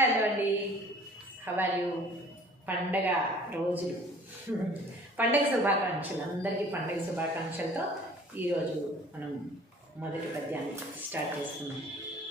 Hello అండి, how are you? పండగ రోజులు పండగ శుభాకాంక్షలు, అందరికీ పండగ శుభాకాంక్షలతో ఈరోజు మనం మొదటి పద్యాన్ని స్టార్ట్ చేస్తున్నాం.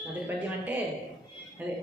మొదటి పద్యం అంటే అదే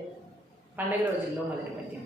పండగ రోజుల్లో మొదటి పద్యం.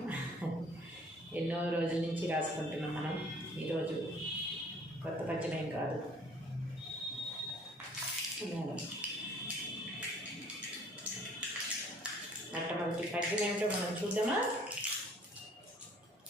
ఎన్నో రోజుల నుంచి రాసుకుంటున్నాం మనం. ఈరోజు కొత్త పద్యం ఏం కాదు. మొట్టమొదటి పద్యం ఏమిటో మనం చూద్దామా?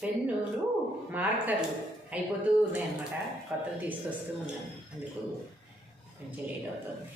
పెన్నులు మార్కర్లు అయిపోతూ ఉన్నాయన్నమాట. కొత్తలు తీసుకొస్తూ ఉన్నాను, అందుకు కొంచెం లేట్ అవుతుంది.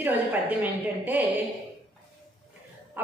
ఈరోజు పద్యం ఏంటంటే,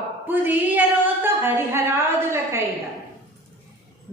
అప్పుదీయరోత హరిహరాదులకైన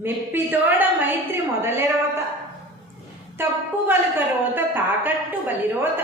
మెప్పితోడ మైత్రి మొదలెరోత తప్పు బలుక రోత తాకట్టు బలిరోత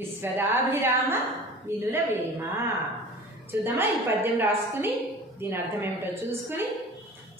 విశ్వదాభిరామ వినురవేమ. చూద్దామా? ఈ పద్యం రాసుకుని దీని అర్థం ఏమిటో చూసుకుని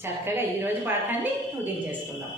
చక్కగా ఈరోజు పాఠాన్ని ముగించేసుకుందాం.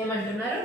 ఏమంటున్నారు?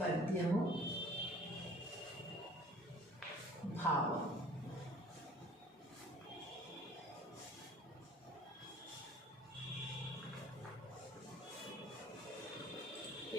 పద్యము భావం.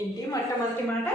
ఏంటి మొట్టమొదటి మాట?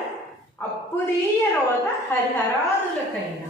అప్పుదీయ రోత హరిహరాదులకైనా.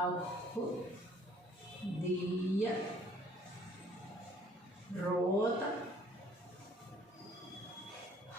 అప్పు దీయ రోత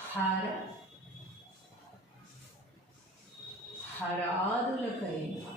హర హరాదులకైనా.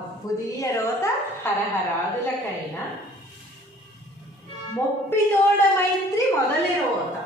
అప్పుదీయ రోత హరహరాదులకైనా మొప్పితోడ మైత్రి మొదలెరోత.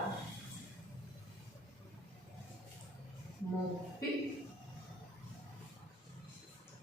మొప్పి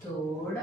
తోడ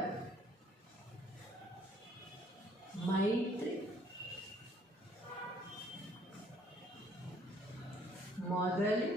మైత్రి మొదలి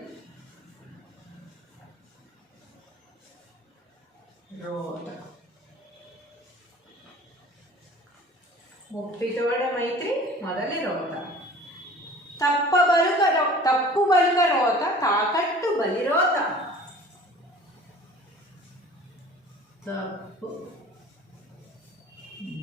రోత. ముప్పితోడ మైత్రి మొదలి రోత తప్పు బలుక రోత తాకట్టు బలిరోత. తప్పు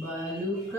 బలుక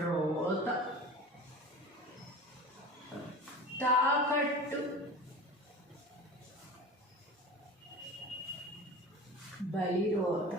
రోత తాకట్టు బలిరోత.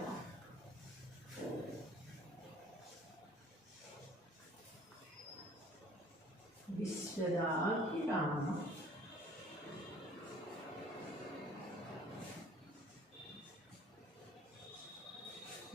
విశ్వదాభిరామ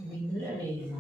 వినురవేమ.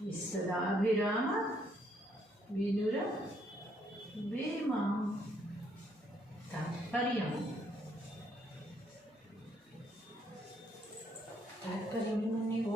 విశ్వదాభిరామ వినురవేమ. తాత్పర్యము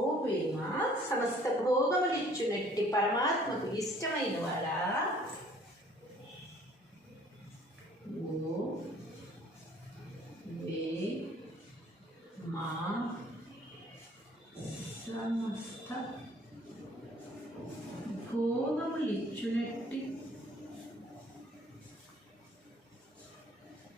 ఓ వేమ, సమస్త భోగములిచ్చునట్టి పరమాత్మకు ఇష్టమైన వాడా. ఓ వే మా సమస్త భోగములిచ్చునట్టి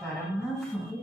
పరమాత్మకు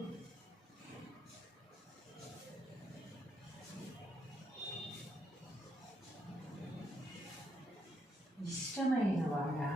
ఇష్టమైన వాడా.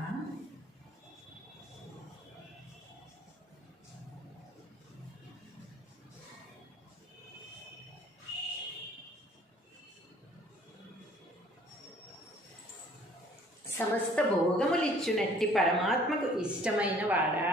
సమస్త భోగములిచ్చునట్టి పరమాత్మకు ఇష్టమైన వాడా.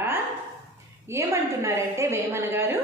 ఏమంటున్నారంటే వేమన గారు,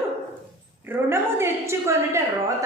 రుణము తెచ్చుకొనుట రోత,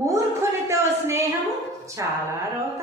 మూర్ఖునితో స్నేహము చాలా రోత,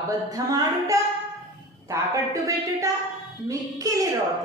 అబద్ధమాడుట తాకట్టు పెట్టుట మిక్కిలి రోత.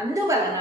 అందువలన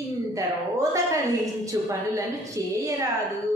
ఇంత రోత కలిగించు పనులను చేయరాదు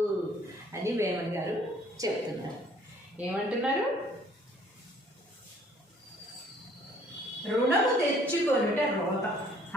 అని వేమన్ గారు చెప్తున్నారు. ఏమంటున్నారు? రుణము తెచ్చుకొనుట రోత.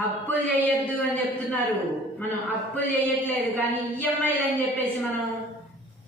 అప్పులు చేయొద్దు అని చెప్తున్నారు. మనం అప్పులు చేయట్లేదు, కానీ ఈఎంఐలు అని చెప్పేసి మనం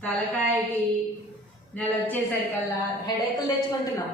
తలకాయకి నెల వచ్చేసరికల్లా హెడేకులు తెచ్చుకుంటున్నాం.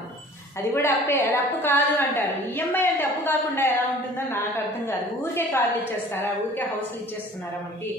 అది కూడా అప్పే, అది అప్పు కాదు అంటారు. ఈఎంఐ అంటే అప్పు కాకుండా ఎలా ఉంటుందో నాకు అర్థం కాదు. ఊరికే కార్లు ఇచ్చేస్తారా, ఊరికే హౌస్లు ఇచ్చేస్తున్నారా? మనకి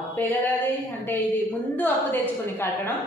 అప్పే కదా అది. అంటే ఇది ముందు అప్పు తెచ్చుకొని కట్టడం,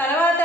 తర్వాత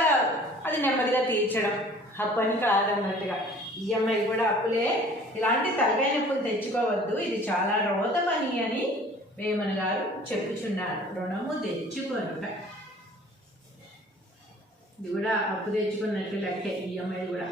అది నెమ్మదిగా తీర్చడం. అప్పు అని కాదన్నట్టుగా ఈఎంఐ కూడా అప్పులే. ఇలాంటి తలకాయ నొప్పులు తెచ్చుకోవద్దు, ఇది చాలా రోత పని అని వేమన గారు చెప్పుచున్నారు. రుణము తెచ్చుకొనుట, ఇది కూడా అప్పు తెచ్చుకున్నట్టు లెక్కే. ఈఎంఐ కూడా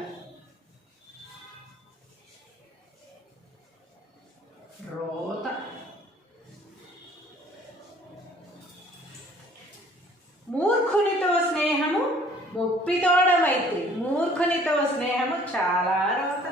రోత. మూర్ఖునితో స్నేహము ముప్పితోడ మైత్రి. మూర్ఖునితో స్నేహము చాలా రోత.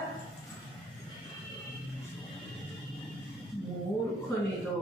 మూర్ఖునితో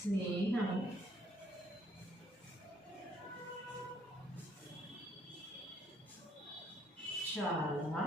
స్నేహము చాలా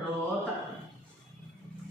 రోత.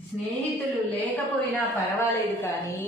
స్నేహితులు లేకపోయినా పర్వాలేదు, కానీ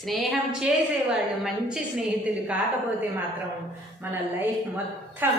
స్నేహం చేసేవాళ్ళు మంచి స్నేహితులు కాకపోతే మాత్రం మన లైఫ్ మొత్తం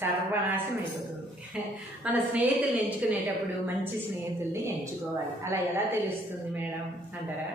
సర్వనాశనం అయిపోతుంది. మన స్నేహితుల్ని ఎంచుకునేటప్పుడు మంచి స్నేహితుల్ని ఎంచుకోవాలి. అలా ఎలా తెలుస్తుంది మేడం అంటారా?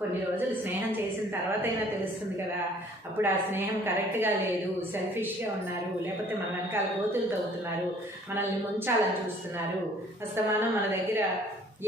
కొన్ని రోజులు స్నేహం చేసిన తర్వాత అయినా తెలుస్తుంది కదా. అప్పుడు ఆ స్నేహం కరెక్ట్గా లేదు, సెల్ఫిష్గా ఉన్నారు, లేకపోతే మన వెనకాల కోతులు తవ్వుతున్నారు, మనల్ని ముంచాలని చూస్తున్నారు, అస్తమానం మన దగ్గర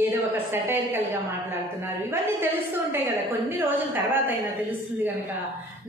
ఏదో ఒక సెటైరికల్గా మాట్లాడుతున్నారు, ఇవన్నీ తెలుస్తూ ఉంటాయి కదా. కొన్ని రోజుల తర్వాత అయినా తెలుస్తుంది కనుక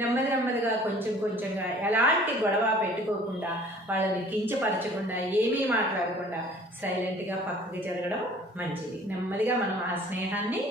నెమ్మది నెమ్మదిగా కొంచెం కొంచెంగా ఎలాంటి గొడవ పెట్టుకోకుండా, వాళ్ళని కించపరచకుండా, ఏమీ మాట్లాడకుండా సైలెంట్గా పక్కకి జరగడం మంచిది. నెమ్మదిగా మనం ఆ స్నేహాన్ని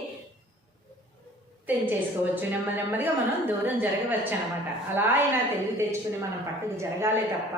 తెంచేసుకోవచ్చు. నెమ్మదిగా మనం దూరం జరగవచ్చు అనమాట. అలా అయినా తెలివి తెచ్చుకుని మనం పక్కకి జరగాలే తప్ప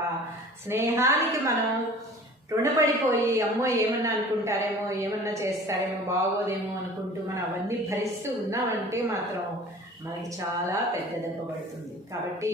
స్నేహానికి మనం రుణపడిపోయి అమ్మో ఏమన్నా అనుకుంటారేమో, ఏమన్నా చేస్తారేమో, బాగోదేమో అనుకుంటూ మనం అవన్నీ భరిస్తూ ఉన్నామంటే మాత్రం మనకి చాలా పెద్ద దెబ్బ పడుతుంది. కాబట్టి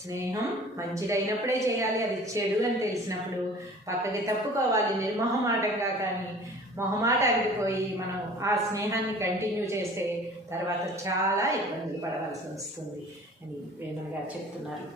స్నేహం మంచిదైనప్పుడే చేయాలి. అది చెడు అని తెలిసినప్పుడు పక్కకి తప్పుకోవాలి నిర్మోహమాటంగా. కానీ మొహమాటానికి పోయి మనం ఆ స్నేహాన్ని కంటిన్యూ చేస్తే తర్వాత చాలా ఇబ్బందులు పడవలసి వస్తుంది అని వేమన్ గారు చెప్తున్నారు.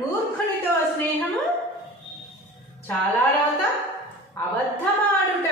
మూర్ఖునితో స్నేహము చాలా రోత, అబద్ధమాడుట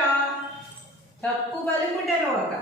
తప్పు పలుకుట రోత.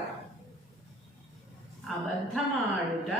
అబద్ధమాడుట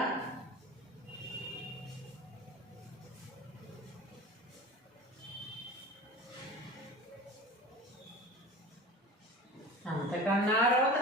అంతకన్నా రోత.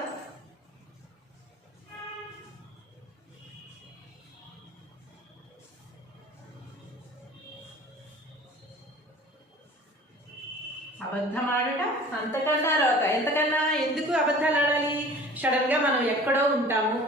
అబద్ధం ఆడట అంతకన్నా రోత. ఎంతకన్నా ఎందుకు అబద్ధాలు ఆడాలి? సడన్గా మనం ఎక్కడో ఉంటాము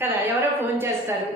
కదా, ఎవరో ఫోన్ చేస్తారు,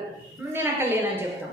నేను అక్కడ లేనని చెప్తాం,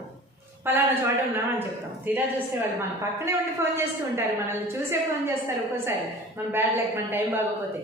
పలానా చోట ఉన్నామని చెప్తాం. తీరా చూస్తే వాళ్ళు మన పక్కనే ఉండి ఫోన్ చేస్తూ ఉంటారు, మనల్ని చూసే ఫోన్ చేస్తారు. ఒక్కోసారి మన బ్యాడ్ లక్, మన టైం బాగోపోతే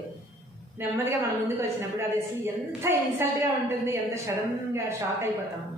నెమ్మదిగా మన ముందుకు వచ్చినప్పుడు అది అసలు ఎంత ఇన్సల్ట్గా ఉంటుంది, ఎంత సడన్గా షాక్ అయిపోతాము.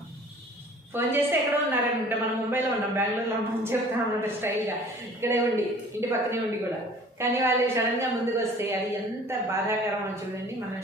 ఫోన్ చేస్తే ఎక్కడో ఉన్నారనుకుంటా, మనం ముంబైలో ఉన్నాం, బెంగళూరులో ఉన్నాం చెప్తాం అన్నమాట స్టైల్గా, ఇక్కడే ఉండి ఇంటి పక్కనే ఉండి కూడా. కానీ వాళ్ళు సడన్గా ముందుకు వస్తే అది ఎంత బాధాకరమో చూడండి. మనం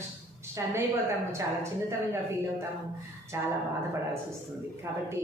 స్టన్ అయిపోతాము, చాలా చిన్నతనంగా ఫీల్ అవుతాము, చాలా బాధపడాల్సి వస్తుంది. కాబట్టి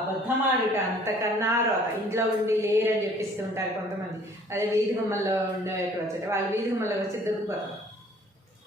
అబద్ధమాడుట అంతకన్నా రోత. ఇంట్లో ఉండి లేరని చెప్పిస్తూ ఉంటారు కొంతమంది, అదే వీధి గుమ్మల్లో ఉండేవాళ్ళు వచ్చారు, వాళ్ళు వీధి గుమ్మల్లో వచ్చి దొరికిపోతాం.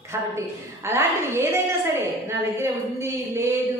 కాబట్టి అలాంటివి ఏదైనా సరే నా దగ్గర ఉంది లేదు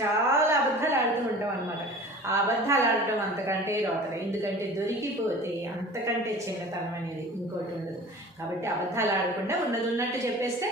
చాలా అబద్ధాలు ఆడుతూ ఉంటాం అనమాట. ఆ అబద్ధాలు ఆడటం అంతకంటే రోతలే. ఎందుకంటే దొరికిపోతే అంతకంటే చిన్నతనం అనేది ఇంకోటి ఉండదు. కాబట్టి అబద్ధాలు ఆడకుండా ఉన్నది ఉన్నట్టు చెప్పేస్తే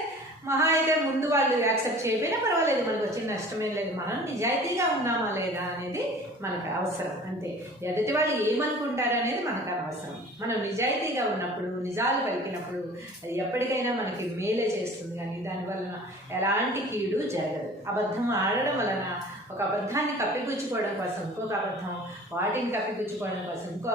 మహా అయితే ముందు వాళ్ళు యాక్సెప్ట్ చేయకపోయినా పర్వాలేదు, మనకు వచ్చిన నష్టమేం లేదు. మనం నిజాయితీగా ఉన్నామా లేదా అనేది మనకు అవసరం అంతే. ఎదుటి వాళ్ళు ఏమనుకుంటారు అనేది మనకు అనవసరం. మనం నిజాయితీగా ఉన్నప్పుడు, నిజాలు పలికినప్పుడు అది ఎప్పటికైనా మనకి మేలే చేస్తుంది, కానీ దానివలన ఎలాంటి కీడు జరగదు. అబద్ధం ఆడడం వలన ఒక అబద్ధాన్ని కప్పిపుచ్చుకోవడం కోసం ఇంకొక అబద్ధం, వాటిని కప్పిపుచ్చుకోవడం కోసం ఇంకో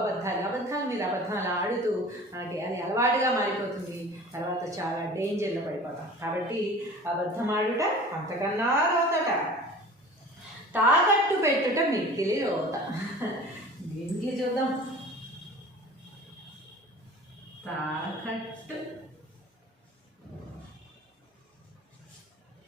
అబద్ధాలు మీద అబద్ధాలు ఆడుతూ మనకి అది అలవాటుగా మారిపోతుంది. తర్వాత చాలా డేంజర్లో పడిపోతాం. కాబట్టి అబద్ధం ఆడుట అంతకన్నా రోతట, తాకట్టు పెట్టుట మిక్కిలి రోత. దీనికి చూద్దాం. తాకట్టు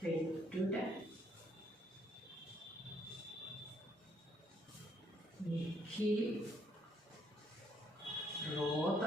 పెట్టుట మిక్కిలి రోత.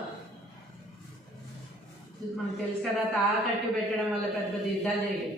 మనకు తెలుసు కదా, తాకట్టు పెట్టడం వల్ల పెద్ద పెద్ద యుద్ధాలు జరిగాయి.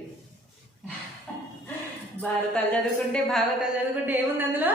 భారతాలు చదువుకుంటే, భాగవతాలు చదువుకుంటే ఏముంది అందులో?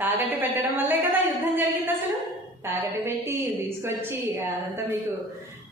తాకట్టు పెట్టడం వల్లే కదా యుద్ధం జరిగింది. అసలు తాకట్టు పెట్టి తీసుకొచ్చి అదంతా మీకు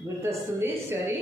గుర్తొస్తుంది స్టోరీ.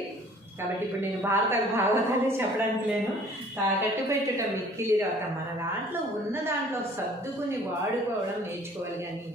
కాబట్టి ఇప్పుడు నేను భాగవతాలే చెప్పడానికి లేను. తాకట్టు పెట్టుట మిక్కిలి రోత. మన దాంట్లో ఉన్న దాంట్లో సర్దుకుని వాడుకోవడం నేర్చుకోవాలి. కానీ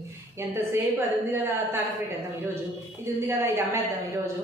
ఎంతసేపు అది ఉంది కదా తాకట్టు పెట్టేద్దాం ఈరోజు, ఇది ఉంది కదా ఇది అమ్మేద్దాం ఈరోజు,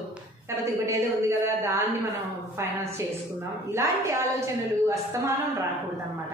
లేకపోతే ఇంకోటి ఏదో ఉంది కదా దాన్ని మనం ఫైనాన్స్ చేసుకుందాం, ఇలాంటి ఆలోచనలు అస్తమానం రాకూడదు అన్నమాట.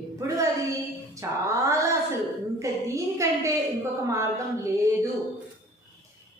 ఎప్పుడు అది చాలా అసలు ఇంకా దీనికంటే ఇంకొక మార్గం లేదు.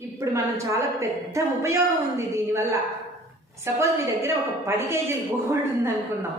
ఇప్పుడు మనం చాలా పెద్ద ఉపయోగం ఉంది దీనివల్ల. సపోజ్ మీ దగ్గర ఒక 10 కేజీలు గోల్డ్ ఉందనుకున్నాం,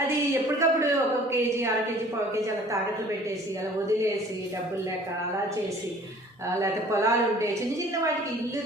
అది ఎప్పటికప్పుడు ఒక కేజీ, అర కేజీ, పావు కేజీ అలా తాకట్లు పెట్టేసి అలా వదిలేసి డబ్బులు లేక అలా చేసి, లేకపోతే పొలాలు ఉంటే చిన్న చిన్న వాటికి ఇల్లు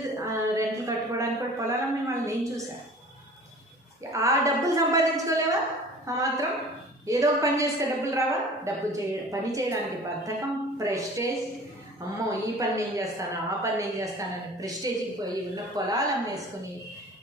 రెంట్లు కట్టుకోవడానికి కూడా పొలాలు అమ్మే వాళ్ళని నేను చూశాను. ఆ డబ్బులు సంపాదించుకోలేవా? ఆ మాత్రం ఏదో ఒక పని చేస్తే డబ్బులు రావా? పని చేయడానికి బద్ధకం, ప్రెస్టేజ్. అమ్మో ఈ పని ఏం చేస్తాను, ఆ పని ఏం చేస్తానని ప్రెస్టేజ్కి పోయి ఉన్న పొలాలు అమ్మేసుకుని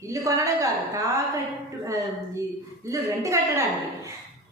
ఇల్లు కొనడం కాదు, తాకట్టు ఇల్లు రెంట్ కట్టడానికి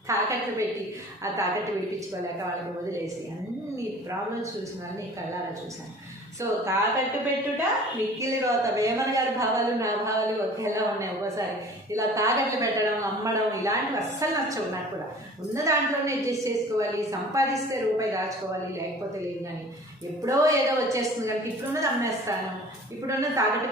తాకట్టు పెట్టి ఆ తాకట్టు పెట్టించుకోలేక వాళ్ళకి వదిలేసి అన్ని ప్రాబ్లమ్స్ చూసిన వాళ్ళని కళ్ళారా చూశాను. సో తాకట్టు పెట్టుట మిక్కిలి రోత. వేమన గారి భావాలు నా భావాలు ఒకేలా ఉన్నాయి. ఒక్కోసారి ఇలా తాకట్లు పెట్టడం, అమ్మడం ఇలాంటివి అస్సలు నచ్చవు నాకు కూడా. ఉన్న దాంట్లోనే అడ్జస్ట్ చేసుకోవాలి. సంపాదిస్తే రూపాయి దాచుకోవాలి, లేకపోతే లేదు. కానీ ఎప్పుడో ఏదో వచ్చేస్తుంది కనుక ఇప్పుడున్నది అమ్మేస్తాను, ఇప్పుడున్నది తాకట్టు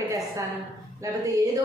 పెట్టేస్తాను, లేకపోతే ఏదో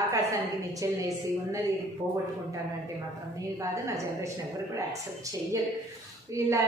ఆకాశానికి నిచ్చెలు వేసి ఉన్నది పోగొట్టుకుంటాను అంటే మాత్రం నేను కాదు, నా జనరేషన్ ఎవరు కూడా యాక్సెప్ట్ చెయ్యరు. ఇలా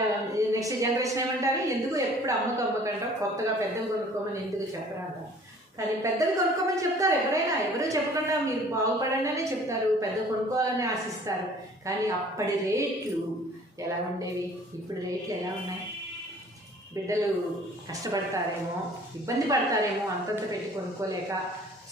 నెక్స్ట్ జనరేషన్ ఏమంటారు, ఎందుకు ఎప్పుడు అమ్మకంటారు, కొత్తగా పెద్దలు కొనుక్కోమని ఎందుకు చెప్పరా అంటారు. కానీ పెద్దలు కొనుక్కోమని చెప్తారు ఎవరైనా, ఎవరో చెప్పకుండా మీరు బాగుపడండి చెప్తారు, పెద్దలు కొనుక్కోవాలని ఆశిస్తారు. కానీ అప్పటి రేట్లు ఎలా ఉండేవి, ఇప్పుడు రేట్లు ఎలా ఉన్నాయి? బిడ్డలు కష్టపడతారేమో, ఇబ్బంది పడతారేమో అంతంత పెట్టి కొనుక్కోలేక.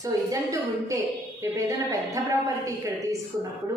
సో ఇదంటూ ఉంటే రేపు ఏదైనా పెద్ద ప్రాపర్టీ ఇక్కడ తీసుకున్నప్పుడు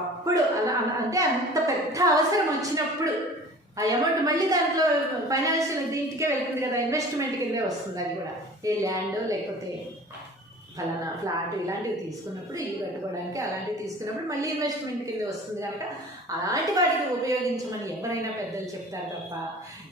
అప్పుడు అలా అంటే అంత పెద్ద అవసరం వచ్చినప్పుడు ఆ అమౌంట్ మళ్ళీ దాంట్లో ఫైనాన్షియల్ దీంట్కే వెళ్తుంది కదా, ఇన్వెస్ట్మెంట్ కిందే వస్తుంది. అది కూడా ఏ ల్యాండ్ లేకపోతే ఫలానా ఫ్లాట్ ఇలాంటివి తీసుకున్నప్పుడు, ఇల్లు కట్టుకోవడానికి అలాంటివి తీసుకున్నప్పుడు మళ్ళీ ఇన్వెస్ట్మెంట్ కింద వస్తుంది కనుక అలాంటి వాటికి ఉపయోగించమని ఎవరైనా పెద్దలు చెప్తారు తప్ప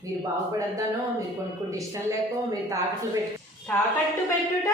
మీరు బాగుపడద్దానో, మీరు కొనుక్కుంటే ఇష్టం లేకో, మీరు తాకట్టు పెట్టుట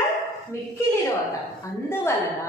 మిక్కిలి రోత. అందువలన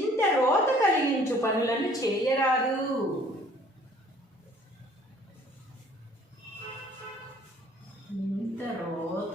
ఇంత రోత కలిగించు పనులను చేయరాదు. ఇంత రోత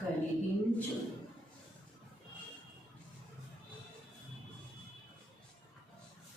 కలిగించు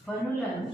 పనులను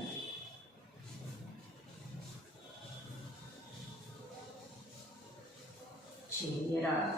చేయరాదు.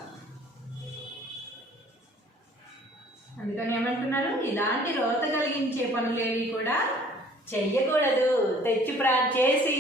అందుకని ఏమంటున్నారు, ఇలాంటి రోత కలిగించే పనులేవి కూడా చెయ్యకూడదు. చేసి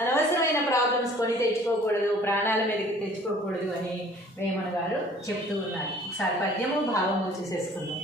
అనవసరమైన ప్రాబ్లమ్స్ కొని తెచ్చుకోకూడదు, ప్రాణాల మీదకి తెచ్చుకోకూడదు అని వేమన గారు చెప్తూ ఉన్నారు. ఒకసారి పద్యము భావము చూసేసుకుందాం.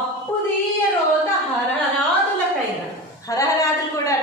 అప్పు దీయ రోత హరహరాదులకైనా, హరహరాదులు కూడా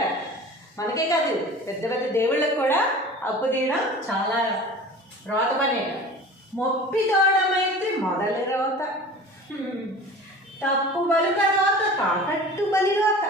మనకే కాదు పెద్ద పెద్ద దేవుళ్ళకు కూడా అప్పు తీయడం చాలా రోత పనే. మొప్పి తోడమైతే మొదలు రోత, తప్పు బలుక రోత, తాకట్టు బలి రోత,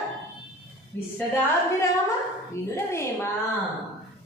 విశ్వదాభిరామ వినురవేమా,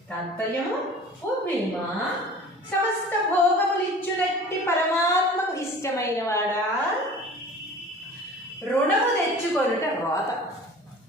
తాత్పర్యము ఓ ప్రేమ, సమస్త భోగములిచ్చునట్టి పరమాత్మకు ఇష్టమైన వాడా, రుణము తెచ్చుకొనుట రోత.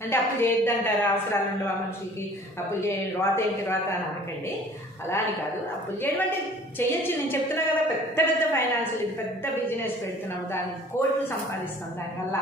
అంటే అప్పులు చేయొద్దంటారా, అవసరాలు ఉండవు ఆ మనిషికి, అప్పులు చేయండి, రోత ఏంటి రోత అని అనకండి. అలా అని కాదు, అప్పులు చేయడం అంటే చేయొచ్చు. నేను చెప్తున్నా కదా, పెద్ద పెద్ద ఫైనాన్షియల్ పెద్ద బిజినెస్ పెడుతున్నాము, దానికి కోట్లు సంపాదిస్తాం దానివల్ల.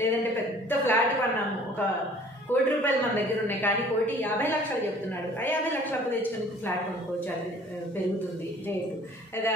లేదంటే పెద్ద ఫ్లాట్ కొన్నాము, ఒక ₹1,00,00,000 మన దగ్గర ఉన్నాయి, కానీ 1,50,00,000 చెప్తున్నాడు. ఆ 50,00,000 అప్పు తెచ్చుకుని ఫ్లాట్ కొనుక్కోవచ్చు, అది పెరుగుతుంది రేటు. లేదా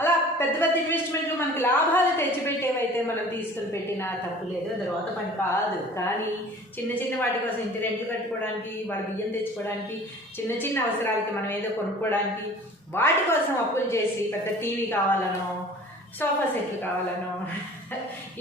అలా పెద్ద పెద్ద ఇన్వెస్ట్మెంట్లు మనకి లాభాలు తెచ్చిపెట్టేవైతే మనం తీసుకుని పెట్టినా తప్పు లేదు, అది రోత పని కాదు. కానీ చిన్న చిన్న వాటి కోసం, ఇంటి రెంట్లు కట్టుకోవడానికి, వాళ్ళ బియ్యం తెచ్చుకోవడానికి, చిన్న చిన్న అవసరాలకి మనం ఏదో కొనుక్కోవడానికి, వాటి కోసం అప్పులు చేసి పెద్ద టీవీ కావాలనో, సోఫా సెట్లు కావాలనో,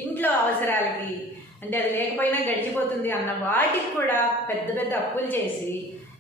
ఇంట్లో అవసరాలకి అంటే అది లేకపోయినా గడిచిపోతుంది అన్న వాటికి కూడా పెద్ద పెద్ద అప్పులు చేసి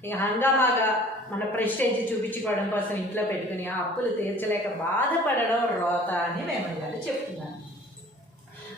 ఇక హంగామాగా మన ప్రెస్టేజ్ చూపించుకోవడం కోసం ఇంట్లో పెట్టుకుని ఆ అప్పులు తీర్చలేక బాధపడడం రోత అని వేమయ్య గారు చెప్తున్నాను.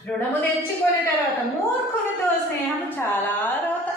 రుణము తెచ్చుకొని తర్వాత మూర్ఖునితో స్నేహం చాలా రోత,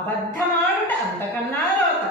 అబద్ధమాడుట అంతకన్నా రోత,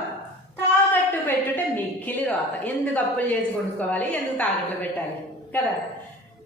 తాకట్టు పెట్టుట మిక్కిలి రోత. ఎందుకు అప్పులు చేసి కొనుక్కోవాలి, ఎందుకు తాకట్లు పెట్టాలి కదా?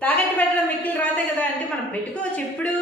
తాకట్టు పెట్టడం మిక్కిలి రోతే కదా. అంటే మనం పెట్టుకోవచ్చు, ఎప్పుడు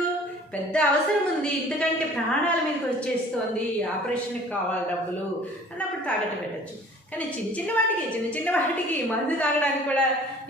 పెద్ద అవసరం ఉంది, ఎందుకంటే ప్రాణాల మీదకి వచ్చేస్తోంది, ఆపరేషన్కి కావాలి డబ్బులు అన్నప్పుడు తాకట్టు పెట్టచ్చు. కానీ చిన్న చిన్న వాటికి మందు తాగడానికి కూడా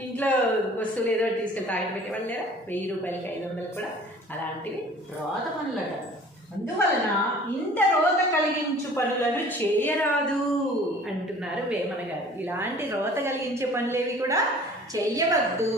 ఇంట్లో వస్తువులు ఏదో తీసుకెళ్ళి తాకట్టు పెట్టేవాళ్ళు లేరా? ₹1000, ₹500 కూడా అలాంటివి రోత పనులట. అందువలన ఇంత రోత కలిగించు పనులను చేయరాదు అంటున్నారు వేమన గారు. ఇలాంటి రోత కలిగించే పనులేవి కూడా చెయ్యవద్దు.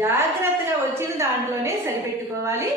జాగ్రత్తగా వచ్చిన దాంట్లోనే సరిపెట్టుకోవాలి,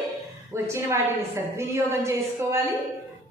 వచ్చిన వాటిని సద్వినియోగం చేసుకోవాలి,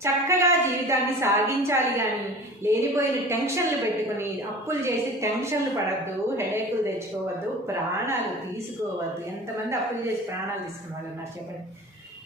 చక్కగా జీవితాన్ని సాగించాలి. కానీ లేనిపోయిన టెన్షన్లు పెట్టుకుని అప్పులు చేసి టెన్షన్లు పడద్దు, హెడేకులు తెచ్చుకోవద్దు, ప్రాణాలు తీసుకోవద్దు. ఎంతమంది అప్పులు చేసి ప్రాణాలు తీసుకున్న వాళ్ళు ఉన్నారు చెప్పండి?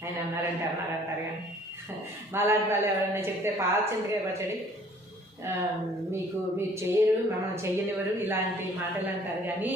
ఆయన అన్నారంటారు కానీ మాలాంటి వాళ్ళు ఎవరైనా చెప్తే పాత చింతకాయ పచ్చడి మీరు చేయరు, మమ్మల్ని చెయ్యనివ్వరు, ఇలాంటి మాటలు అంటారు. కానీ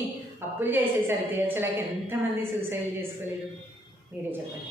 అప్పులు చేసేసరి తీర్చలేక ఎంతమంది సూసైడ్ చేసుకోలేదు మీరే చెప్పండి.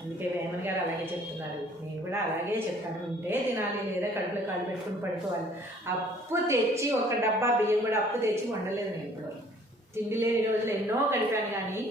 అందుకే వేమన గారు అలాగే చెప్తున్నారు, నేను కూడా అలాగే చెప్తాను. ఉంటే తినాలి, లేదా కడుపులో కాళ్ళు పెట్టుకుని పడుకోవాలి. అప్పు తెచ్చి ఒక డబ్బా బియ్యం కూడా అప్పు తెచ్చి వండలేదు నేను ఇప్పుడు. తిండి లేని రోజులు ఎన్నో గడిపాను. కానీ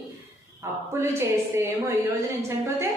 అప్పులు చేస్తే ఏమో ఈరోజు నేను చనిపోతే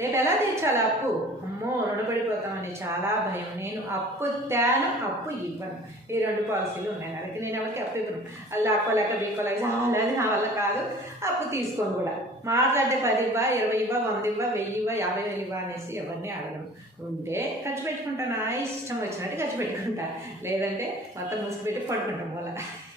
రేపు ఎలా తీర్చాలి అప్పు, అమ్మో రుణపడిపోతామని చాలా భయం. నేను అప్పు తేను, అప్పు ఇవ్వను. ఈ 2 పాలసీలు ఉన్నాయి నాకు. నేను ఎవరికి అప్పు ఇవ్వను. అలా అప్పలేక బీకోలేక చాలాది నా వల్ల కాదు. అప్పు తీసుకోను కూడా. మాట్లాడితే 10 ఇవ్వ, 20 ఇవ్వ, 100 ఇవ్వ, 1000 ఇవ్వ, 50,000 ఇవ్వ అనేసి ఎవరిని అడగను. ఉంటే ఖర్చు పెట్టుకుంటాను, నా ఇష్టం వచ్చినట్టు ఖర్చు పెట్టుకుంటా. లేదంటే మొత్తం మూసిపెట్టి పడుకుంటాం. వల్ల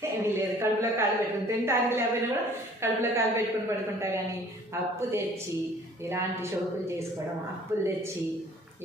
ఏమీ లేదు, కడుపులో కాలు పెట్టుకుని తింటానికి లేకపోయినా కూడా కడుపులో కాలు పెట్టుకుని పడుకుంటా. కానీ అప్పు తెచ్చి ఇలాంటి షోకులు చేసుకోవడం, అప్పులు తెచ్చి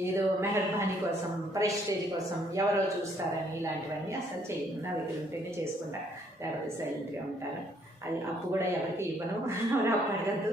ఏదో మెహర్బానీ కోసం, ప్రెస్టేజ్ కోసం, ఎవరో చూస్తారని ఇలాంటివన్నీ అసలు చేయను. నా దగ్గర ఉంటేనే చేసుకుంటా, లేకపోతే సైలెంట్గా ఉంటాను. అది అప్పు కూడా ఎవరికి ఇవ్వను, అప్పు అడగద్దు,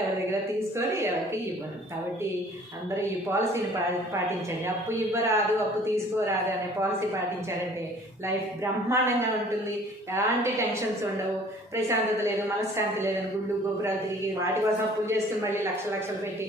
ఎవరి దగ్గర తీసుకొని ఎవరికి ఇవ్వను. కాబట్టి అందరూ ఈ పాలసీని పాటించండి. అప్పు ఇవ్వరాదు, అప్పు తీసుకోరాదు అనే పాలసీ పాటించారంటే లైఫ్ బ్రహ్మాండంగా ఉంటుంది. ఎలాంటి టెన్షన్స్ ఉండవు, ప్రశాంతత లేదు, మనశ్శాంతి లేదని గుళ్ళు గోపురాలు తిరిగి వాటి కోసం అప్పులు చేసుకుని మళ్ళీ లక్షలు పెట్టి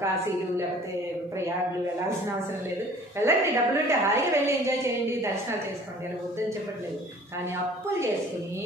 కాశీలు లేకపోతే ప్రయాగ్లు వెళ్ళాల్సిన అవసరం లేదు. వెళ్ళండి, డబ్బులు ఉంటే హాయిగా వెళ్ళి ఎంజాయ్ చేయండి, దర్శనాలు చేసుకోండి, అలా వద్దని చెప్పట్లేదు. కానీ అప్పులు చేసుకుని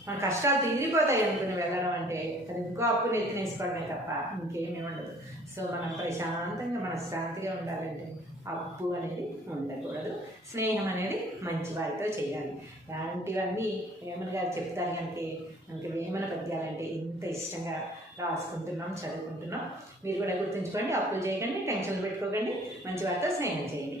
మన కష్టాలు తీరిపోతాయి అనుకుని వెళ్ళడం అంటే అది ఇంకో అప్పుని ఎత్తినేసుకోవడమే తప్ప ఇంకేమీ ఉండదు. సో మనం ప్రశాంతంగా మనశ్శాంతిగా ఉండాలంటే అప్పు అనేది ఉండకూడదు. స్నేహం అనేది మంచి వారితో చేయాలి. ఇలాంటివన్నీ వేమన గారు చెప్తారు. కనుక మనకి వేమన పద్యాలంటే ఇంత ఇష్టంగా రాసుకుంటున్నాం, చదువుకుంటున్నాం. మీరు కూడా గుర్తుంచుకోండి, అప్పులు చేయకండి, టెన్షన్లు పెట్టుకోకండి, మంచి వారితో స్నేహం చేయండి.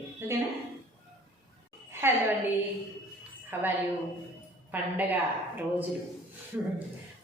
ఓకేనా? హలో అండి, హౌ ఆర్ యూ? పండగ రోజులు,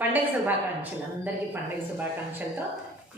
పండగ శుభాకాంక్షలు, అందరికీ పండగ శుభాకాంక్షలతో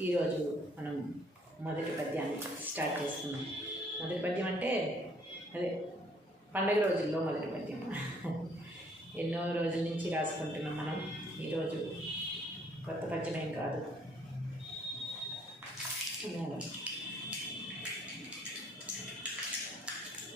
ఈరోజు మనం మొదటి పద్యాన్ని స్టార్ట్ చేస్తున్నాం. మొదటి పద్యం అంటే అదే పండగ రోజుల్లో మొదటి పద్యం. ఎన్నో రోజుల నుంచి రాసుకుంటున్నాం మనం. ఈరోజు కొత్త పద్యం ఏం కాదు.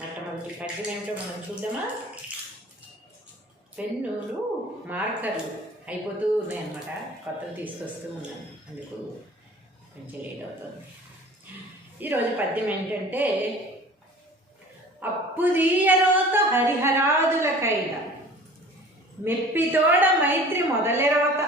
మొట్టమొదటి పద్యం ఏమిటో మనం చూద్దామా? పెన్నులు మార్కర్లు అయిపోతూ ఉన్నాయన్నమాట, కొత్తలు తీసుకొస్తూ ఉన్నాను, అందుకు కొంచెం లేట్ అవుతుంది. ఈరోజు పద్యం ఏంటంటే, అప్పుదీయరోత హరిహరాదులకైన మెప్పితోడ మైత్రి మొదలెరోత,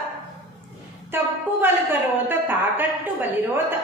తప్పు బలుక రోత తాకట్టు బలిరోత,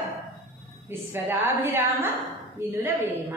విశ్వదాభిరామ వినురవేమ.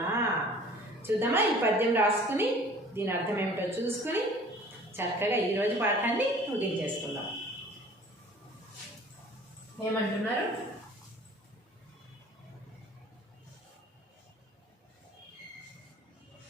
చూద్దామా? ఈ పద్యం రాసుకుని దీని అర్థం ఏమిటో చూసుకుని చక్కగా ఈరోజు పాఠాన్ని ముగించేసుకుందాం. ఏమంటున్నారు?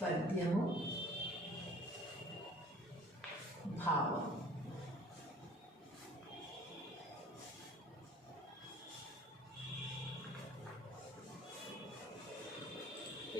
పద్యము భావం.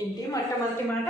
ఏంటి మొట్టమొదటి మాట?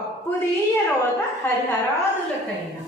అప్పుదీయ రోత హరిహరాదులకైనా.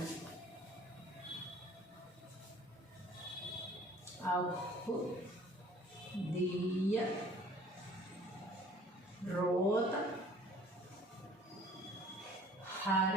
అప్పు దీయ రోత హర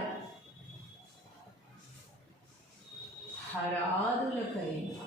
హరాదులకైనా.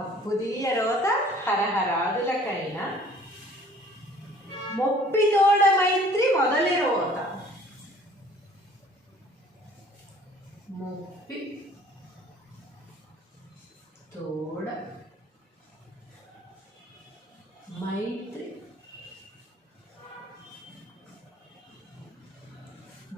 అప్పుదీయ రోత హరహరాదులకైనా మొప్పితోడ మైత్రి మొదలి రోత. మొప్పి తోడ మైత్రి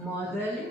మొదలి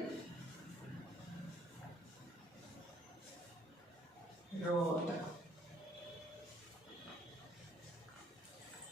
రోత.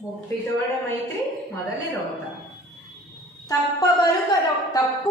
ముప్పితోడ మైత్రి మొదలి రోత. తప్పు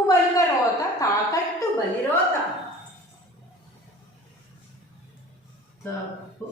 బలుక రోత తాకట్టు బలిరోత. తప్పు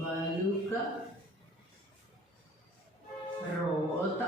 బలుక రోత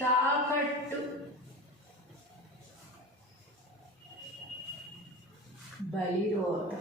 తాకట్టు బలిరోత.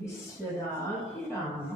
విశ్వదాభిరామ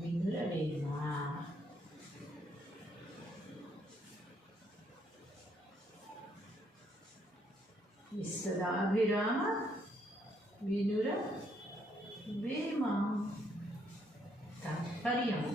వినురవేమ. విశ్వదాభిరామ వినురవేమ. తాత్పర్యము.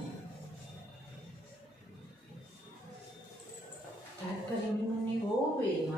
తాత్పర్యముని ఓ వేమ,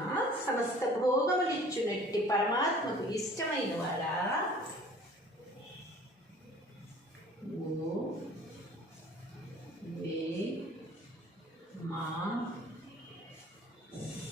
సమస్త భోగములిచ్చునట్టి పరమాత్మకు ఇష్టమైన వాడా. ఓ వేమ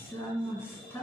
సమస్త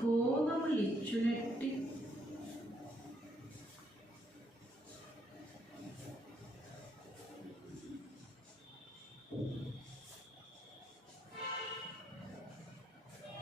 భోగములిచ్చునట్టి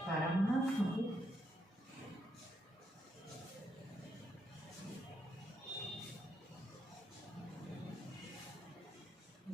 పరమాత్మకు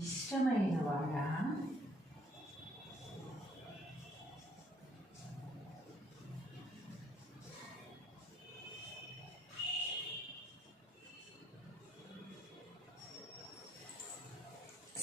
ఇష్టమైన వాడా.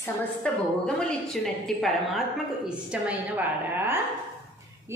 సమస్త భోగములిచ్చునట్టి పరమాత్మకు ఇష్టమైన వాడా.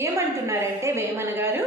ఏమంటున్నారంటే వేమన గారు,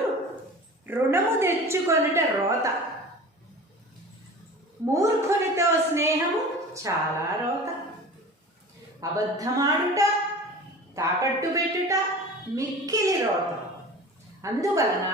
రుణము తెచ్చుకొనుట రోత, మూర్ఖునితో స్నేహము చాలా రోత, అబద్ధమాడుట తాకట్టు పెట్టుట మిక్కిలి రోత. అందువలన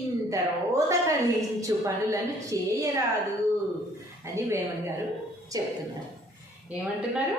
ఇంత రోత కలిగించు పనులను చేయరాదు అని వేమన గారు చెప్తున్నారు. ఏమంటున్నారు?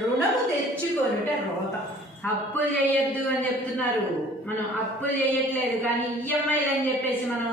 రుణము తెచ్చుకొనుట రోత. అప్పులు చేయొద్దు అని చెప్తున్నారు. మనం అప్పులు చేయట్లేదు, కానీ ఈఎంఐలు అని చెప్పేసి మనం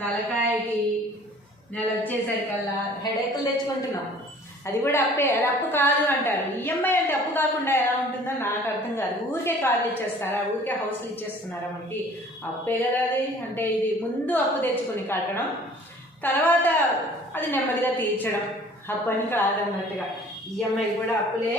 తలకాయకి నెల వచ్చేసరికల్లా హెడేకులు తెచ్చుకుంటున్నాం. అది కూడా అప్పే, అది అప్పు కాదు అంటారు. ఈఎంఐ అంటే అప్పు కాకుండా ఎలా ఉంటుందో నాకు అర్థం కాదు. ఊరికే కార్లు ఇచ్చేస్తారా, ఊరికే హౌస్లు ఇచ్చేస్తున్నారా? మనకి అప్పే కదా అది. అంటే ఇది ముందు అప్పు తెచ్చుకొని కట్టడం, తర్వాత అది నెమ్మదిగా తీర్చడం. అప్పు అని కాదన్నట్టుగా ఈఎంఐ కూడా అప్పులే.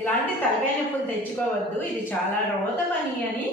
ఇలాంటి తలకాయ నొప్పులు తెచ్చుకోవద్దు, ఇది చాలా రోత పని అని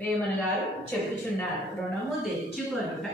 వేమన గారు చెప్పుచున్నారు. రుణము తెచ్చుకొనుట,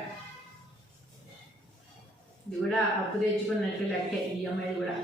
ఇది కూడా అప్పు తెచ్చుకున్నట్టు లెక్కే. ఈఎంఐ కూడా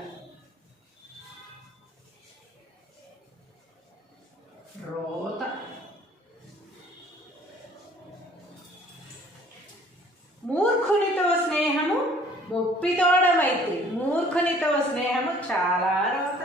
రోత. మూర్ఖునితో స్నేహము ముప్పితోడ మైత్రి. మూర్ఖునితో స్నేహము చాలా రోత.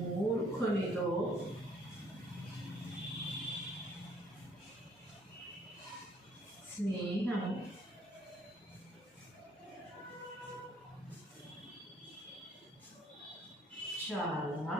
మూర్ఖునితో స్నేహము చాలా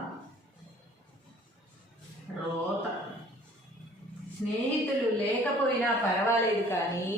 రోత. స్నేహితులు లేకపోయినా పర్వాలేదు, కానీ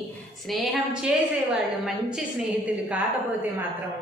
స్నేహం చేసేవాళ్ళు మంచి స్నేహితులు కాకపోతే మాత్రం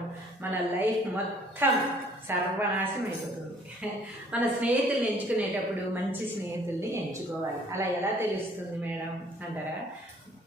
మన లైఫ్ మొత్తం సర్వనాశనం అయిపోతుంది. మన స్నేహితుల్ని ఎంచుకునేటప్పుడు మంచి స్నేహితుల్ని ఎంచుకోవాలి. అలా ఎలా తెలుస్తుంది మేడం అంటారా?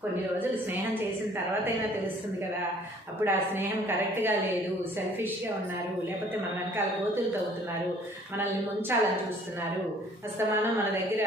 కొన్ని రోజులు స్నేహం చేసిన తర్వాత అయినా తెలుస్తుంది కదా. అప్పుడు ఆ స్నేహం కరెక్ట్గా లేదు, సెల్ఫిష్గా ఉన్నారు, లేకపోతే మన వెనకాల గోతులు తవ్వుతున్నారు, మనల్ని ముంచాలని చూస్తున్నారు, అస్తమానం మన దగ్గర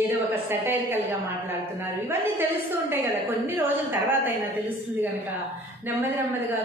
ఏదో ఒక సెటైరికల్గా మాట్లాడుతున్నారు, ఇవన్నీ తెలుస్తూ ఉంటాయి కదా. కొన్ని రోజుల తర్వాత అయినా తెలుస్తుంది కనుక నెమ్మదిగా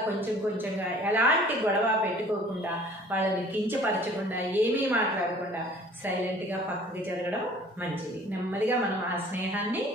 కొంచెంగా ఎలాంటి గొడవ పెట్టుకోకుండా, వాళ్ళని కించపరచకుండా, ఏమీ మాట్లాడకుండా సైలెంట్గా పక్కకి జరగడం మంచిది. నెమ్మదిగా మనం ఆ స్నేహాన్ని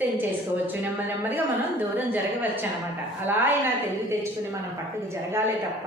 తెంచేసుకోవచ్చు. నెమ్మదిగా మనం దూరం జరగవచ్చు అనమాట. అలా అయినా తెలివి తెచ్చుకుని మనం పక్కకి జరగాలి తప్ప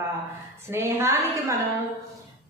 స్నేహానికి మనం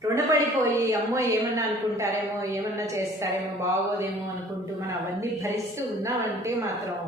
రుణపడిపోయి అమ్మో ఏమన్నా అనుకుంటారేమో, ఏమన్నా చేస్తారేమో, బాగోదేమో అనుకుంటూ మనం అవన్నీ భరిస్తూ ఉన్నామంటే మాత్రం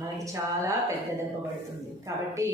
మనకి చాలా పెద్ద దెబ్బ పడుతుంది. కాబట్టి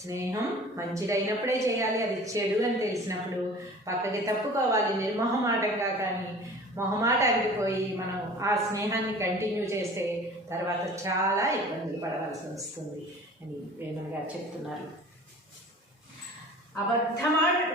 స్నేహం మంచిదైనప్పుడే చేయాలి. అది చెడు అని తెలిసినప్పుడు పక్కకి తప్పుకోవాలి నిర్మోహమాటంగా. కానీ మొహమాటానికి పోయి మనం ఆ స్నేహాన్ని కంటిన్యూ చేస్తే తర్వాత చాలా ఇబ్బందులు పడవలసి వస్తుంది అని వేమన గారు చెప్తున్నారు.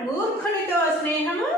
మూర్ఖునితో స్నేహము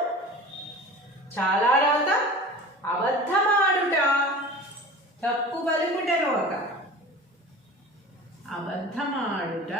చాలా రోత. అబద్ధమాడుట తప్పు పలుకుట రోత. అబద్ధమాడుట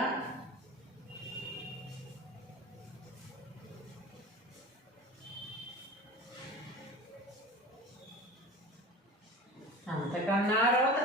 అంతకన్నా రోత.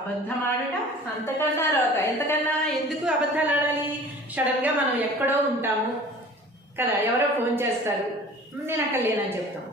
అబద్ధం ఆడట అంతకన్నా రోత. ఎంతకన్నా ఎందుకు అబద్ధాలు ఆడాలి? సడన్గా మనం ఎక్కడో ఉంటాము కదా, ఎవరో ఫోన్ చేస్తారు, నేను అక్కడ లేనని చెప్తాం,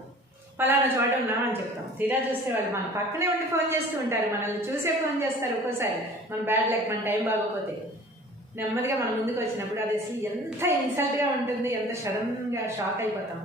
పలానా చోట ఉన్నామని చెప్తాం. తీరా చూస్తే వాళ్ళు మన పక్కనే ఉండి ఫోన్ చేస్తూ ఉంటారు, మనల్ని చూసే ఫోన్ చేస్తారు. ఒక్కోసారి మన బ్యాడ్ లక్, మన టైం బాగోపోతే నెమ్మదిగా మన ముందుకు వచ్చినప్పుడు అది అసలు ఎంత ఇన్సల్ట్గా ఉంటుంది, ఎంత సడన్గా షాక్ అయిపోతాం.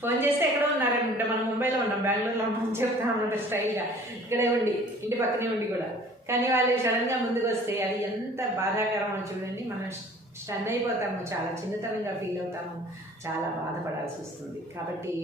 ఫోన్ చేస్తే ఎక్కడో ఉన్నారనుకుంటా, మనం ముంబైలో ఉన్నాం, బెంగళూరులో ఉన్నాం చెప్తాం అన్నమాట స్టైల్గా, ఇక్కడే ఉండి ఇంటి పక్కనే ఉండి కూడా. కానీ వాళ్ళు సడన్గా ముందుకు వస్తే అది ఎంత బాధాకరమో చూడండి. మనం స్టన్ అయిపోతాము, చాలా చిన్నతనంగా ఫీల్ అవుతాము, చాలా బాధపడాల్సి వస్తుంది. కాబట్టి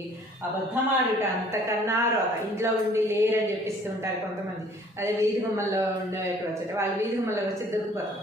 అబద్ధమాడుట అంతకన్నా రోత. ఇంట్లో ఉండి లేరని చెప్పిస్తూ ఉంటారు కొంతమంది, అదే వీధి గుమ్మల్లో ఉండేవారికి వచ్చేట వాళ్ళు వీధి గుమ్మల్లో వచ్చి దొరికిపోతాం.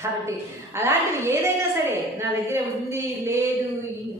కాబట్టి అలాంటివి ఏదైనా సరే నా దగ్గర ఉంది లేదు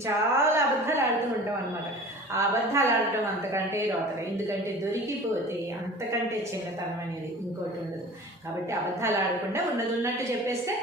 చాలా అబద్ధాలు ఆడుతూ ఉంటాం అనమాట. ఆ అబద్ధాలు ఆడటం అంతకంటే రోతలే. ఎందుకంటే దొరికిపోతే అంతకంటే చిన్నతనం అనేది ఇంకోటి ఉండదు. కాబట్టి అబద్ధాలు ఆడకుండా ఉన్నది ఉన్నట్టు చెప్పేస్తే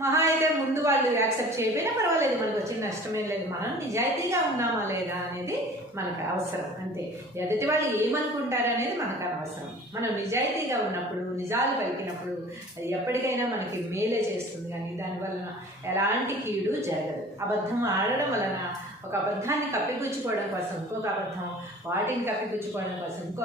మహా అయితే ముందు వాళ్ళు యాక్సెప్ట్ చేయకపోయినా పర్వాలేదు, మనకు వచ్చిన నష్టమేం లేదు. మనం నిజాయితీగా ఉన్నామా లేదా అనేది మనకు అవసరం అంతే. ఎదుటి వాళ్ళు ఏమనుకుంటారు అనేది మనకు అనవసరం. మనం నిజాయితీగా ఉన్నప్పుడు, నిజాలు పలికినప్పుడు అది ఎప్పటికైనా మనకి మేలే చేస్తుంది, కానీ దానివలన ఎలాంటి కీడు జరగదు. అబద్ధం ఆడడం వలన ఒక అబద్ధాన్ని కప్పిపుచ్చుకోవడం కోసం ఇంకొక అబద్ధం, వాటిని కప్పిపుచ్చుకోవడం కోసం ఇంకో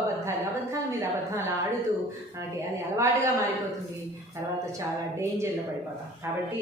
అబద్ధాల మీద అబద్ధాలు ఆడుతూ మనకి అది అలవాటుగా మారిపోతుంది. తర్వాత చాలా డేంజర్లో పడిపోతాం. కాబట్టి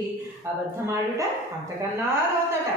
అబద్ధం ఆడుట అంతకన్నా రోతట.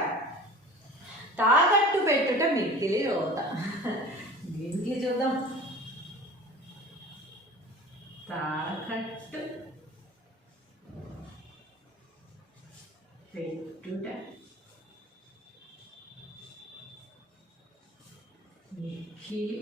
తాకట్టు పెట్టుట మిక్కిలి రోత. దీనికి చూద్దాం. తాకట్టు పెట్టుట మిక్కిలి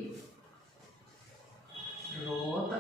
రోత.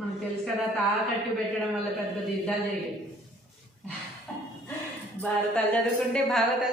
మనకు తెలుసు కదా, తాకట్టు పెట్టడం వల్ల పెద్ద పెద్ద యుద్ధాలు జరిగాయి. భారతాలు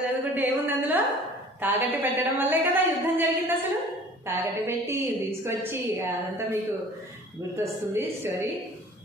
చదువుకుంటే ఏముంది అందులో? తాకట్టు పెట్టడం వల్లే కదా యుద్ధం జరిగింది. అసలు తాకట్టు పెట్టి తీసుకొచ్చి అదంతా మీకు గుర్తొస్తుంది స్టోరీ.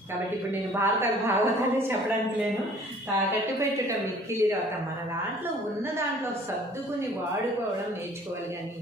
కాబట్టి ఇప్పుడు నేను భాగవతాన్ని చెప్పడానికి లేను. తాకట్టు పెట్టుట మిక్కిలి రోత. మన దాంట్లో ఉన్న దాంట్లో సర్దుకుని వాడుకోవడం నేర్చుకోవాలి. కానీ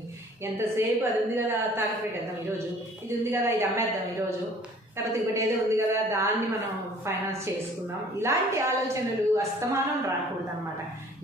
ఎంతసేపు అది ఉంది కదా తాకట్టు పెట్టేద్దాం ఈరోజు, ఇది ఉంది కదా ఇది అమ్మేద్దాం ఈరోజు, లేకపోతే ఇంకోటి ఏదో ఉంది కదా దాన్ని మనం ఫైనాన్స్ చేసుకుందాం, ఇలాంటి ఆలోచనలు అస్తమానం రాకూడదు అనమాట.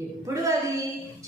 ఎప్పుడు అది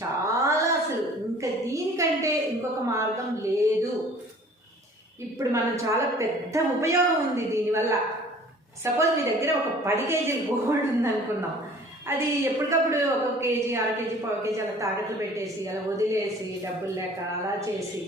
చాలా అసలు ఇంకా దీనికంటే ఇంకొక మార్గం లేదు. ఇప్పుడు మనం చాలా పెద్ద ఉపయోగం ఉంది దీనివల్ల. సపోజ్ మీ దగ్గర ఒక 10 కేజీల గోల్డ్ ఉందనుకున్నాం, అది ఎప్పటికప్పుడు ఒక కేజీ, అర కేజీ, పావు కేజీ అలా తాకట్లు పెట్టేసి అలా వదిలేసి డబ్బులు లేక అలా చేసి,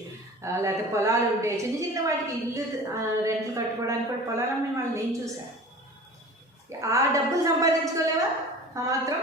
లేకపోతే పొలాలు ఉంటే చిన్న చిన్న వాటికి ఇల్లు రెంట్లు కట్టుకోవడానికి కూడా పొలాలు అమ్మే వాళ్ళు నేను చూశాను. ఆ డబ్బులు సంపాదించుకోలేవా? ఆ మాత్రం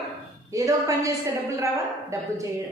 ఏదో ఒక పని చేస్తే డబ్బులు రావా?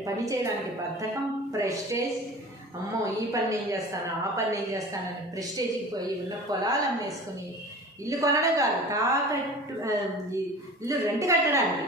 పని చేయడానికి బద్ధకం, ప్రెస్టేజ్. అమ్మో ఈ పని నేను చేస్తాను, ఆ పని నేను చేస్తానని ప్రెస్టేజ్కి పోయి ఉన్న పొలాలు అమ్మేసుకుని ఇల్లు కొనడం కాదు, తాకట్టు ఇల్లు రెంట్ కట్టడానికి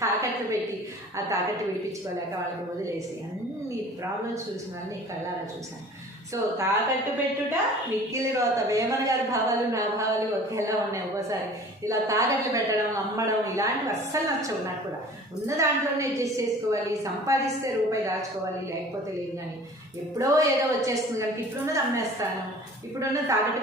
తాకట్లు పెట్టి ఆ తాకట్టు పెట్టించుకోలేక వాళ్ళకి వదిలేసి అన్ని ప్రాబ్లమ్స్ చూసిన వాళ్ళని కళ్ళారా చూశాను. సో తాకట్టు పెట్టుట మిక్కిలి రోత. వేమన గారి భావాలు నా భావాలు ఒకేలా ఉన్నాయి. ఒక్కోసారి ఇలా తాకట్లు పెట్టడం, అమ్మడం ఇలాంటివి అస్సలు నచ్చవు నాకు కూడా. ఉన్న దాంట్లోనే అడ్జస్ట్ చేసుకోవాలి, సంపాదిస్తే రూపాయి దాచుకోవాలి, లేకపోతే లేదు. కానీ ఎప్పుడో ఏదో వచ్చేస్తుంది కనుక ఇప్పుడున్నది అమ్మేస్తాను, ఇప్పుడున్నది తాకట్టు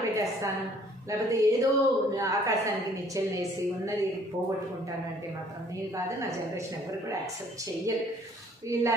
పెట్టేస్తాను, లేకపోతే ఏదో ఆకాశానికి నిచ్చెలు వేసి ఉన్నది పోగొట్టుకుంటాను అంటే మాత్రం నేను కాదు, నా జనరేషన్ ఎవరు కూడా యాక్సెప్ట్ చెయ్యరు. ఇలా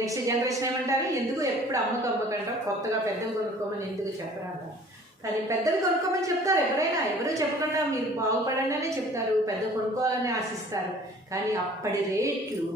నెక్స్ట్ జనరేషన్ ఏమంటారు, ఎందుకు ఎప్పుడు అమ్మకంటారు, కొత్తగా పెద్దలు కొనుక్కోమని ఎందుకు చెప్పరా అంటారు. కానీ పెద్దలు కొనుక్కోమని చెప్తారు ఎవరైనా, ఎవరు చెప్పకుండా మీరు బాగుపడండి చెప్తారు, పెద్ద కొనుక్కోవాలని ఆశిస్తారు. కానీ అప్పటి రేట్లు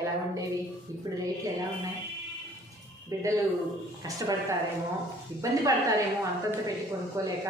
ఎలా ఉండేవి, ఇప్పుడు రేట్లు ఎలా ఉన్నాయి? బిడ్డలు కష్టపడతారేమో, ఇబ్బంది పడతారేమో అంతంత పెట్టి కొనుక్కోలేక.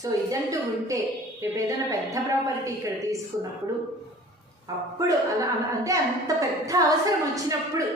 సో ఇదంటూ ఉంటే రేపు ఏదైనా పెద్ద ప్రాపర్టీ ఇక్కడ తీసుకున్నప్పుడు అప్పుడు అలా అంటే అంత పెద్ద అవసరం వచ్చినప్పుడు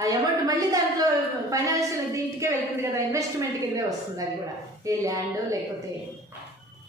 ఆ అమౌంట్ మళ్ళీ దాంట్లో ఫైనాన్షియల్ దీంట్కే వెళ్తుంది కదా, ఇన్వెస్ట్మెంట్ కిందే వస్తుంది. అది కూడా ఏ ల్యాండ్ లేకపోతే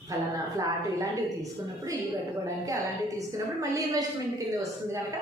ఫలానా ఫ్లాట్ ఇలాంటివి తీసుకున్నప్పుడు, ఇల్లు కట్టుకోవడానికి అలాంటివి తీసుకున్నప్పుడు మళ్ళీ ఇన్వెస్ట్మెంట్ కింద వస్తుంది కనుక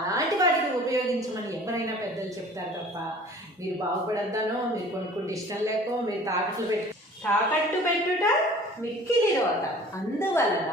అలాంటి వాటిని ఉపయోగించమని ఎవరైనా పెద్దలు చెప్తారు తప్ప మీరు బాగుపడద్దానో, మీరు కొనుక్కుంటే ఇష్టం లేకో, మీరు తాకట్టు పెట్టుట మిక్కిలి రోత. అందువలన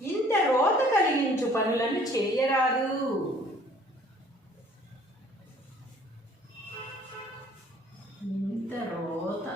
ఇంత రోత కలిగించు పనులను చేయరాదు. ఇంత రోత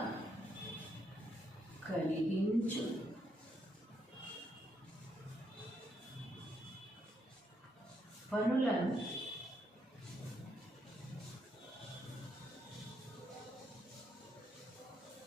కలిగించు పనులను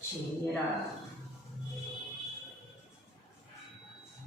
చేయరాదు.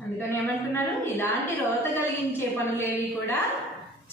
అందుకని ఏమంటున్నారు, ఇలాంటి రోత కలిగించే పనులేవి కూడా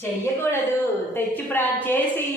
చెయ్యకూడదు. చేసి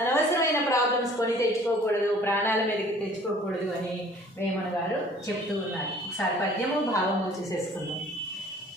అనవసరమైన ప్రాబ్లమ్స్ కొని తెచ్చుకోకూడదు, ప్రాణాల మీదకి తెచ్చుకోకూడదు అని వేమన గారు చెప్తూ ఉన్నారు. ఒకసారి పద్యము భావము చూసేసుకుందాం.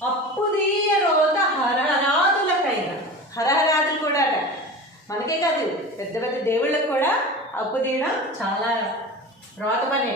అప్పుదీయ రోత హరహరాదులకైనా, హరహరాదులు కూడా మనకే కాదు పెద్ద పెద్ద దేవుళ్ళకు కూడా అప్పు తీయడం చాలా రోత పనే.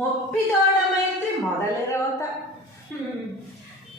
మొప్పితోడమైతే మొదలు రోత,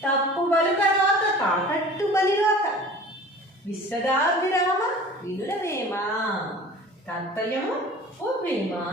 తప్పు బలుక రోత, తాకట్టు బలి రోత, విశ్వదాభిరామ వినుడవేమా, తాత్పర్యము ఓవేమా,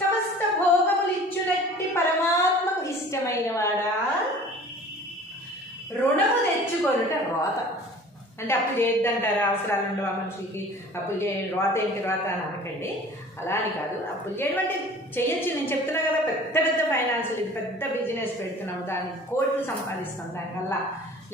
సమస్త భోగములిచ్చునట్టి పరమాత్మకు ఇష్టమైన వాడా, రుణము తెచ్చుకొనుట రోత. అంటే అప్పులు చేయొద్దంటారా, అవసరాలు ఉండవు ఆ మనిషికి, అప్పులు చేయండి, రోత ఏంటి రోత అని అనకండి. అలా అని కాదు, అప్పులు చేయడం అంటే చెయ్యొచ్చు. నేను చెప్తున్నా కదా, పెద్ద పెద్ద ఫైనాన్షియల్ ఇది పెద్ద బిజినెస్ పెడుతున్నాము, దాన్ని కోట్లు సంపాదిస్తాం దానివల్ల.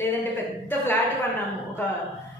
లేదంటే పెద్ద ఫ్లాట్ కొన్నాము, 1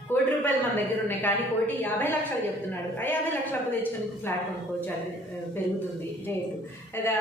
కోటి రూపాయలు మన దగ్గర ఉన్నాయి, కానీ 1,50,00,000 చెప్తున్నాడు. ఆ 50,00,000 అప్పు తెచ్చుకొని ఫ్లాట్ కొనుక్కోవచ్చు, అది పెరుగుతుంది రేటు. లేదా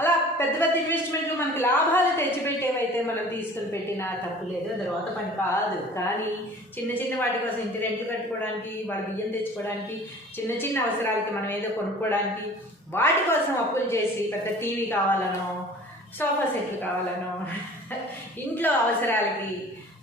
అలా పెద్ద పెద్ద ఇన్వెస్ట్మెంట్లు మనకి లాభాలు తెచ్చిపెట్టేవైతే మనం తీసుకుని పెట్టినా తప్పు లేదు, అది రోత పని కాదు. కానీ చిన్న చిన్న వాటి కోసం, ఇంటి రెంట్లు కట్టుకోవడానికి, వాళ్ళ బియ్యం తెచ్చుకోవడానికి, చిన్న చిన్న అవసరాలకి మనం ఏదో కొనుక్కోవడానికి, వాటి కోసం అప్పులు చేసి పెద్ద టీవీ కావాలనో, సోఫా సెట్లు కావాలనో, ఇంట్లో అవసరాలకి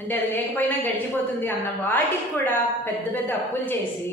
అంటే అది లేకపోయినా గడిచిపోతుంది అన్న వాటికి కూడా పెద్ద పెద్ద అప్పులు చేసి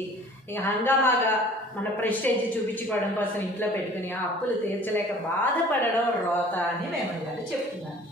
హంగామాగా మన ప్రెస్టేజ్ చూపించుకోవడం కోసం ఇంట్లో పెట్టుకుని ఆ అప్పులు తీర్చలేక బాధపడడం రోత అని వేమన గారు చెప్తున్నారు.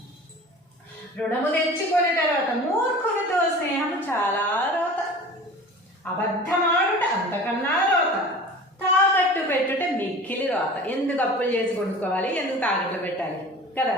రుణము తెచ్చుకొనుట రోత, మూర్ఖునితో స్నేహము చాలా రోత, అబద్ధమాడుట అంతకన్నా రోత, తాకట్టు పెట్టుట మిక్కిలి రోత. ఎందుకు అప్పులు చేసి కొనుక్కోవాలి, ఎందుకు తాకట్లు పెట్టాలి కదా?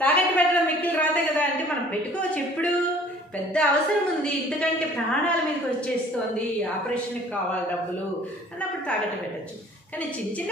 తాకట్టు పెట్టడం మిక్కిలి రోతే కదా. అంటే మనం పెట్టుకోవచ్చు, ఎప్పుడు పెద్ద అవసరం ఉంది, ఎందుకంటే ప్రాణాల మీదకి వచ్చేస్తోంది, ఆపరేషన్కి కావాలి డబ్బులు అన్నప్పుడు తాకట్టు పెట్టచ్చు. కానీ చిన్న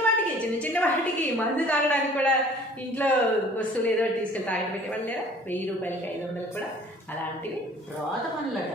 వాటికి మందు తాగడానికి కూడా ఇంట్లో వస్తువులు ఏదో తీసుకెళ్ళి తాగట్టు పెట్టేవాళ్ళు లేదా? 1000 రూపాయలకి 500 కూడా అలాంటివి రోత పనులట.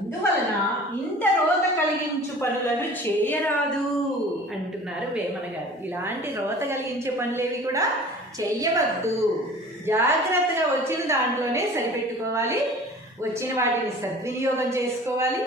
అందువలన ఇంత రోత కలిగించు పనులను చేయరాదు అంటున్నారు వేమన గారు. ఇలాంటి రోత కలిగించే పనులేవి కూడా చెయ్యవద్దు. జాగ్రత్తగా వచ్చిన దాంట్లోనే సరిపెట్టుకోవాలి, వచ్చిన వాటిని సద్వినియోగం చేసుకోవాలి,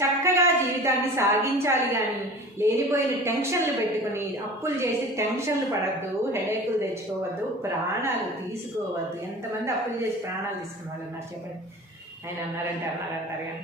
చక్కగా జీవితాన్ని సాగించాలి. కానీ లేనిపోయిన టెన్షన్లు పెట్టుకుని అప్పులు చేసి టెన్షన్లు పడద్దు, హెడేకులు తెచ్చుకోవద్దు, ప్రాణాలు తీసుకోవద్దు. ఎంతమంది అప్పులు చేసి ప్రాణాలు తీసుకున్న వాళ్ళు నాకు చెప్పండి. ఆయన అన్నారంటారు కానీ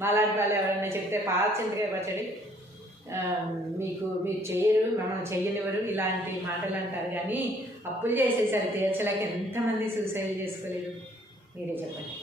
మాలాంటి వాళ్ళు ఎవరైనా చెప్తే పాత చింతకాయ పచ్చడి మీరు చేయరు, మమ్మల్ని చెయ్యనివ్వరు, ఇలాంటి మాటలు అంటారు. కానీ అప్పులు చేసేసరి తీర్చలేక ఎంతమంది సూసైడ్ చేసుకోలేదు మీరే చెప్పండి.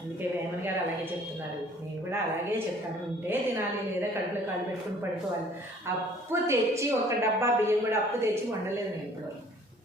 అందుకే వేమన గారు అలాగే చెప్తున్నారు, నేను కూడా అలాగే చెప్తాను. ఉంటే తినాలి, లేదా కడుపులో కాలు పెట్టుకుని పడుకోవాలి. అప్పు తెచ్చి ఒక డబ్బా బియ్యం కూడా అప్పు తెచ్చి వండలేదు నేను ఇప్పుడు.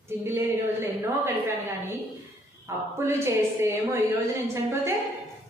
తిండి లేని రోజులు ఎన్నో గడిపాను. కానీ అప్పులు చేస్తే ఏమో ఈరోజు నేను చనిపోతే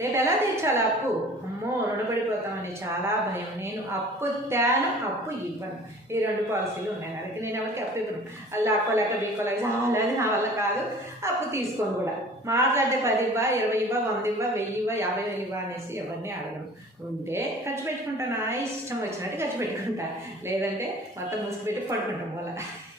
రేపు ఎలా తీర్చాలి అప్పు, అమ్మో రుణపడిపోతామని చాలా భయం. నేను అప్పు తేను, అప్పు ఇవ్వను. ఈ 2 పాలసీలు ఉన్నాయి నాకు. నేను ఎవరికి అప్పు ఇవ్వను. అలా అక్కోలేక బీక్కోలేక చాలాది నా వల్ల కాదు. అప్పు తీసుకోను కూడా. మాట్లాడితే 10 ఇవ్వ, 20 ఇవ్వ, 100 ఇవ్వ, 1000 ఇవ్వ, 50,000 ఇవ్వ అనేసి ఎవరిని అడగను. ఉంటే ఖర్చు పెట్టుకుంటాను, నా ఇష్టం వచ్చినట్టు ఖర్చు పెట్టుకుంటా. లేదంటే మొత్తం మూసిపెట్టి పడుకుంటాం. వల్ల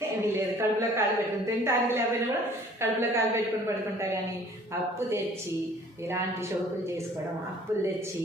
ఏమీ లేదు. కడుపులో కాలు పెట్టుకుని తింటానికి లేకపోయినా కూడా కడుపులో కాలు పెట్టుకుని పడుకుంటా. కానీ అప్పు తెచ్చి ఇలాంటి షోకులు చేసుకోవడం, అప్పులు తెచ్చి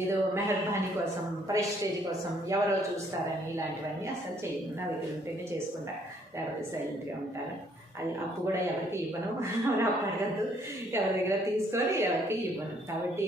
ఏదో మెహర్బానీ కోసం, ప్రెస్టేజ్ కోసం, ఎవరో చూస్తారని ఇలాంటివన్నీ అసలు చేయను. నా దగ్గర ఉంటేనే చేసుకుంటా, లేకపోతే సైలెంట్గా ఉంటాను. అది అప్పు కూడా ఎవరికి ఇవ్వను, అప్పు అడగద్దు, ఎవరి దగ్గర తీసుకొని ఎవరికి ఇవ్వను. కాబట్టి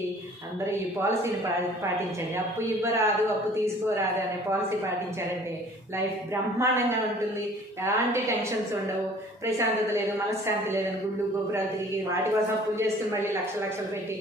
అందరూ ఈ పాలసీని పాటించండి. అప్పు ఇవ్వరాదు, అప్పు తీసుకోరాదు అనే పాలసీ పాటించారంటే లైఫ్ బ్రహ్మాండంగా ఉంటుంది. ఎలాంటి టెన్షన్స్ ఉండవు, ప్రశాంతత లేదు, మనశ్శాంతి లేదని గుళ్ళు గోపురాలు తిరిగి వాటి కోసం అప్పులు చేస్తూ మళ్ళీ లక్షలు పెట్టి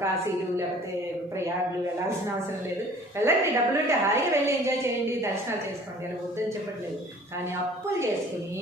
కాశీలు లేకపోతే ప్రయాగ్లు వెళ్ళాల్సిన అవసరం లేదు. వెళ్ళండి, డబ్బులు ఉంటే హాయిగా వెళ్ళి ఎంజాయ్ చేయండి, దర్శనాలు చేసుకోండి, అలా వద్దని చెప్పట్లేదు. కానీ అప్పులు చేసుకుని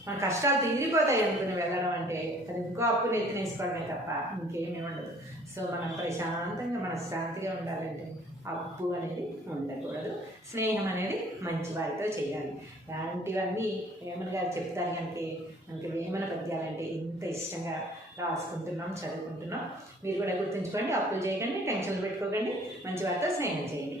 మన కష్టాలు తీరిపోతాయి అనుకుని వెళ్ళడం అంటే అది ఇంకో అప్పులు ఎత్తినేసుకోవడమే తప్ప ఇంకేమీ ఉండదు. సో మనం ప్రశాంతంగా మనశ్శాంతిగా ఉండాలంటే అప్పు అనేది ఉండకూడదు. స్నేహం అనేది మంచి వారితో చేయాలి. ఇలాంటివన్నీ వేమన గారు చెప్తారు. అంటే మనకి వేమన పద్యాలంటే ఎంత ఇష్టంగా రాసుకుంటున్నాం, చదువుకుంటున్నాం. మీరు కూడా గుర్తుంచుకోండి, అప్పులు చేయకండి, టెన్షన్లు పెట్టుకోకండి, మంచి వారితో స్నేహం చేయండి.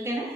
ఓకేనా?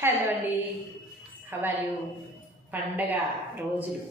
హలో అండి, హౌ ఆర్ యూ? పండగ రోజులు,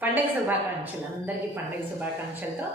పండగ శుభాకాంక్షలు, అందరికీ పండగ శుభాకాంక్షలతో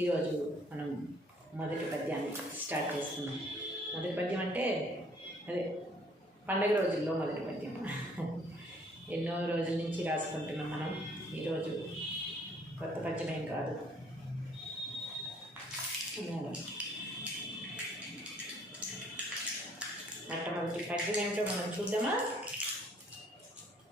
ఈరోజు మనం మొదటి పద్యాన్ని స్టార్ట్ చేసుకున్నాం. మొదటి పద్యం అంటే అదే పండగ రోజుల్లో మొదటి పద్యం. ఎన్నో రోజుల నుంచి రాసుకుంటున్నాం మనం. ఈరోజు కొత్త పద్యం ఏం కాదు. మొట్టమొదటి పద్యం ఏమిటో మనం చూద్దామా?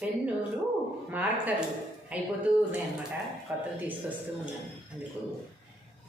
పెన్నులు, మార్కర్లు అయిపోతూ ఉన్నాయన్నమాట. కొత్తలు తీసుకొస్తూ ఉన్నాను, అందుకు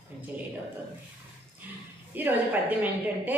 కొంచెం లేట్ అవుతుంది. ఈరోజు పద్యం ఏంటంటే,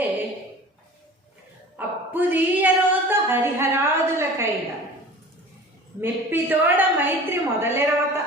అప్పుదీయరోత హరిహరాదులకైన మెప్పితోడ మైత్రి మొదలెరోత,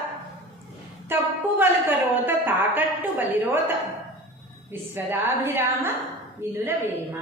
తప్పు వలుక రోత తాకట్టు బలిరోత, విశ్వదాభిరామ వినురవేమ.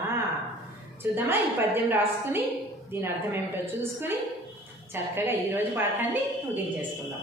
చూద్దామా? ఈ పద్యం రాసుకుని దీని అర్థం ఏమిటో చూసుకుని చక్కగా ఈరోజు పాఠాన్ని ముగించేసుకుందాం.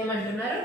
ఏమంటున్నారు?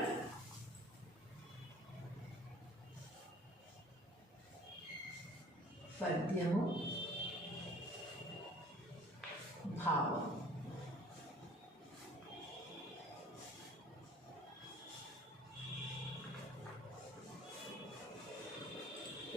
పద్యము భావం.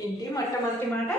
ఏంటి మొట్టమొదటి మాట?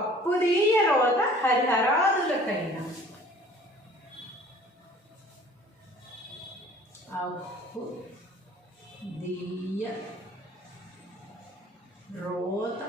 అప్పుదీయ రోత హరిహరాదులకైన. అప్పు దీయ రోత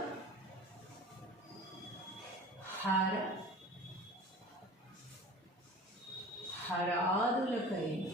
హరాదులకైన.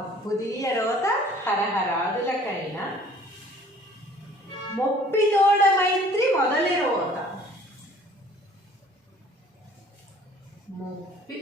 అప్పుదీయ రోత హరహరాదులకైనా మొప్పితోడ మైత్రి మొదలి రోత. మొప్పి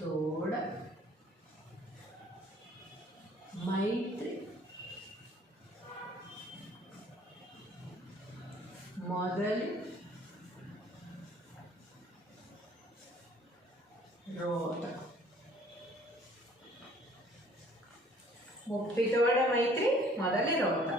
తోడ మైత్రి మొదలి రోత. మొప్పితోడ మైత్రి మొదలి రోత.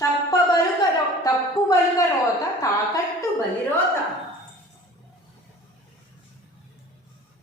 తప్పు బలుక రోత తాకట్టు బలిరోత.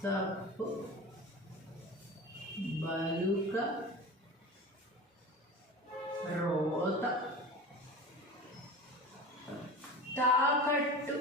తప్పు బలుక రోత తాకట్టు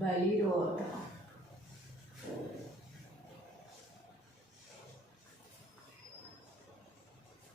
బలిరోత.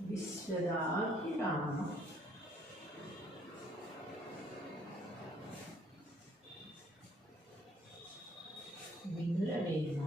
విశ్వదాభిరామ వినురవేమ.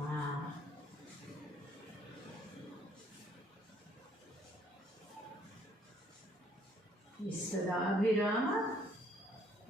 విశ్వదాభిరామ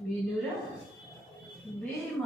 వినుర వేమ.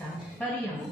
తాత్పర్యము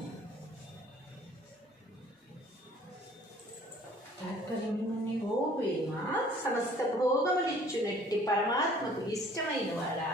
ఓ వేమ, సమస్త భోగములిచ్చునట్టి పరమాత్మకు ఇష్టమైన వాడా.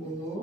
ఓ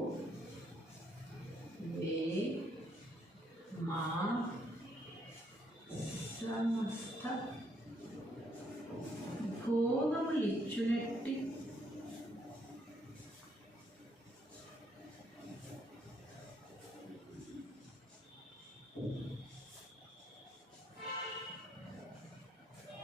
వేమ, సమస్త భోగములిచ్చునట్టి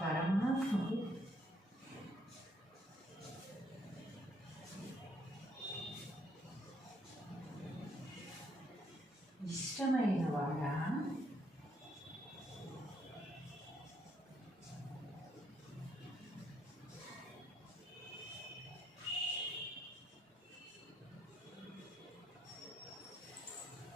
పరమాత్మకు ఇష్టమైన వాడా.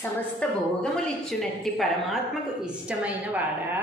సమస్త భోగములిచ్చునట్టి పరమాత్మకు ఇష్టమైన వాడా.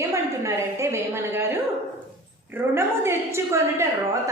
ఏమంటున్నారంటే వేమన గారు, రుణము తెచ్చుకొనుట రోత,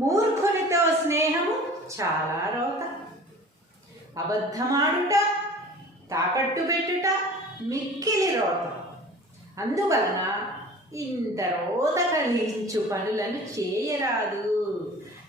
మూర్ఖునితో స్నేహము చాలా రోత, అబద్ధమాడుట తాకట్టు పెట్టుట మిక్కిలి రోత. అందువలన ఇంత రోత కలిగించు పనులను చేయరాదు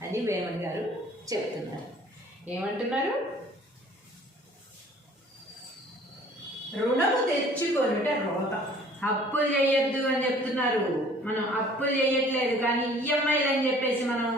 అని వేమన గారు చెప్తున్నారు. ఏమంటున్నారు? రుణము తెచ్చుకొనుట రోత. అప్పులు చేయొద్దు అని చెప్తున్నారు. మనం అప్పులు చేయట్లేదు, కానీ ఈఎంఐలు అని చెప్పేసి మనం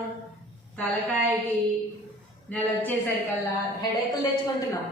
తలకాయకి నెల వచ్చేసరికల్లా హెడేకులు తెచ్చుకుంటున్నాం.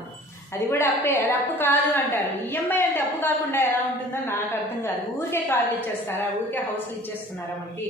అది కూడా అప్పే, అది అప్పు కాదు అంటారు. ఈఎంఐ అంటే అప్పు కాకుండా ఎలా ఉంటుందో నాకు అర్థం కాదు. ఊరికే కార్లు ఇచ్చేస్తారా, ఊరికే హౌస్లు ఇచ్చేస్తున్నారా? మనకి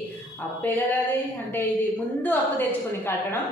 అప్పే కదా అది. అంటే ఇది ముందు అప్పు తెచ్చుకొని కట్టడం,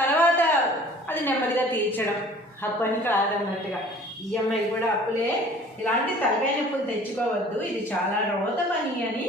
తర్వాత అది నెమ్మదిగా తీర్చడం, అప్పు అని కాదన్నట్టుగా. ఈఎంఐ కూడా అప్పులే. ఇలాంటి తలకాయ నొప్పులు తెచ్చుకోవద్దు, ఇది చాలా రోత పని అని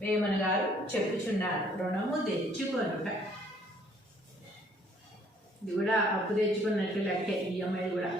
వేమన గారు చెప్పుచున్నారు. రుణము తెచ్చుకొనుట, ఇది కూడా అప్పు తెచ్చుకున్నట్టు లెక్కే. ఈఎంఐ కూడా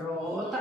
రోత.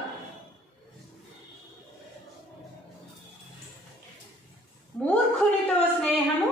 మూర్ఖునితో స్నేహము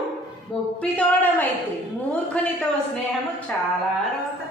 మొప్పితోడ మైత్రి. మూర్ఖునితో స్నేహము చాలా రోత.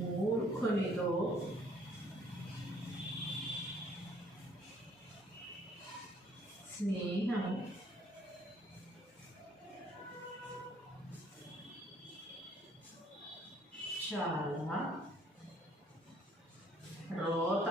మూర్ఖునితో స్నేహము చాలా రోత.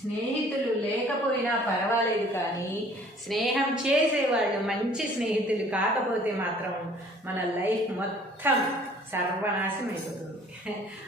స్నేహితులు లేకపోయినా పర్వాలేదు, కానీ స్నేహం చేసేవాళ్ళు మంచి స్నేహితులు కాకపోతే మాత్రం మన లైఫ్ మొత్తం సర్వనాశనం అయిపోతుంది.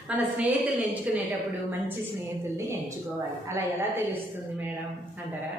మన స్నేహితుల్ని ఎంచుకునేటప్పుడు మంచి స్నేహితుల్ని ఎంచుకోవాలి. అలా ఎలా తెలుస్తుంది మేడం అంటారా?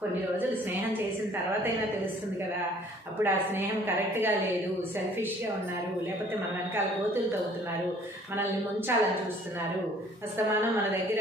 కొన్ని రోజులు స్నేహం చేసిన తర్వాత అయినా తెలుస్తుంది కదా. అప్పుడు ఆ స్నేహం కరెక్ట్గా లేదు, సెల్ఫిష్గా ఉన్నారు, లేకపోతే మన వెనకాల గోతులు తవ్వుతున్నారు, మనల్ని ముంచాలని చూస్తున్నారు, అస్తమానం మన దగ్గర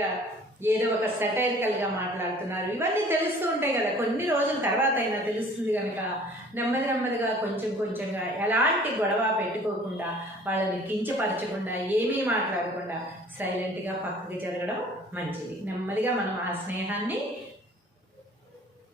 ఏదో ఒక సెటైరికల్గా మాట్లాడుతున్నారు, ఇవన్నీ తెలుస్తూ ఉంటాయి కదా. కొన్ని రోజుల తర్వాత అయినా తెలుస్తుంది కనుక నెమ్మది నెమ్మదిగా కొంచెం కొంచెంగా ఎలాంటి గొడవ పెట్టుకోకుండా, వాళ్ళని కించపరచకుండా, ఏమీ మాట్లాడకుండా సైలెంట్గా పక్కకి జరగడం మంచిది. నెమ్మదిగా మనం ఆ స్నేహాన్ని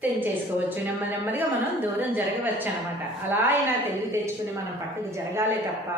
తెంచేసుకోవచ్చు, నెమ్మది నెమ్మదిగా మనం దూరం జరగవచ్చు అనమాట. అలా అయినా తెలివి తెచ్చుకుని మనం పక్కకి జరగాలే తప్ప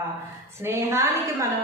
స్నేహానికి మనం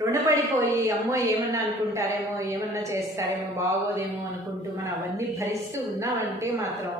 రుణపడిపోయి అమ్మో ఏమన్నా అనుకుంటారేమో, ఏమన్నా చేస్తారేమో, బాగోదేమో అనుకుంటూ మనం అవన్నీ భరిస్తూ ఉన్నామంటే మాత్రం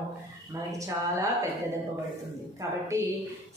మనకి చాలా పెద్ద దెబ్బ పడుతుంది. కాబట్టి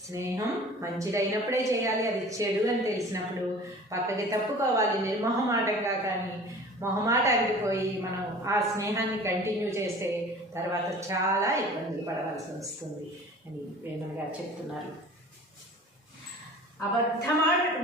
స్నేహం మంచిదైనప్పుడే చేయాలి, అది చెడు అని తెలిసినప్పుడు పక్కకి తప్పుకోవాలి నిర్మోహమాటంగా. కానీ మొహమాటానికి పోయి మనం ఆ స్నేహాన్ని కంటిన్యూ చేస్తే తర్వాత చాలా ఇబ్బందులు పడవలసి వస్తుంది అని వేమన గారు చెప్తున్నారు.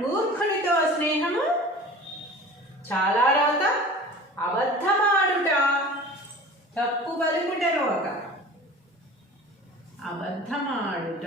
మూర్ఖునితో స్నేహము చాలా రోత, అబద్ధమాడుట తప్పు పలుకుట రోత. అబద్ధమాడుట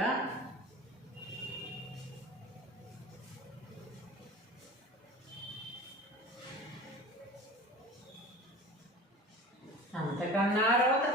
అంతకన్నా రోత.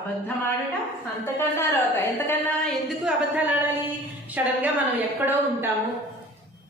అబద్ధం ఆడట అంతకన్నా రోత. ఎంతకన్నా ఎందుకు అబద్ధాలు ఆడాలి? సడన్గా మనం ఎక్కడో ఉంటాము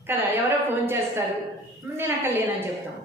కదా, ఎవరో ఫోన్ చేస్తారు, నేను అక్కడ లేనని చెప్తాం,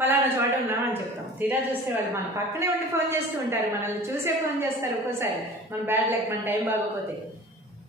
పలానా చోట ఉన్నామని చెప్తాం. తీరా చూస్తే వాళ్ళు మన పక్కనే ఉండి ఫోన్ చేస్తూ ఉంటారు, మనల్ని చూసే ఫోన్ చేస్తారు. ఒక్కోసారి మన బ్యాడ్ లక్, మన టైం బాగోకపోతే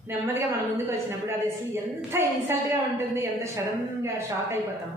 నెమ్మదిగా మన ముందుకు వచ్చినప్పుడు అది అసలు ఎంత ఇన్సల్ట్గా ఉంటుంది, ఎంత సడన్గా షాక్ అయిపోతాం.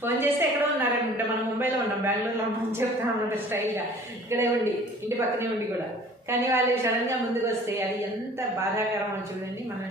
ఫోన్ చేస్తే ఎక్కడో ఉన్నారనుకుంటా, మనం ముంబైలో ఉన్నాం, బెంగళూరులో ఉన్నాం చెప్తాం అన్నమాట స్టైల్గా, ఇక్కడే ఉండి ఇంటి పక్కనే ఉండి కూడా. కానీ వాళ్ళు సడన్గా ముందుకు వస్తే అది ఎంత బాధాకరమో చూడండి. మనం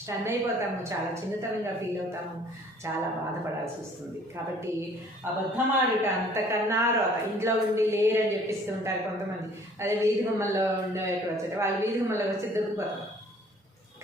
స్టన్ అయిపోతాము, చాలా చిన్నతనంగా ఫీల్ అవుతాము, చాలా బాధపడాల్సి వస్తుంది. కాబట్టి అబద్ధమాడుట అంతకన్నా రోత. ఇంట్లో ఉండి లేరని చెప్పిస్తూ ఉంటారు కొంతమంది, అదే వీధి గుమ్మల్లో ఉండేవాళ్ళు వచ్చారు, వాళ్ళు వీధి గుమ్మల్లో వచ్చి దొరికిపోతారు.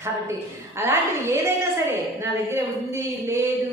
కాబట్టి అలాంటివి ఏదైనా సరే నా దగ్గర ఉంది లేదు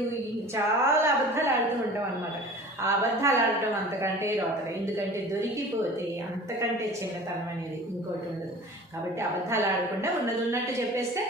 చాలా అబద్ధాలు ఆడుతూ ఉంటాం అనమాట. ఆ అబద్ధాలు ఆడటం అంతకంటే రోతలే. ఎందుకంటే దొరికిపోతే అంతకంటే చిన్నతనం అనేది ఇంకోటి ఉండదు. కాబట్టి అబద్ధాలు ఆడకుండా ఉన్నది ఉన్నట్టు చెప్పేస్తే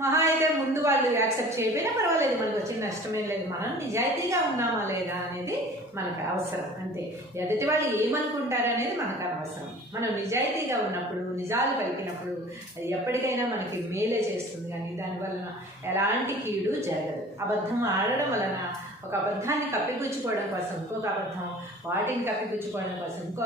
మహా అయితే ముందు వాళ్ళు యాక్సెప్ట్ చేయకపోయినా పర్వాలేదు, మనకు వచ్చిన నష్టమేం లేదు. మనం నిజాయితీగా ఉన్నామా లేదా అనేది మనకు అవసరం అంతే. ఎదుటి వాళ్ళు ఏమనుకుంటారు అనేది మనకు అనవసరం. మనం నిజాయితీగా ఉన్నప్పుడు, నిజాలు పలికినప్పుడు అది ఎప్పటికైనా మనకి మేలే చేస్తుంది, కానీ దానివలన ఎలాంటి కీడు జరగదు. అబద్ధం ఆడడం వలన ఒక అబద్ధాన్ని కప్పిపుచ్చుకోవడం కోసం ఇంకొక అబద్ధం, వాటిని కప్పిపుచ్చుకోవడం కోసం ఇంకో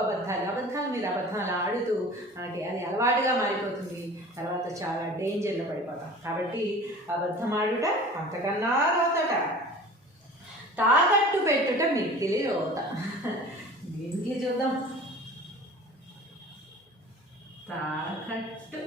అబద్ధాల మీద అబద్ధాలు ఆడుతూ మనకి అది అలవాటుగా మారిపోతుంది. తర్వాత చాలా డేంజర్లో పడిపోతాం. కాబట్టి అబద్ధం ఆడుట అంతకన్నా రోతట, తాకట్టు పెట్టుట మిక్కిలి రోత. దీనికి చూద్దాం. తాకట్టు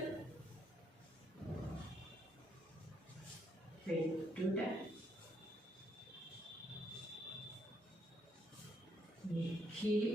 పెట్టుట మిక్కిలి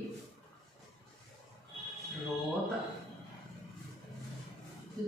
రోత.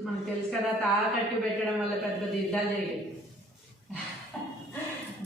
మనకు తెలుసు కదా, తాకట్టు పెట్టడం వల్ల పెద్ద పెద్ద యుద్ధాలు జరిగాయి.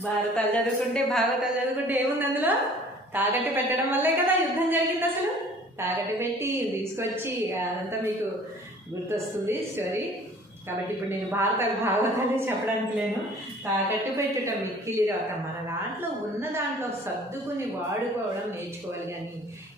భారతాలు చదువుకుంటే, భాగవతాలు చదువుకుంటే ఏముంది అందులో? తాకట్టు పెట్టడం వల్లే కదా యుద్ధం జరిగింది. అసలు తాకట్టు పెట్టి తీసుకొచ్చి అదంతా మీకు గుర్తొస్తుంది స్టోరీ. కాబట్టి ఇప్పుడు నేను భాగవతాలే చెప్పడానికి లేను. తాకట్టు పెట్టుట మిక్కిలి రోత. మన దాంట్లో ఉన్న దాంట్లో సర్దుకుని వాడుకోవడం నేర్చుకోవాలి. కానీ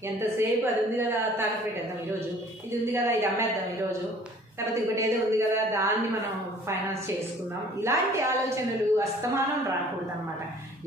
ఎంతసేపు అది ఉంది కదా తాకట్టు పెట్టేద్దాం ఈరోజు, ఇది ఉంది కదా ఇది అమ్మేద్దాం ఈరోజు, లేకపోతే ఇంకోటి ఏదో ఉంది కదా దాన్ని మనం ఫైనాన్స్ చేసుకుందాం, ఇలాంటి ఆలోచనలు అస్తమానం రాకూడదు అనమాట.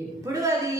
ఎప్పుడు అది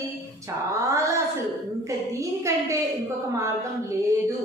చాలా అసలు ఇంకా దీనికంటే ఇంకొక మార్గం లేదు.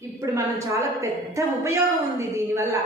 ఇప్పుడు మనం చాలా పెద్ద ఉపయోగం ఉంది దీనివల్ల.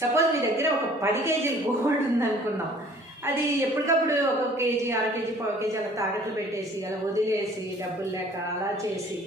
సపోజ్ మీ దగ్గర ఒక 10 కేజీలు గోల్డ్ ఉందనుకున్నాం, అది ఎప్పటికప్పుడు ఒక కేజీ, 1/2 కేజీ, 1/4 కేజీ అలా తాకట్లు పెట్టేసి అలా వదిలేసి డబ్బులు లేక అలా చేసి,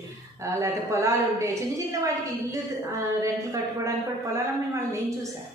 లేకపోతే పొలాలు ఉంటే చిన్న చిన్న వాటికి ఇల్లు రెంట్లు కట్టుకోవడానికి కూడా పొలాలు అమ్మే వాళ్ళు నేను చూశాను.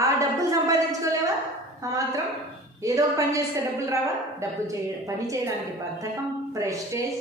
ఆ డబ్బులు సంపాదించుకోలేవా? ఆ మాత్రం ఏదో ఒక పని చేస్తే డబ్బులు రావా? పని చేయడానికి బద్ధకం, ప్రెస్టేజ్.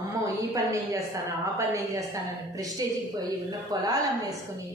అమ్మో ఈ పని నేను చేస్తాను, ఆ పని నేను చేస్తానని ప్రెస్టేజ్కి పోయి ఉన్న పొలాలు అమ్మేసుకుని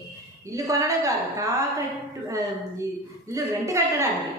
ఇల్లు కొనడం కాదు, ఇల్లు రెంట్ కట్టడానికి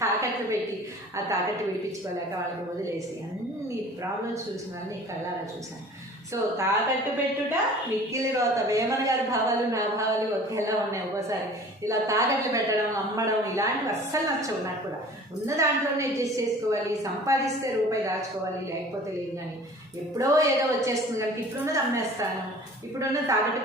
తాకట్టు పెట్టి ఆ తాకట్టు పెట్టించుకోలేక వాళ్ళకి వదిలేసి అన్ని ప్రాబ్లమ్స్ చూసిన వాళ్ళని కళ్ళారా చూశాను. సో తాకట్టు పెట్టుట మిక్కిలి రోత. వేమన గారి భావాలు నా భావాలు ఒకేలా ఉన్నాయి. ఒక్కోసారి ఇలా తాకట్లు పెట్టడం, అమ్మడం ఇలాంటివి అస్సలు నచ్చవు నాకు కూడా. ఉన్న దాంట్లోనే అడ్జస్ట్ చేసుకోవాలి, సంపాదిస్తే రూపాయి దాచుకోవాలి, లేకపోతే లేదు. కానీ ఎప్పుడో ఏదో వచ్చేస్తుంది కనుక ఇప్పుడున్నది అమ్మేస్తాను, ఇప్పుడున్న తాకట్టు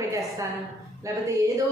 పెట్టేస్తాను, లేకపోతే ఏదో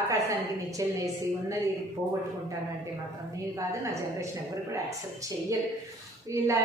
ఆకాశానికి నిచ్చెలు వేసి ఉన్నది పోగొట్టుకుంటాను అంటే మాత్రం నేను కాదు, నా జనరేషన్ ఎవరు కూడా యాక్సెప్ట్ చెయ్యరు. ఇలా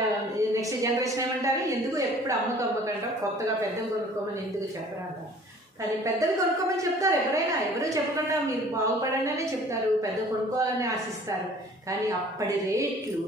నెక్స్ట్ జనరేషన్ ఏమంటారు, ఎందుకు ఎప్పుడు అమ్మకంటారు, కొత్తగా పెద్దలు కొనుక్కోమని ఎందుకు చెప్పరా అంటారు. కానీ పెద్దలు కొనుక్కోమని చెప్తారు ఎవరైనా, ఎవరో చెప్పకుండా మీరు బాగుపడండి చెప్తారు, పెద్ద కొనుక్కోవాలని ఆశిస్తారు. కానీ అప్పటి రేట్లు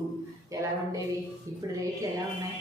ఎలా ఉండేవి, ఇప్పుడు రేట్లు ఎలా ఉన్నాయి?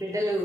బిడ్డలు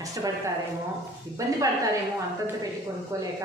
కష్టపడతారేమో, ఇబ్బంది పడతారేమో అంతంత పెట్టి కొనుక్కోలేక.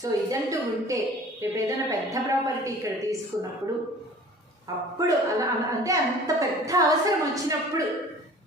సో ఇదంటూ ఉంటే రేపు ఏదైనా పెద్ద ప్రాపర్టీ ఇక్కడ తీసుకున్నప్పుడు అప్పుడు అలా అంటే అంత పెద్ద అవసరం వచ్చినప్పుడు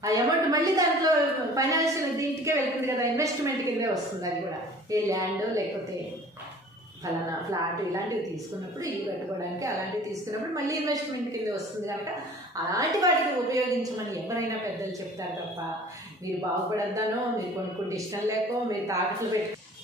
ఆ అమౌంట్ మళ్ళీ దాంట్లో ఫైనాన్షియల్ దీంట్కే వెళ్తుంది కదా, ఇన్వెస్ట్మెంట్ కిందే వస్తుంది. అది కూడా ఏ ల్యాండ్ లేకపోతే ఫలానా ఫ్లాట్ ఇలాంటివి తీసుకున్నప్పుడు, ఇల్లు కట్టుకోవడానికి అలాంటివి తీసుకున్నప్పుడు మళ్ళీ ఇన్వెస్ట్మెంట్ కింద వస్తుంది కనుక అలాంటి వాటిని ఉపయోగించమని ఎవరైనా పెద్దలు చెప్తారు తప్ప మీరు బాగుపడద్దానో, మీరు కొనుక్కుంటే ఇష్టం లేకో, మీరు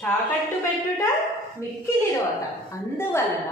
తాకట్టు పెట్టుట మిక్కిలి రోత. అందువలన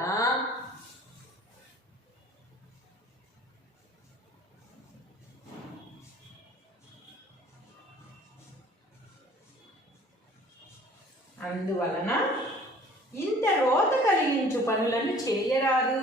ఇంత రోత కలిగించు పనులను చేయరాదు.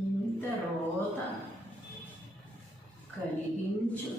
ఇంత రోత కలిగించు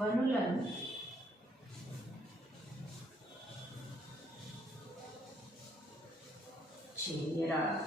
పనులను చేయరాదు.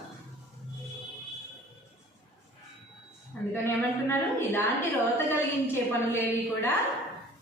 అందుకని ఏమంటున్నారు, ఇలాంటి రోత కలిగించే పనులేవి కూడా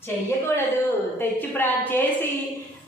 చెయ్యకూడదు. చేసి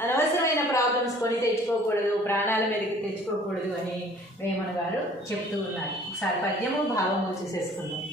అనవసరమైన ప్రాబ్లమ్స్ కొని తెచ్చుకోకూడదు, ప్రాణాల మీదకి తెచ్చుకోకూడదు అని వేమన గారు చెప్తూ ఉన్నారు. ఒకసారి పద్యము భావము చూసేసుకుందాం.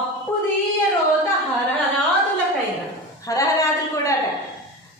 అప్పుదీయ రోత హరహరాదులకైనా, హరహరాదులు కూడా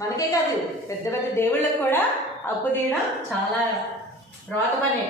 మనకే కాదు పెద్ద పెద్ద దేవుళ్ళకు కూడా అప్పు తీయడం చాలా రోత పనే.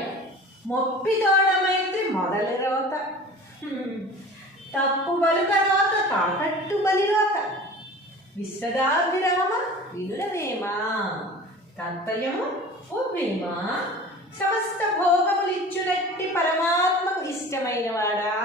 మొప్పిదోడమైతే మొదలు రోత, తప్పు బలుక రోత, తాకట్టు బలి రోత, విశ్వదాభిరామ వినురవేమా, తాత్పర్యము ఓవేమా, సమస్త భోగములిచ్చునట్టి పరమాత్మకు ఇష్టమైన వాడా,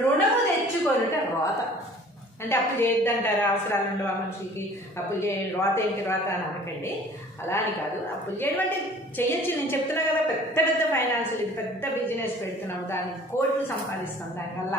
రుణము తెచ్చుకొనుట రోత. అంటే అప్పులు చేయొద్దంటారా, అవసరాలు ఉండవు ఆ మనిషికి, అప్పులు చేయండి, రోత ఏంటి రోత అని అనకండి. అలా అని కాదు, అప్పులు చేయడం అంటే చెయ్యొచ్చు. నేను చెప్తున్నా కదా, పెద్ద పెద్ద ఫైనాన్షియల్ ఇది పెద్ద బిజినెస్ పెడుతున్నాము, దాన్ని కోట్లు సంపాదిస్తాం దానివల్ల.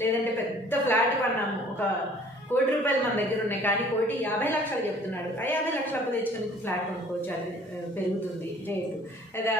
లేదంటే పెద్ద ఫ్లాట్ కొన్నాము, 1 కోటి రూపాయలు మన దగ్గర ఉన్నాయి, కానీ 1,50,00,000 చెప్తున్నాడు. ఆ 50,00,000 అప్పు తెచ్చుకొని ఫ్లాట్ కొనుక్కోవచ్చు, అది పెరుగుతుంది రేటు. లేదా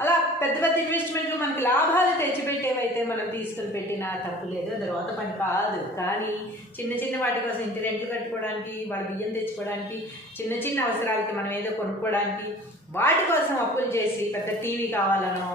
అలా పెద్ద పెద్ద ఇన్వెస్ట్మెంట్లు మనకి లాభాలు తెచ్చిపెట్టేవైతే మనం తీసుకుని పెట్టినా తప్పు లేదు, అది రోత పని కాదు. కానీ చిన్న చిన్న వాటి కోసం, ఇంటి రెంట్లు కట్టుకోవడానికి, వాడి బియ్యం తెచ్చుకోవడానికి, చిన్న చిన్న అవసరాలకి మనం ఏదో కొనుక్కోవడానికి, వాటి కోసం అప్పులు చేసి పెద్ద టీవీ కావాలనో,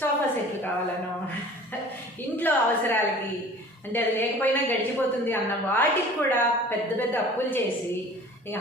సోఫా సెట్లు కావాలనో, ఇంట్లో అవసరాలకి అంటే అది లేకపోయినా గడిచిపోతుంది అన్న వాటికి కూడా పెద్ద పెద్ద అప్పులు చేసి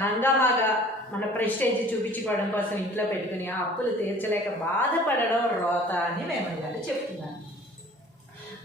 హంగామాగా మన ప్రెస్టేజ్ చూపించుకోవడం కోసం ఇంట్లో పెట్టుకుని ఆ అప్పులు తీర్చలేక బాధపడడం రోత అని వేమన గారు చెప్తున్నాను.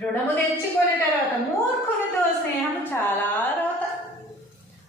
రుణము తెచ్చుకొని తర్వాత మూర్ఖునితో స్నేహం చాలా రోత,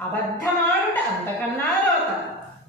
అబద్ధమాడుట అంతకన్నా రోత,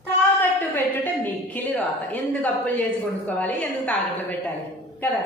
తాకట్టు పెట్టుట మిక్కిలి రోత. ఎందుకు అప్పులు చేసి కొనుక్కోవాలి, ఎందుకు తాకట్లు పెట్టాలి కదా.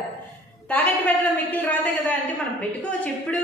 తాకట్టు పెట్టడం మిక్కిలి రోతే కదా. అంటే మనం పెట్టుకోవచ్చు, ఎప్పుడు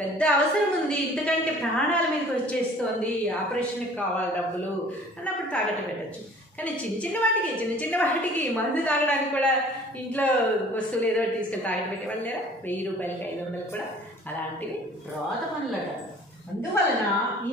పెద్ద అవసరం ఉంది, ఎందుకంటే ప్రాణాల మీదకి వచ్చేస్తోంది, ఆపరేషన్కి కావాలి డబ్బులు అన్నప్పుడు తాకట్టు పెట్టచ్చు. కానీ చిన్న చిన్న వాటికి మందు తాగడానికి కూడా ఇంట్లో వస్తువులు ఏదో తీసుకెళ్ళి తాకట్టు పెట్టేవాళ్ళు లేరా, 1000 రూపాయలకి 500 కూడా. అలాంటివి రోత పనులట. అందువలన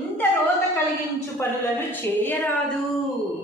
ఇంత రోత కలిగించు పనులను చేయరాదు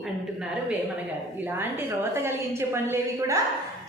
అంటున్నారు వేమన గారు. ఇలాంటి రోత కలిగించే పనులేవి కూడా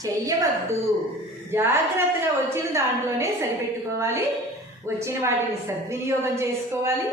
చెయ్యవద్దు. జాగ్రత్తగా వచ్చిన దాంట్లోనే సరిపెట్టుకోవాలి, వచ్చిన వాటిని సద్వినియోగం చేసుకోవాలి,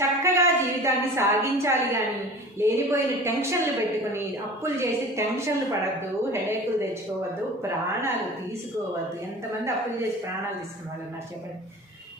చక్కగా జీవితాన్ని సాగించాలి. కానీ లేనిపోయిన టెన్షన్లు పెట్టుకుని అప్పులు చేసి టెన్షన్లు పడద్దు, హెడేకులు తెచ్చుకోవద్దు, ప్రాణాలు తీసుకోవద్దు. ఎంతమంది అప్పులు చేసి ప్రాణాలు తీసుకున్నారు అన్నారు చెప్పండి.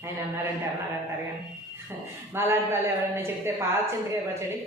ఆయన అన్నారంటారు కానీ మాలాంటి వాళ్ళు ఎవరైనా చెప్తే పాచింతకాయ పచ్చడి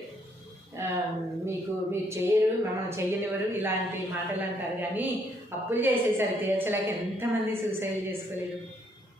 మీరు చేయరు, మమ్మల్ని చెయ్యనివ్వరు ఇలాంటి మాటలు అంటారు. కానీ అప్పులు చేసేసరికి తీర్చలేక ఎంతమంది సూసైడ్ చేసుకోలేదు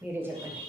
మీరే చెప్పండి.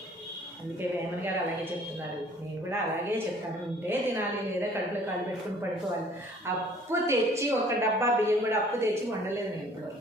అందుకే వేమన్ గారు అలాగే చెప్తున్నారు, నేను కూడా అలాగే చెప్తాను, ఉంటే తినాలి లేదా కడుపులో కాళ్ళు పెట్టుకుని పడుకోవాలి. అప్పు తెచ్చి ఒక డబ్బా బియ్యం కూడా అప్పు తెచ్చి వండలేదు నేను ఇప్పుడు.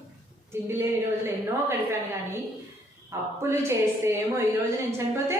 తిండి లేని రోజులు ఎన్నో గడిపాను. కానీ అప్పులు చేస్తే ఏమో ఈరోజు నేను చనిపోతే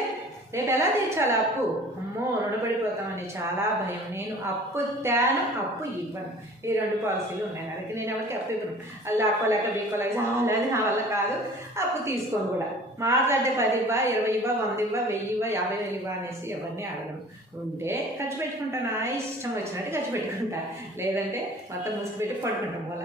రేపు ఎలా తీర్చాలి అప్పు, అమ్మో రుణపడిపోతామని చాలా భయం. నేను అప్పు తేను, అప్పు ఇవ్వను. ఈ 2 పాలసీలు ఉన్నాయి నాకు. నేను ఎవరికి అప్పు ఇవ్వను. అది అప్పోలేక బీకోలేక చాలని నా వల్ల కాదు. అప్పు తీసుకోను కూడా. మాట్లాడితే 10 ఇవ్వ, 20 ఇవ్వ, 100 ఇవ్వ, 1000 ఇవ్వ, 50,000 ఇవ్వ అనేసి ఎవరిని అడగను. ఉంటే ఖర్చు పెట్టుకుంటాను, నా ఇష్టం వచ్చినట్టు ఖర్చు పెట్టుకుంటా. లేదంటే మొత్తం మూసిపెట్టి పడుకుంటాం వల్ల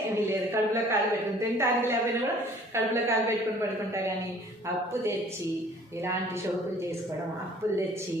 ఏమీ లేదు. కడుపులో కాలు పెట్టుకుని తింటానికి లేకపోయినా కూడా కడుపులో కాలు పెట్టుకుని పడుకుంటా. కానీ అప్పు తెచ్చి ఇలాంటి షోకులు చేసుకోవడం, అప్పులు తెచ్చి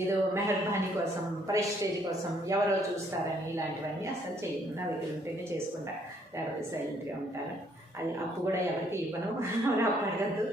ఏదో మెహర్బానీ కోసం, ప్రెస్టేజ్ కోసం, ఎవరో చూస్తారని ఇలాంటివన్నీ అసలు చేయను. నా దగ్గర ఉంటేనే చేసుకుంటా, లేకపోతే సైలెంట్గా ఉంటాను. అది అప్పు కూడా ఎవరికి ఇవ్వను, అప్పు అడగద్దు,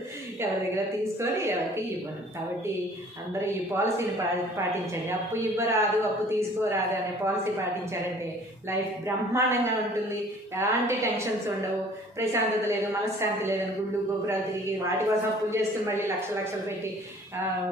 ఎవరి దగ్గర తీసుకొని ఎవరికి ఇవ్వను. కాబట్టి అందరూ ఈ పాలసీని పాటించండి. అప్పు ఇవ్వరాదు, అప్పు తీసుకోరాదు అనే పాలసీ పాటించారంటే లైఫ్ బ్రహ్మాండంగా ఉంటుంది. ఎలాంటి టెన్షన్స్ ఉండవు, ప్రశాంతత లేదు, మనశ్శాంతి లేదని గుళ్ళు గోపురాలు తిరిగి వాటి కోసం అప్పులు చేస్తూ మళ్ళీ లక్షలు పెట్టి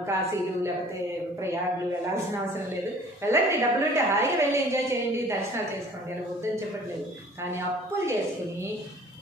కాశీలు లేకపోతే ప్రయాగ్లు వెళ్ళాల్సిన అవసరం లేదు. వెళ్ళండి, డబ్బులుంటే హాయిగా వెళ్ళి ఎంజాయ్ చేయండి, దర్శనాలు చేసుకోండి, అలా వద్దని చెప్పట్లేదు. కానీ అప్పులు చేసుకుని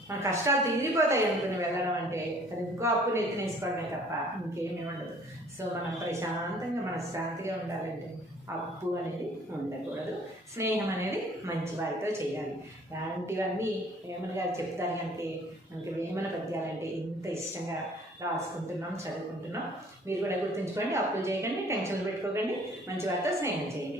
మన కష్టాలు తీరిపోతాయి అనుకుని వెళ్ళడం అంటే అది ఇంకో అప్పులు ఎత్తినేసుకోవడమే తప్ప ఇంకేమీ ఉండదు. సో మనం ప్రశాంతంగా మనశ్శాంతిగా ఉండాలంటే అప్పు అనేది ఉండకూడదు. స్నేహం అనేది మంచి వారితో చేయాలి. ఇలాంటివన్నీ వేమన గారు చెప్తారు. అంటే మనకి వేమన పద్యాలంటే ఎంత ఇష్టంగా రాసుకుంటున్నాం, చదువుకుంటున్నాం. మీరు కూడా గుర్తుంచుకోండి, అప్పులు చేయకండి, టెన్షన్లు పెట్టుకోకండి, మంచి వారితో స్నేహం చేయండి.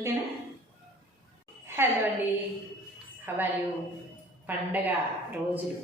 ఓకేనా? హలో అండి, హౌ ఆర్ యూ? పండగ రోజులు,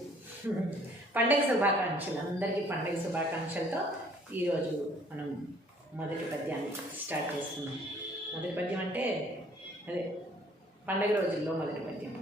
పండగ శుభాకాంక్షలు, అందరికీ పండగ శుభాకాంక్షలతో ఈరోజు మనం మొదటి పద్యాన్ని స్టార్ట్ చేసుకున్నాం. మొదటి పద్యం అంటే అదే పండగ రోజుల్లో మొదటి పద్యం.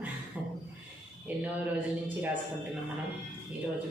ఎన్నో రోజుల నుంచి రాసుకుంటున్నాం మనం. ఈరోజు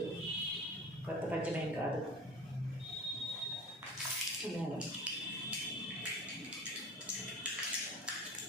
కొత్త పద్యం ఏం కాదు.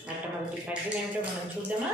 మొట్టమొదటి పద్యం ఏమిటో మనం చూద్దామా?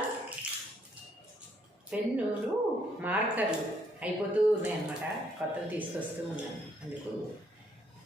పెన్నులు మార్కర్లు అయిపోతూ ఉన్నాయన్నమాట, కొత్తలు తీసుకొస్తూ ఉన్నాను, అందుకు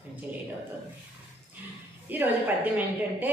కొంచెం లేట్ అవుతుంది. ఈరోజు పద్యం ఏంటంటే,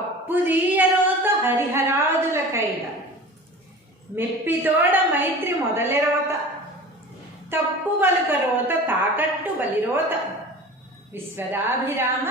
అప్పుదీయరోత హరిహరాదులకైన మెప్పితోడ మైత్రి మొదలెరోత తప్పు బలుక రోత తాకట్టు బలిరోత విశ్వదాభిరామ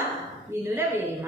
వినురవేమ.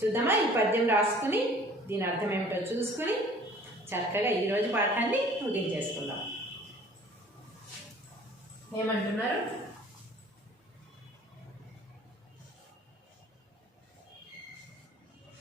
చూద్దామా? ఈ పద్యం రాసుకుని దీని అర్థం ఏమిటో చూసుకుని చక్కగా ఈరోజు పాఠాన్ని ముగించేసుకుందాం. ఏమంటున్నారు?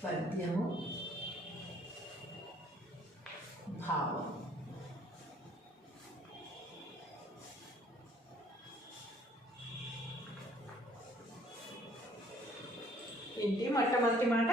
పద్యము భావం. ఏంటి మొట్టమొదటి మాట?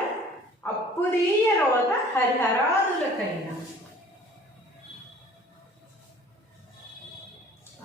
అప్పుదీయ రోత హరిహరాదులకైనా.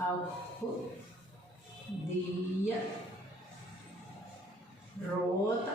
అప్పు దీయ రోత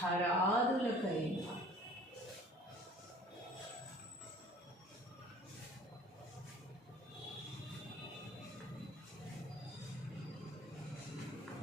హరాదులకైనా.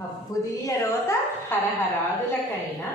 అప్పుదీయ రోత హరహరాదులకైనా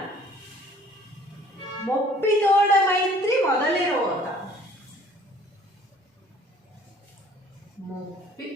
మొప్పితోడ మైత్రి మొదలి రోత. మొప్పి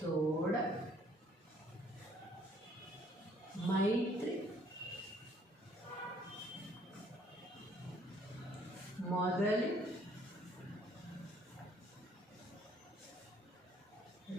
తోడ మైత్రి మొదలి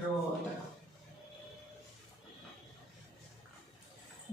రోత.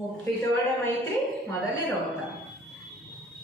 మొప్పితోడ మైత్రి మొదలి రోత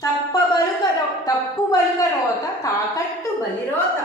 తప్పు బలుక రోత తాకట్టు బలిరోత.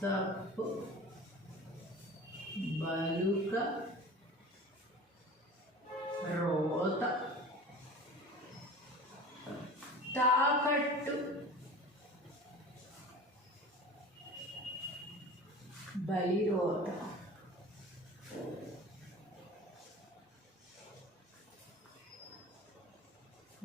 తప్పు బలుక రోత తాకట్టు బలిరోత.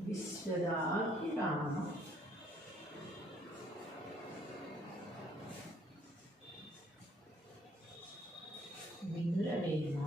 విశ్వదాభిరామ. వినురవేమ.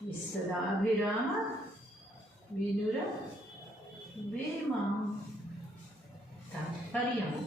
విశ్వదాభిరామ వినుర వేమ. తాత్పర్యము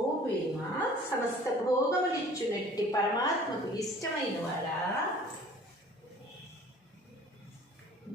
ఓ వేమ, సమస్త భోగములిచ్చునట్టి పరమాత్మకు ఇష్టమైన వాడా.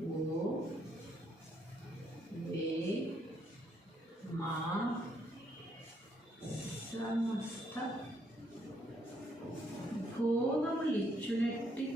ఓ వేమ సమస్త భోగములిచ్చునట్టి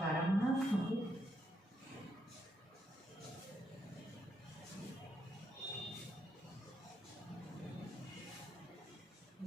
పరమాత్మకు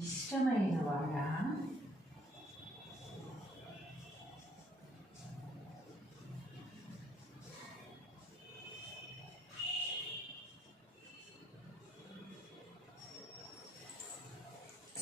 ఇష్టమైన వాడా.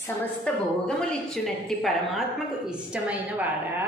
సమస్త భోగములిచ్చునట్టి పరమాత్మకు ఇష్టమైన వాడా.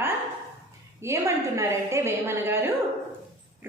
ఏమంటున్నారంటే వేమన గారు,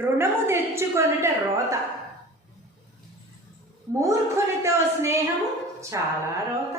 రుణము తెచ్చుకొనుట రోత, మూర్ఖునితో స్నేహము చాలా రోత,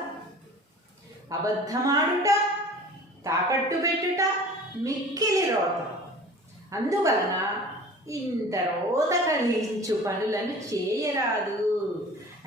అబద్ధమాడుట, తాకట్టు పెట్టుట మిక్కిలి రోత. అందువలన ఇంత రోత కలిగించు పనులను చేయరాదు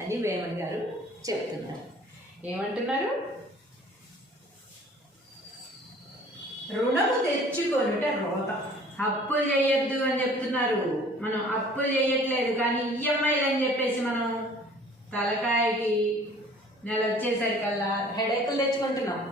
అని వేమన గారు చెప్తున్నారు. ఏమంటున్నారు? రుణము తెచ్చుకొనుట రోత. అప్పులు చేయొద్దు అని చెప్తున్నారు. మనం అప్పులు చేయట్లేదు, కానీ ఈఎంఐలు అని చెప్పేసి మనం తలకాయకి నెల వచ్చేసరికల్లా హెడేకులు తెచ్చుకుంటున్నాం.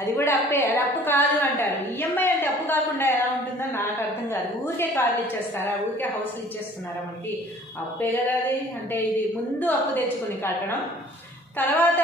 అది కూడా అప్పే, అది అప్పు కాదు అంటారు. ఈఎంఐ అంటే అప్పు కాకుండా ఎలా ఉంటుందో నాకు అర్థం కాదు. ఊరికే కార్లు ఇచ్చేస్తారా, ఊరికే హౌస్లు ఇచ్చేస్తున్నారా? మనకి అప్పే కదా అది. అంటే ఇది ముందు అప్పు తెచ్చుకుని కట్టడం, తర్వాత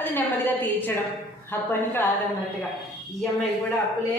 అది నెమ్మదిగా తీర్చడం. అప్పు అని కాదన్నట్టుగా ఈఎంఐ కూడా అప్పులే.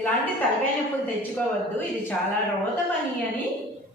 ఇలాంటి తలకాయ నొప్పులు తెచ్చుకోవద్దు, ఇది చాలా రోత పని అని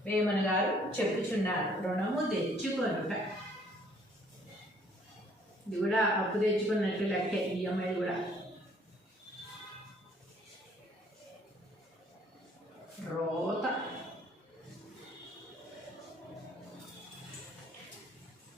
వేమన గారు చెప్పుచున్నారు. రుణము తెచ్చుకొనుట, ఇది కూడా అప్పు తెచ్చుకున్నట్టు లెక్కే. ఈఎంఐ కూడా రోత.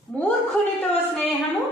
మూర్ఖునితో స్నేహము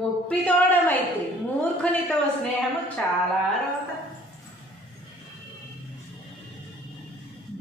ముప్పితోడ మైత్రి. మూర్ఖునితో స్నేహము చాలా రోత.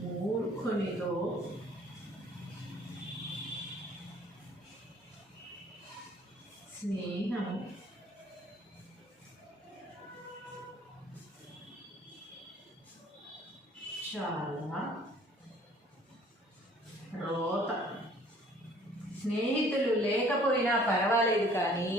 మూర్ఖునితో స్నేహము చాలా రోత. స్నేహితులు లేకపోయినా పర్వాలేదు, కానీ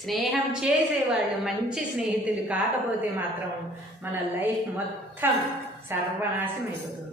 స్నేహం చేసేవాళ్ళు మంచి స్నేహితులు కాకపోతే మాత్రం మన లైఫ్ మొత్తం సర్వనాశనం అయిపోతుంది.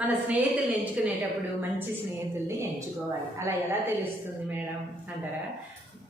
మన స్నేహితుల్ని ఎంచుకునేటప్పుడు మంచి స్నేహితుల్ని ఎంచుకోవాలి. అలా ఎలా తెలుస్తుంది మేడం అంటారా?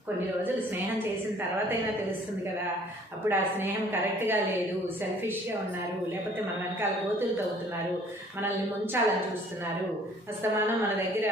కొన్ని రోజులు స్నేహం చేసిన తర్వాత అయినా తెలుస్తుంది కదా. అప్పుడు ఆ స్నేహం కరెక్ట్గా లేదు, సెల్ఫిష్గా ఉన్నారు, లేకపోతే మన వెనకాల కోతులు తవ్వుతున్నారు, మనల్ని ముంచాలని చూస్తున్నారు, అస్తమానం మన దగ్గర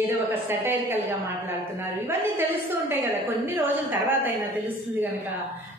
ఏదో ఒక సెటైరికల్గా మాట్లాడుతున్నారు, ఇవన్నీ తెలుస్తూ ఉంటాయి కదా. కొన్ని రోజుల తర్వాత అయినా తెలుస్తుంది కనుక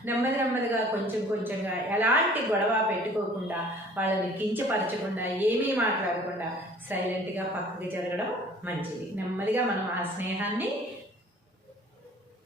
నెమ్మది నెమ్మదిగా కొంచెం కొంచెంగా ఎలాంటి గొడవ పెట్టుకోకుండా, వాళ్ళని కించపరచకుండా, ఏమీ మాట్లాడకుండా సైలెంట్గా పక్కకి జరగడం మంచిది. నెమ్మదిగా మనం ఆ స్నేహాన్ని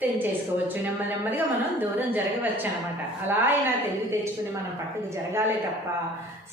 తెంచేసుకోవచ్చు. నెమ్మదిగా మనం దూరం జరగవచ్చు అనమాట. అలా అయినా తెలివి తెచ్చుకుని మనం పక్కకు జరగాలే తప్ప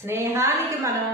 స్నేహానికి మనం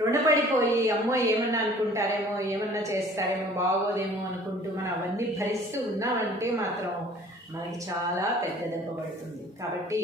రుణపడిపోయి అమ్మో ఏమన్నా అనుకుంటారేమో, ఏమన్నా చేస్తారేమో, బాగోదేమో అనుకుంటూ మనం అవన్నీ భరిస్తూ ఉన్నామంటే మాత్రం మనకి చాలా పెద్ద దెబ్బ పడుతుంది. కాబట్టి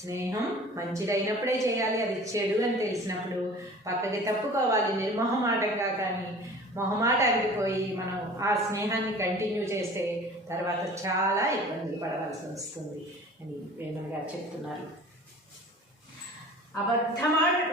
స్నేహం మంచిదైనప్పుడే చేయాలి. అది చెడు అని తెలిసినప్పుడు పక్కకి తప్పుకోవాలి నిర్మోహమాటంగా. కానీ మొహమాటానికి పోయి మనం ఆ స్నేహాన్ని కంటిన్యూ చేస్తే తర్వాత చాలా ఇబ్బందులు పడవలసి వస్తుంది అని వేమన గారు చెప్తున్నారు.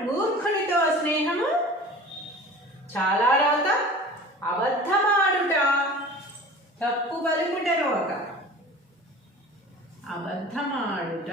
మూర్ఖునితో స్నేహము చాలా రోత, అబద్ధమాడుట తప్పు పలుకుట రోత, అబద్ధమాడుట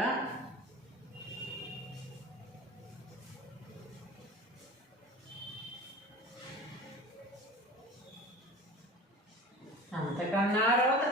అంతకన్నా రోత.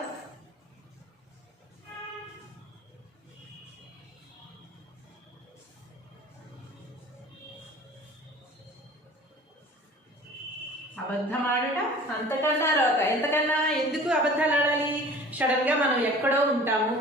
అబద్ధమాడుట అంతకన్నా రోత. ఎంతకన్నా ఎందుకు అబద్ధాలు ఆడాలి? సడన్గా మనం ఎక్కడో ఉంటాము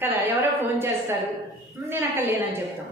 కదా, ఎవరో ఫోన్ చేస్తారు, నేను అక్కడ లేనని చెప్తాం,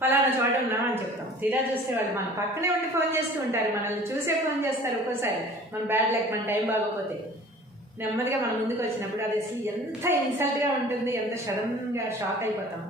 ఫలానా చోట ఉన్నామని చెప్తాం. తీరా చూస్తే వాళ్ళు మన పక్కనే ఉండి ఫోన్ చేస్తూ ఉంటారు, మనల్ని చూసే ఫోన్ చేస్తారు. ఒక్కోసారి మన బ్యాడ్ లక్, మన టైం బాగోకపోతే నెమ్మదిగా మన ముందుకు వచ్చినప్పుడు అది అసలు ఎంత ఇన్సల్ట్గా ఉంటుంది, ఎంత సడన్గా షాక్ అయిపోతాం.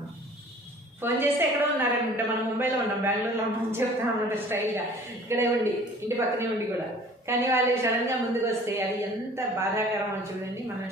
ఫోన్ చేస్తే ఎక్కడో ఉన్నారనుకుంటా, మనం ముంబైలో ఉన్నాం, బెంగళూరులో ఉన్నాం చెప్తాం అన్నమాట స్టైల్గా, ఇక్కడే ఉండి ఇంటి పక్కనే ఉండి కూడా. కానీ వాళ్ళు సడన్గా ముందుకు వస్తే అది ఎంత బాధాకరమో చూడండి. మనం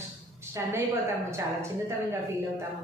స్టన్ అయిపోతాము, చాలా చిన్నతనంగా ఫీల్ అవుతాము,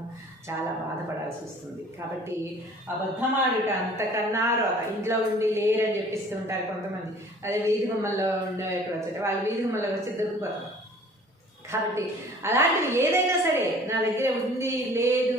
చాలా బాధపడాల్సి వస్తుంది. కాబట్టి అబద్ధమాడుట అంతకన్నా రోత. ఇంట్లో ఉండి లేరని చెప్పిస్తూ ఉంటారు కొంతమంది, అదే వీధి గుమ్మల్లో ఉండేవాళ్ళు వచ్చారు, వాళ్ళు వీధి గుమ్మల్లో వచ్చి దొరికిపోతారు. కాబట్టి అలాంటివి ఏదైనా సరే నా దగ్గర ఉంది లేదు,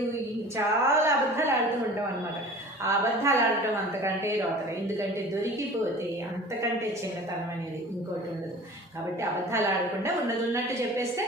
చాలా అబద్ధాలు ఆడుతూ ఉంటాం అనమాట. ఆ అబద్ధాలు ఆడటం అంతకంటే రోతలు. ఎందుకంటే దొరికిపోతే అంతకంటే చిన్నతనం అనేది ఇంకోటి ఉండదు. కాబట్టి అబద్ధాలు ఆడకుండా ఉన్నది ఉన్నట్టు చెప్పేస్తే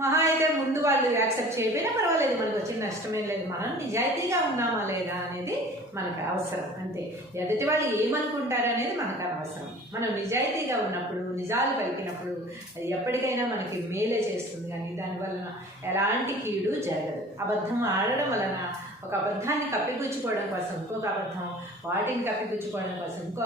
మహా అయితే ముందు వాళ్ళు యాక్సెప్ట్ చేయకపోయినా పర్వాలేదు, మనకు వచ్చిన నష్టమేం లేదు. మనం నిజాయితీగా ఉన్నామా లేదా అనేది మనకు అవసరం, అంతే. ఎదుటి వాళ్ళు ఏమనుకుంటారు అనేది మనకు అనవసరం. మనం నిజాయితీగా ఉన్నప్పుడు, నిజాలు పలికినప్పుడు అది ఎప్పటికైనా మనకి మేలే చేస్తుంది, కానీ దానివలన ఎలాంటి కీడు జరగదు. అబద్ధం ఆడడం వలన ఒక అబద్ధాన్ని కప్పిపుచ్చుకోవడం కోసం ఇంకొక అబద్ధం, వాటిని కప్పిపుచ్చుకోవడం కోసం ఇంకో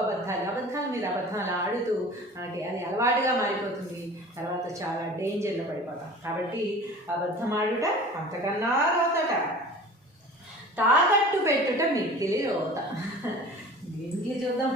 అబద్ధాల మీద అబద్ధాలు ఆడుతూ మనకి అది అలవాటుగా మారిపోతుంది. తర్వాత చాలా డేంజర్లో పడిపోతాం. కాబట్టి అబద్ధం ఆడుట అంతకన్నా రోతట, తాకట్టు పెట్టుట మిక్కిలి రోత. దీనికి చూద్దాం.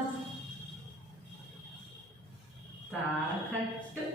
తాకట్టు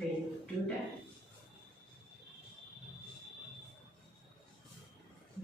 పెట్టుట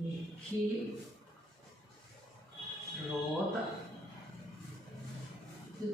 మిక్కిలి రోత.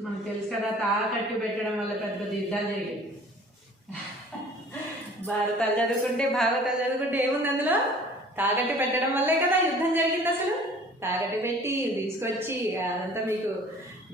మనకు తెలుసు కదా, తాకట్టు పెట్టడం వల్ల పెద్ద యుద్ధాలు జరిగాయి. భారతాలు చదువుకుంటే, భాగవతాలు చదువుకుంటే ఏముంది అందులో? తాకట్టు పెట్టడం వల్లే కదా యుద్ధం జరిగింది. అసలు తాకట్టు పెట్టి తీసుకొచ్చి అదంతా మీకు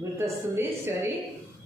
గుర్తొస్తుంది స్టోరీ.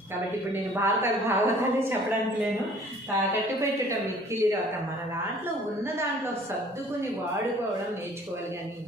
కాబట్టి ఇప్పుడు నేను భాగవతాలే చెప్పడానికి లేను. తాకట్టు పెట్టుట మిక్కిలి రోత. మన దాంట్లో ఉన్న దాంట్లో సర్దుకుని వాడుకోవడం నేర్చుకోవాలి. కానీ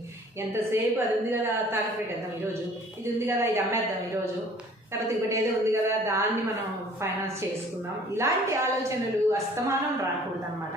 ఎంతసేపు అది ఉంది కదా తాకట్టు పెట్టేద్దాం ఈరోజు, ఇది ఉంది కదా ఇది అమ్మేద్దాం ఈరోజు, లేకపోతే ఇంకోటి ఏదో ఉంది కదా దాన్ని మనం ఫైనాన్స్ చేసుకుందాం, ఇలాంటి ఆలోచనలు అస్తమానం రాకూడదు అనమాట.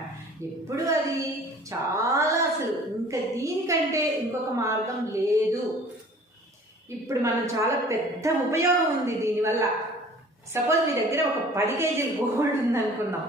ఎప్పుడు అది చాలా అసలు ఇంకా దీనికంటే ఇంకొక మార్గం లేదు. ఇప్పుడు మనం చాలా పెద్ద ఉపయోగం ఉంది దీనివల్ల. సపోజ్ మీ దగ్గర ఒక 10 కేజీలు గోల్డ్ ఉందనుకున్నాం,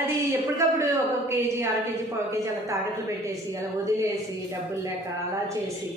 అది ఎప్పటికప్పుడు ఒక కేజీ, అర కేజీ, పావు కేజీ అలా తాకట్లు పెట్టేసి అలా వదిలేసి డబ్బులు లేక అలా చేసి,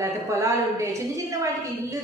లేకపోతే పొలాలు ఉంటే చిన్న చిన్న వాటికి ఇల్లు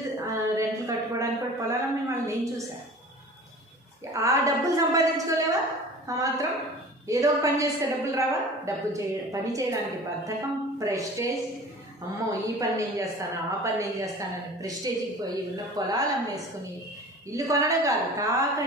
రెంట్లు కట్టుకోవడానికి కూడా పొలాలు అమ్మే వాళ్ళు నేను చూశాను. ఆ డబ్బులు సంపాదించుకోలేవా? ఆ మాత్రం ఏదో ఒక పని చేస్తే డబ్బులు రావా? పని చేయడానికి బద్ధకం, ప్రెస్టేజ్. అమ్మో ఈ పని నేను చేస్తాను, ఆ పని నేను చేస్తానని ప్రెస్టేజ్కి పోయి ఉన్న పొలాలు అమ్మేసుకుని ఇల్లు కొనడం కాదు,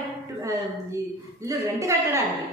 ఇల్లు రెంట్ కట్టడానికి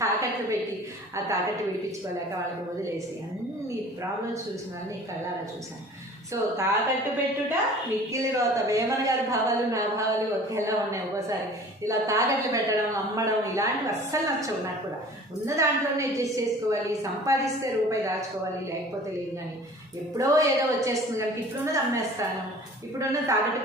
తాకట్టు పెట్టి ఆ తాకట్టు పెట్టించుకోలేక వాళ్ళకి వదిలేసి అన్ని ప్రాబ్లమ్స్ చూసిన వాళ్ళని కళ్ళారా చూశాను. సో తాకట్టు పెట్టుట మిక్కిలి రోత. వేమన గారి భావాలు నా భావాలు ఒకేలా ఉన్నాయి. ఒక్కోసారి ఇలా తాకట్లు పెట్టడం, అమ్మడం ఇలాంటివి అస్సలు నచ్చవు నాకు కూడా. ఉన్న దాంట్లోనే అడ్జస్ట్ చేసుకోవాలి, సంపాదిస్తే రూపాయి దాచుకోవాలి, లేకపోతే లేదు. కానీ ఎప్పుడో ఏదో వచ్చేస్తుంది కనుక ఇప్పుడున్నది అమ్మేస్తాను, ఇప్పుడున్న తాకట్టు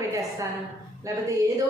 పెట్టేస్తాను, లేకపోతే ఏదో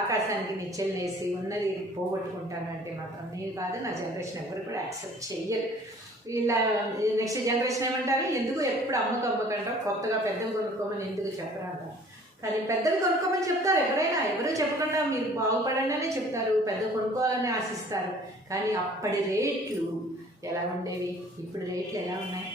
ఆకాశానికి నిచ్చెలు వేసి ఉన్నది పోగొట్టుకుంటాను అంటే మాత్రం నేను కాదు, నా జనరేషన్ ఎవరు కూడా యాక్సెప్ట్ చెయ్యరు. ఇలా నెక్స్ట్ జనరేషన్ ఏమంటారు, ఎందుకు ఎప్పుడు అమ్మకంటారు, కొత్తగా పెద్దలు కొనుక్కోమని ఎందుకు చెప్పరా అంటారు. కానీ పెద్దలు కొనుక్కోమని చెప్తారు ఎవరైనా, ఎవరు చెప్పకుండా మీరు బాగుపడండి అనే చెప్తారు, పెద్దలు కొనుక్కోవాలని ఆశిస్తారు. కానీ అప్పటి రేట్లు ఎలా ఉండేవి, ఇప్పుడు రేట్లు ఎలా ఉన్నాయి?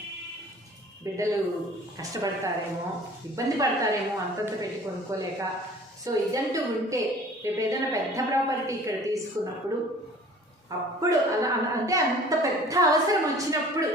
బిడ్డలు కష్టపడతారేమో, ఇబ్బంది పడతారేమో అంతంత పెట్టి కొనుక్కోలేక. సో ఇదంటూ ఉంటే రేపు ఏదైనా పెద్ద ప్రాపర్టీ ఇక్కడ తీసుకున్నప్పుడు అప్పుడు అలా అంటే అంత పెద్ద అవసరం వచ్చినప్పుడు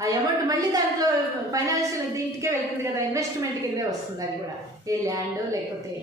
ఆ అమౌంట్ మళ్ళీ దాంట్లో ఫైనాన్షియల్ దీంట్కే వెళ్తుంది కదా, ఇన్వెస్ట్మెంట్ కిందే వస్తుంది. అది కూడా ఏ ల్యాండ్ లేకపోతే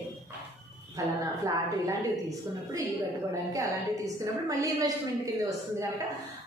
ఫలానా ఫ్లాట్ ఇలాంటివి తీసుకున్నప్పుడు ఇల్లు కట్టుకోవడానికి అలాంటివి తీసుకున్నప్పుడు మళ్ళీ ఇన్వెస్ట్మెంట్ కింద వస్తుంది కనుక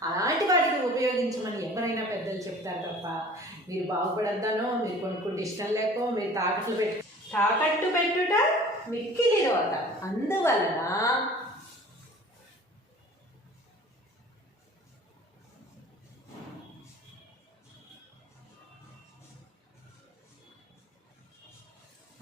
అలాంటి వాటికి ఉపయోగించమని ఎవరైనా పెద్దలు చెప్తారు తప్ప మీరు బాగుపడద్దానో మీరు కొనుక్కుంటే ఇష్టం లేకో మీరు తాకట్టు పెట్టుట మిక్కిలి రోత.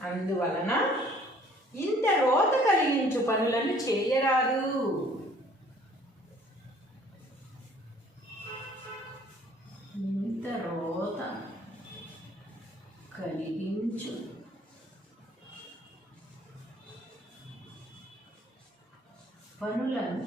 అందువలన ఇంత రోత కలిగించు పనులను చేయరాదు. ఇంత రోత కలిగించు పనులను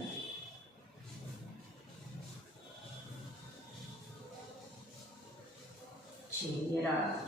చేయరాదు.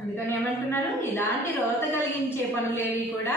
అందుకని ఏమంటున్నారు, ఇలాంటి రోత కలిగించే పనులేవి కూడా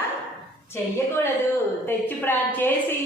చెయ్యకూడదు. చేసి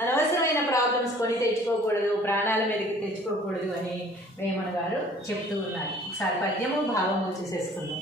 అనవసరమైన ప్రాబ్లమ్స్ కొని తెచ్చుకోకూడదు, ప్రాణాల మీదకి తెచ్చుకోకూడదు అని వేమన గారు చెప్తూ ఉన్నారు. ఒకసారి పద్యము భావము చూసేసుకుందాం.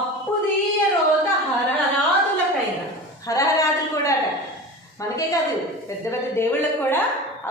అప్పుదీయ రోత హరహరాదులకైనా, హరహరాదులు కూడా మనకే కాదు పెద్ద పెద్ద దేవుళ్ళకు కూడా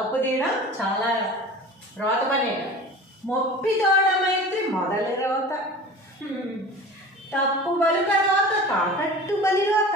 అప్పు తీయడం చాలా రోత పనే. మొప్పితోడమైతే మొదలు రోత, తప్పు బలుక రోత, తాకట్టు బలి రోత,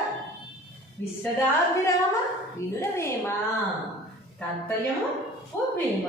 విశ్వదాభిరామ వినురవేమా, తాత్పర్యము ఓ ప్రేమ,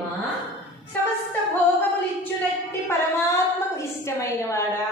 సమస్త భోగములిచ్చునట్టి పరమాత్మకు ఇష్టమైన వాడా,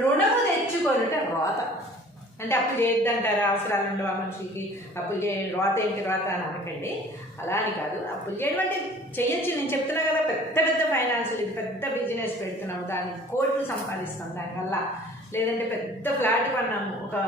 రుణము తెచ్చుకొనుట రోత. అంటే అప్పులు చేయొద్దంటారా, అవసరాలు ఉండవు ఆ మనిషికి, అప్పులు చేయండి, రోత ఏంటి రోత అని అనకండి. అలా అని కాదు, అప్పులు చేయడం అంటే చెయ్యొచ్చు. నేను చెప్తున్నా కదా, పెద్ద పెద్ద ఫైనాన్షియల్ పెద్ద బిజినెస్ పెడుతున్నాము, దానికి కోట్లు సంపాదిస్తాం దానివల్ల. లేదంటే పెద్ద ఫ్లాట్ కొన్నాము, 1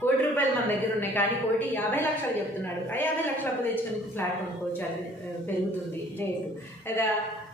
కోటి రూపాయలు మన దగ్గర ఉన్నాయి, కానీ 1,50,00,000 చెప్తున్నాడు. ఆ 50,00,000 అప్పు తెచ్చుకుని ఫ్లాట్ కొనుక్కోవచ్చు, అది పెరుగుతుంది రేటు. లేదా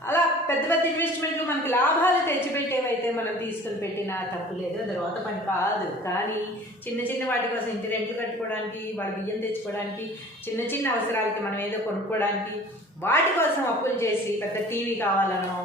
అలా పెద్ద పెద్ద ఇన్వెస్ట్మెంట్లు మనకి లాభాలు తెచ్చిపెట్టేవైతే మనం తీసుకుని పెట్టినా తప్పు లేదు, అది రోత పని కాదు. కానీ చిన్న చిన్న వాటి కోసం, ఇంటి రెంట్లు కట్టుకోవడానికి, వాళ్ళ బియ్యం తెచ్చుకోవడానికి, చిన్న చిన్న అవసరాలకి మనం ఏదో కొనుక్కోవడానికి, వాటి కోసం అప్పులు చేసి పెద్ద టీవీ కావాలనో,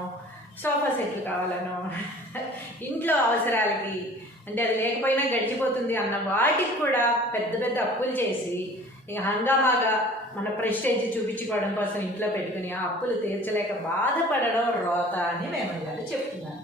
సోఫా సెట్లు కావాలనో, ఇంట్లో అవసరాలకి అంటే అది లేకపోయినా గడిచిపోతుంది అన్న వాటికి కూడా పెద్ద పెద్ద అప్పులు చేసి హంగామాగా మన ప్రెస్టేజ్ చూపించుకోవడం కోసం ఇంట్లో పెట్టుకుని ఆ అప్పులు తీర్చలేక బాధపడడం రోత అని వేమన గారు చెప్తున్నారు.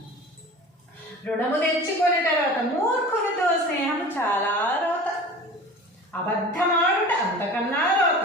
రుణము తెచ్చుకొని తర్వాత మూర్ఖునితో స్నేహం చాలా రోత, అబద్ధమాడుట అంతకన్నా రోత,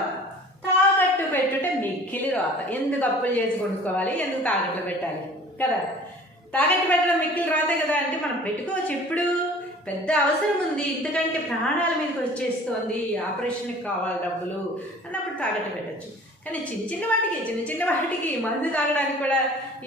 తాకట్టు పెట్టుట మిక్కిలి రోత. ఎందుకు అప్పులు చేసి కొనుక్కోవాలి, ఎందుకు తాకట్లు పెట్టాలి కదా. తాకట్టు పెట్టడం మిక్కిలి రోతే కదా. అంటే మనం పెట్టుకోవచ్చు, ఎప్పుడు పెద్ద అవసరం ఉంది, ఎందుకంటే ప్రాణాల మీదకి వచ్చేస్తోంది, ఆపరేషన్కి కావాలి డబ్బులు అన్నప్పుడు తాకట్టు పెట్టచ్చు. కానీ చిన్న చిన్న వాటికి మందు తాగడానికి కూడా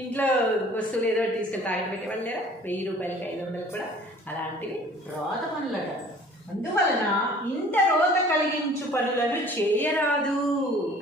ఇంట్లో వస్తువులు ఏదో తీసుకెళ్ళి తాకట్టు పెట్టేవాళ్ళు లేరా, 1000 రూపాయలకి 500 కూడా అలాంటివి రోత పనులట. అందువలన ఇంత రోత కలిగించు పనులను చేయరాదు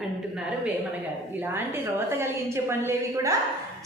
అంటున్నారు వేమన గారు. ఇలాంటి రోత కలిగించే పనులేవి కూడా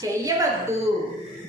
చెయ్యవద్దు.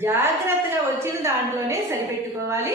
జాగ్రత్తగా వచ్చిన దాంట్లోనే సరిపెట్టుకోవాలి,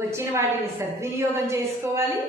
వచ్చిన వాటిని సద్వినియోగం చేసుకోవాలి,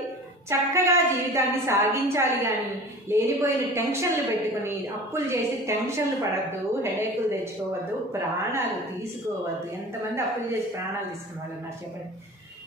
చక్కగా జీవితాన్ని సాగించాలి. కానీ లేనిపోయిన టెన్షన్లు పెట్టుకుని అప్పులు చేసి టెన్షన్లు పడద్దు, హెడేకులు తెచ్చుకోవద్దు, ప్రాణాలు తీసుకోవద్దు. ఎంతమంది అప్పులు చేసి ప్రాణాలు తీసుకున్న వాళ్ళు అన్నారు చెప్పండి.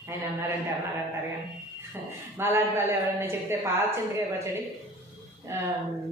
ఆయన అన్నారంటారు కానీ మాలాంటి వాళ్ళు ఎవరైనా చెప్తే పాత చింతకాయ పచ్చడి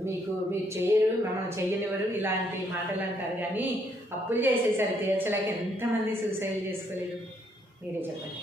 మీరు చేయరు, మమ్మల్ని చెయ్యనివ్వరు, ఇలాంటి మాటలు అంటారు. కానీ అప్పులు చేసేసరి తీర్చలేక ఎంతమంది సూసైడ్ చేసుకోలేదు మీరే చెప్పండి.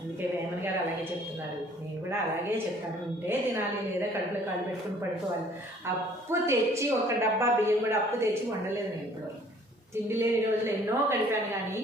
అందుకే వేమన్ గారు అలాగే చెప్తున్నారు, నేను కూడా అలాగే చెప్తాను. ఉంటే తినాలి, లేదా కడుపులో కాళ్ళు పెట్టుకుని పడుకోవాలి. అప్పు తెచ్చి 1 డబ్బా బియ్యం కూడా అప్పు తెచ్చి వండలేదు నేను ఇప్పుడు. తిండి లేని రోజులు ఎన్నో గడిపాను. కానీ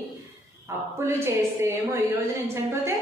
అప్పులు చేస్తే ఏమో ఈరోజు నేను చనిపోతే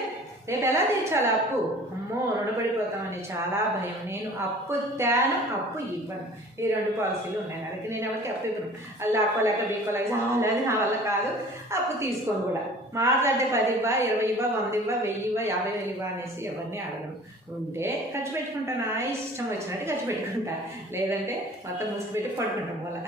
రేపు ఎలా తీర్చాలి అప్పు, అమ్మో రుణపడిపోతామని చాలా భయం. నేను అప్పు తేను, అప్పు ఇవ్వను. ఈ 2 పాలసీలు ఉన్నాయి నాకు. నేను ఎవరికి అప్పు ఇవ్వను. అలా అప్పలేక బీకోలేక చాలాది నా వల్ల కాదు. అప్పు తీసుకోను కూడా. మాట్లాడితే 10 ఇవ్వ, 20 ఇవ్వ, 100 ఇవ్వ, 1000 ఇవ్వ, 50,000 ఇవ్వ అనేసి ఎవరిని అడగను. ఉంటే ఖర్చు పెట్టుకుంటాను, నా ఇష్టం వచ్చినట్టు ఖర్చు పెట్టుకుంటా. లేదంటే మొత్తం మూసిపెట్టి పడుకుంటాం. వల్ల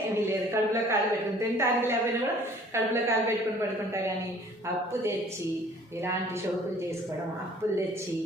ఏమీ లేదు, కడుపులో కాలు పెట్టుకుని తింటానికి లేకపోయినా కూడా కడుపులో కాలు పెట్టుకుని పడుకుంటా. కానీ అప్పు తెచ్చి ఇలాంటి షోకులు చేసుకోవడం, అప్పులు తెచ్చి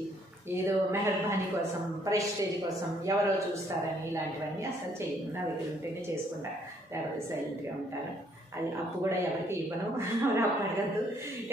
ఏదో మెహర్బానీ కోసం, ప్రెస్టేజ్ కోసం, ఎవరో చూస్తారని ఇలాంటివన్నీ అసలు చేయను. నా దగ్గర ఉంటేనే చేసుకుంటా, లేకపోతే సైలెంట్గా ఉంటాను. అది అప్పు కూడా ఎవరికి ఇవ్వను, అప్పు అడగద్దు.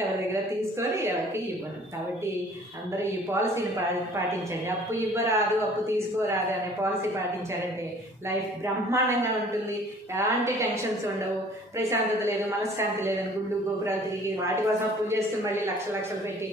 ఎవరి దగ్గర తీసుకొని కాబట్టి ఇవ్వను. కాబట్టి అందరూ ఈ పాలసీని పాటించండి. అప్పు ఇవ్వరాదు, అప్పు తీసుకోరాదు అనే పాలసీ పాటించారంటే లైఫ్ బ్రహ్మాండంగా ఉంటుంది. ఎలాంటి టెన్షన్స్ ఉండవు, ప్రశాంతత లేదు, మనశ్శాంతి లేదని గుళ్ళు గోపురాలు తిరిగి వాటి కోసం అప్పులు చేసుకుని మళ్ళీ లక్షలు పెట్టి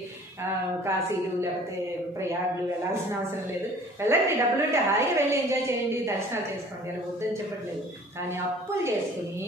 కాశీలు లేకపోతే ప్రయాగ్లు వెళ్ళాల్సిన అవసరం లేదు. వెళ్ళండి, డబ్బులుంటే హాయిగా వెళ్ళి ఎంజాయ్ చేయండి, దర్శనాలు చేసుకోండి, అలా వద్దని చెప్పట్లేదు. కానీ అప్పులు చేసుకుని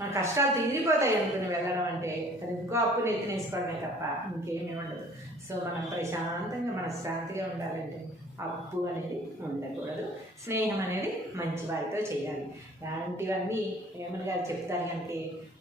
మన కష్టాలు తీరిపోతాయి అనుకుని వెళ్ళడం అంటే అది ఇంకో అప్పులు ఎత్తినేసుకోవడమే తప్ప ఇంకేమీ ఉండదు. సో మనం ప్రశాంతంగా మనశ్శాంతిగా ఉండాలంటే అప్పు అనేది ఉండకూడదు. స్నేహం అనేది మంచి వారితో చేయాలి. ఇలాంటివన్నీ వేమన గారు చెప్తారు కనుక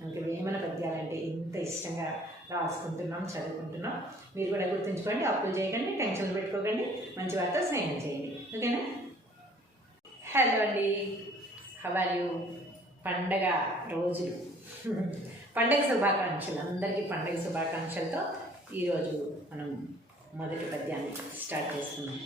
మనకి వేమన పద్యాలంటే ఇంత ఇష్టంగా రాసుకుంటున్నాం, చదువుకుంటున్నాం. మీరు కూడా గుర్తుంచుకోండి, అప్పులు చేయకండి, టెన్షన్ పెట్టుకోకండి, మంచి వారితో స్నేహం చేయండి. ఓకేనా? హలో అండి, హౌ ఆర్ యూ? పండగ రోజులు, పండగ శుభాకాంక్షలు, అందరికీ పండగ శుభాకాంక్షలతో ఈరోజు మనం మొదటి పద్యాన్ని స్టార్ట్ చేసుకున్నాం.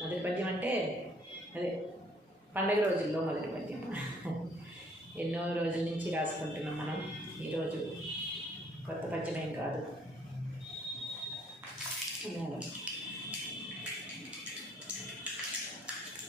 మొదటి పద్యం అంటే అదే పండగ రోజుల్లో మొదటి పద్యం. ఎన్నో రోజుల నుంచి రాసుకుంటున్నాం మనం. ఈరోజు కొత్త పద్యం ఏం కాదు.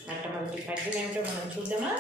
మొట్టమొదటి పద్యం ఏమిటో మనం చూద్దామా?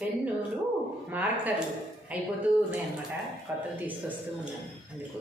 పెన్నులు మార్కర్లు అయిపోతూ ఉన్నాయన్నమాట, కొత్తలు తీసుకొస్తూ ఉన్నాను, అందుకు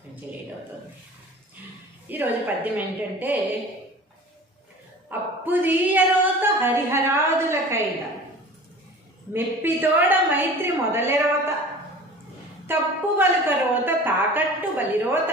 కొంచెం లేట్ అవుతుంది. ఈరోజు పద్యం ఏంటంటే, అప్పుదీయరోత హరిహరాదులకైన మెప్పితోడ మైత్రి మొదలెరోత తప్పు బలుక రోత తాకట్టు బలిరోత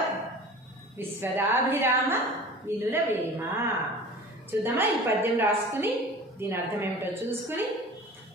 విశ్వదాభిరామ వినురవేమ. చూద్దామా? ఈ పద్యం రాసుకుని దీని అర్థం ఏమిటో చూసుకుని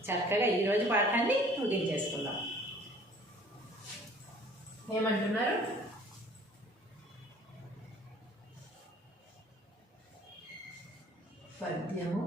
చక్కగా ఈరోజు పాఠాన్ని ముగించేసుకుందాం. ఏమంటున్నారు? పద్యము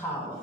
భావం.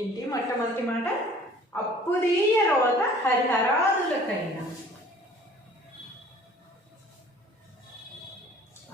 ఏంటి మొట్టమొదటి మాట? అప్పుదీయ రోత హరిహరాదులకైనా.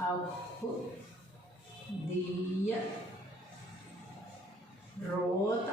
అప్పు దీయ రోత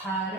హర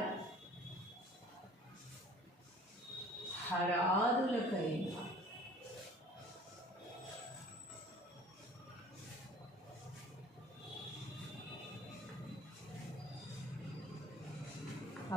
హరాదులకైనా.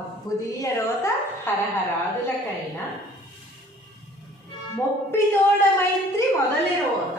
అప్పుదీయ రోత హరహరాదులకైనా మొప్పితోడ మైత్రి మొదలి రోత.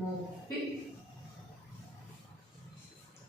మొప్పి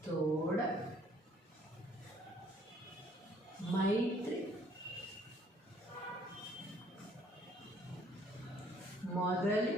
తోడ మైత్రి మొదలి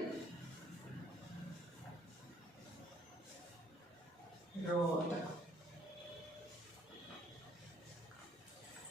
రోత.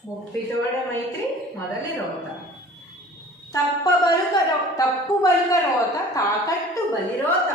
ముప్పితోడ మైత్రి మొదలి రోత తప్పు బలుక రోత తాకట్టు బలిరోత.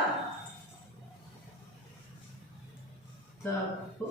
తప్పు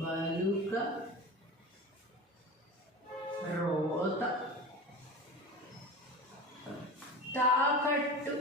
బలుక రోత తాకట్టు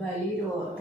బలిరోత.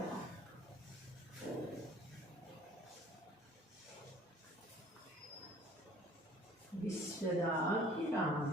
విశ్వదాభిరామ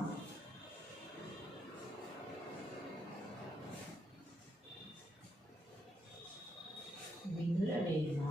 వినురవేమ.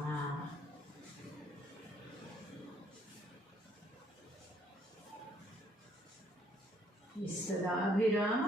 విశ్వదాభిరామ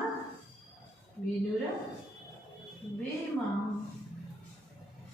వినురవేమ.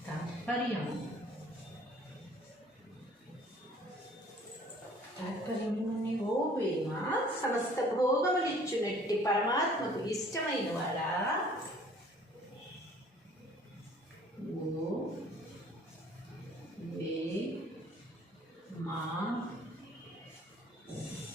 తాత్పర్యం ఓ వేమ, సమస్త భోగములిచ్చునట్టి పరమాత్మకు ఇష్టమైన వాడా. ఓ వే మా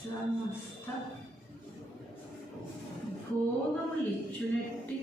సమస్త భోగములిచ్చునట్టి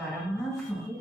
పరమాత్మకు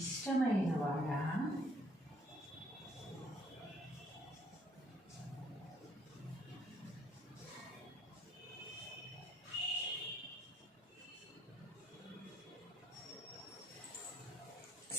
ఇష్టమైన వాడా?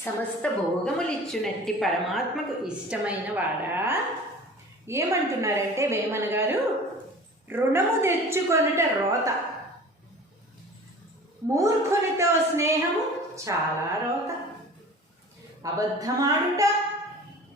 సమస్త భోగములిచ్చునట్టి పరమాత్మకు ఇష్టమైన వాడా? ఏమంటున్నారంటే వేమన గారు, రుణము తెచ్చుకొనుట రోత, మూర్ఖునితో స్నేహము చాలా రోత, అబద్ధమాడుట,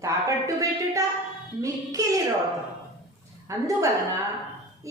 తాకట్టు పెట్టుట మిక్కిలి రోత, అందువలన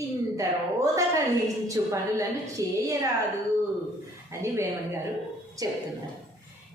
ఇంత రోత కలిగించు పనులను చేయరాదు అని వేమన గారు చెప్తున్నారు.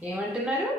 ఏమంటున్నారు?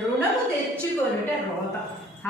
రుణము తెచ్చుకొనుట రోత,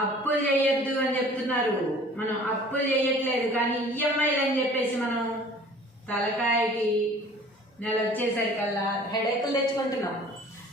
అప్పులు చేయొద్దు అని చెప్తున్నారు. మనం అప్పులు చేయట్లేదు, కానీ ఈఎంఐలు అని చెప్పేసి మనం తలకాయకి నెల వచ్చేసరికల్లా హెడేకులు తెచ్చుకుంటున్నాం.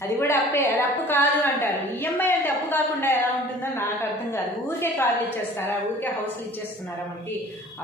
అది కూడా అప్పే, అది అప్పు కాదు అంటారు. ఈఎంఐ అంటే అప్పు కాకుండా ఎలా ఉంటుందో నాకు అర్థం కాదు. ఊరికే కార్లు ఇచ్చేస్తారా, ఊరికే హౌస్లు ఇచ్చేస్తున్నారా? మనకి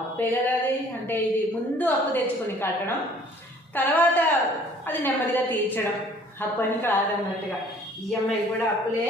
అప్పే కదా అది. అంటే ఇది ముందు అప్పు తెచ్చుకొని కట్టడం, తర్వాత అది నెమ్మదిగా తీర్చడం, అప్పు అని కాదన్నట్టుగా. ఈఎంఐ కూడా అప్పులే.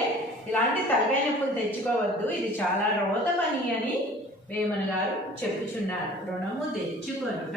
ఇలాంటి తలకాయ నొప్పులు తెచ్చుకోవద్దు, ఇది చాలా రోత పని అని వేమన గారు చెప్పుచున్నారు. రుణము తెచ్చుకొనుట,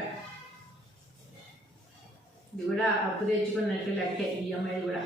ఇది కూడా అప్పు తెచ్చుకున్నట్టు లెక్కే. ఈఎంఐ కూడా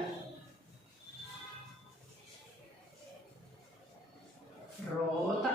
రోత.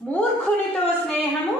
మూర్ఖునితో స్నేహము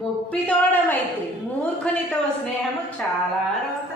ముప్పితోడ మైత్రి, మూర్ఖునితో స్నేహము చాలా రోత.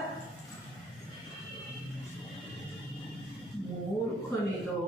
మూర్ఖునితో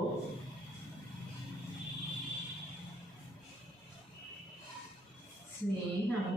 స్నేహము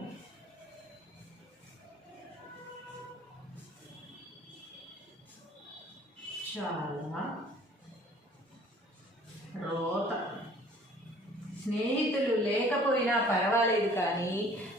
చాలా రోత. స్నేహితులు లేకపోయినా పర్వాలేదు, కానీ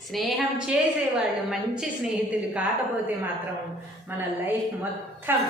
స్నేహం చేసేవాళ్ళు మంచి స్నేహితులు కాకపోతే మాత్రం మన లైఫ్ మొత్తం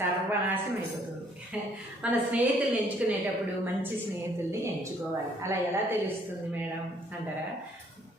సర్వనాశనం అయిపోతుంది. మన స్నేహితుల్ని ఎంచుకునేటప్పుడు మంచి స్నేహితుల్ని ఎంచుకోవాలి. అలా ఎలా తెలుస్తుంది మేడం అంటారా?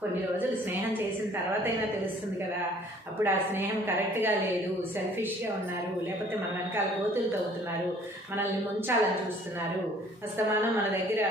కొన్ని రోజులు స్నేహం చేసిన తర్వాత అయినా తెలుస్తుంది కదా. అప్పుడు ఆ స్నేహం కరెక్ట్గా లేదు, సెల్ఫిష్గా ఉన్నారు, లేకపోతే మన వెనకాల కోతులు తవ్వుతున్నారు, మనల్ని ముంచాలని చూస్తున్నారు, అస్తమానం మన దగ్గర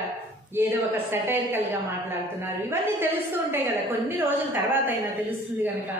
ఏదో ఒక సెటైరికల్గా మాట్లాడుతున్నారు, ఇవన్నీ తెలుస్తూ ఉంటాయి కదా. కొన్ని రోజుల తర్వాత అయినా తెలుస్తుంది కనుక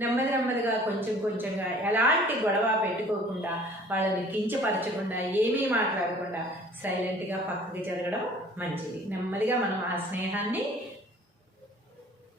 నెమ్మది నెమ్మదిగా కొంచెం కొంచెంగా ఎలాంటి గొడవ పెట్టుకోకుండా, వాళ్ళని కించపరచకుండా, ఏమీ మాట్లాడకుండా సైలెంట్గా పక్కకి జరగడం మంచిది. నెమ్మదిగా మనం ఆ స్నేహాన్ని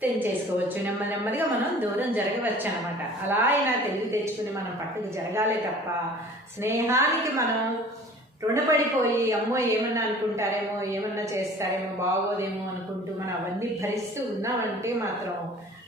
తెంచేసుకోవచ్చు, నెమ్మదిగా మనం దూరం జరగవచ్చు అనమాట. అలా అయినా తెలివి తెచ్చుకుని మనం పక్కకు జరగాలే తప్ప స్నేహానికి మనం రుణపడిపోయి అమ్మో ఏమన్నా అనుకుంటారేమో, ఏమన్నా చేస్తారేమో, బాగోదేమో అనుకుంటూ మనం అవన్నీ భరిస్తూ ఉన్నామంటే మాత్రం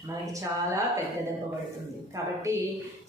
మనకి చాలా పెద్ద దెబ్బ పడుతుంది. కాబట్టి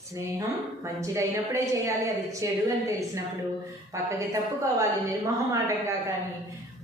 స్నేహం మంచిదైనప్పుడే చేయాలి, అది చెడు అని తెలిసినప్పుడు పక్కకి తప్పుకోవాలి నిర్మోహమాటంగా. కానీ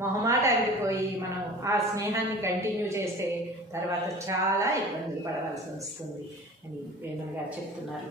మొహమాటానికి పోయి మనం ఆ స్నేహాన్ని కంటిన్యూ చేస్తే తర్వాత చాలా ఇబ్బందులు పడవలసి వస్తుంది అని వేమన గారు చెప్తున్నారు.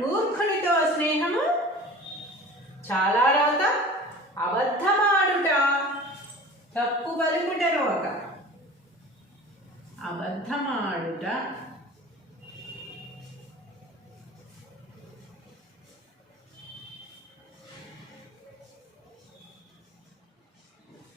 మూర్ఖునితో స్నేహము చాలా రోత, అబద్ధమాడుట తప్పు పలుకుట రోత. అబద్ధమాడుట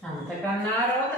అంతకన్నా రోత.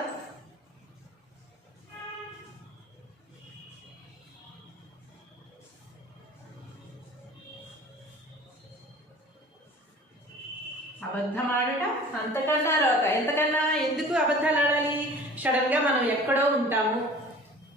అబద్ధం ఆడట అంతకన్నా రోత. ఎంతకన్నా ఎందుకు అబద్ధాలు ఆడాలి? సడన్గా మనం ఎక్కడో ఉంటాము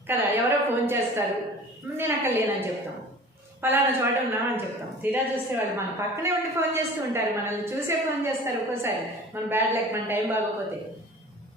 కదా, ఎవరో ఫోన్ చేస్తారు, నేను అక్కడ లేనని చెప్తాం, పలానా చోట ఉన్నామని చెప్తాం. తీరా చూస్తే వాళ్ళు మన పక్కనే ఉండి ఫోన్ చేస్తూ ఉంటారు, మనల్ని చూసే ఫోన్ చేస్తారు. ఒక్కోసారి మన బ్యాడ్ లక్, మన టైం బాగోపోతే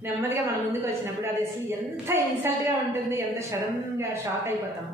నెమ్మదిగా మన ముందుకు వచ్చినప్పుడు అది ఎంత ఇన్సల్ట్గా ఉంటుంది, ఎంత సడన్గా షాక్ అయిపోతాం.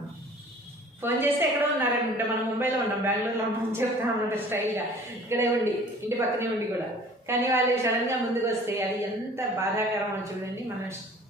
ఫోన్ చేస్తే ఎక్కడో ఉన్నారనుకుంటా, మనం ముంబైలో ఉన్నాం, బెంగళూరులో ఉన్నాం చెప్తాం అన్నమాట స్టైల్గా, ఇక్కడే ఉండి ఇంటి పక్కనే ఉండి కూడా. కానీ వాళ్ళు సడన్గా ముందుకు వస్తే అది ఎంత బాధాకరమో చూడండి. మనం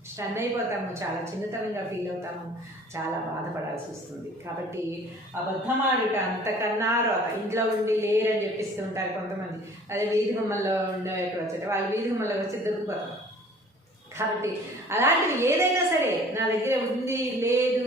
స్టన్ అయిపోతాము, చాలా చిన్నతనంగా ఫీల్ అవుతాము, చాలా బాధపడాల్సి వస్తుంది. కాబట్టి అబద్ధమాడుట అంతకన్నా రోత. ఇంట్లో ఉండి లేరని చెప్పిస్తూ ఉంటారు కొంతమంది. అదే వీధి గుమ్మల్లో ఉండేవాళ్ళు వచ్చారు, వాళ్ళు వీధి గుమ్మల్లో వచ్చి దొరికిపోతాం. కాబట్టి అలాంటివి ఏదైనా సరే నా దగ్గర ఉంది లేదు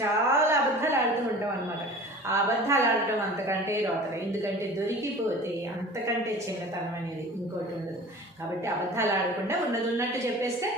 చాలా అబద్ధాలు ఆడుతూ ఉంటాం అనమాట. ఆ అబద్ధాలు ఆడటం అంతకంటే రోతలే. ఎందుకంటే దొరికిపోతే అంతకంటే చిన్నతనం అనేది ఇంకోటి ఉండదు. కాబట్టి అబద్ధాలు ఆడకుండా ఉన్నది ఉన్నట్టు చెప్పేస్తే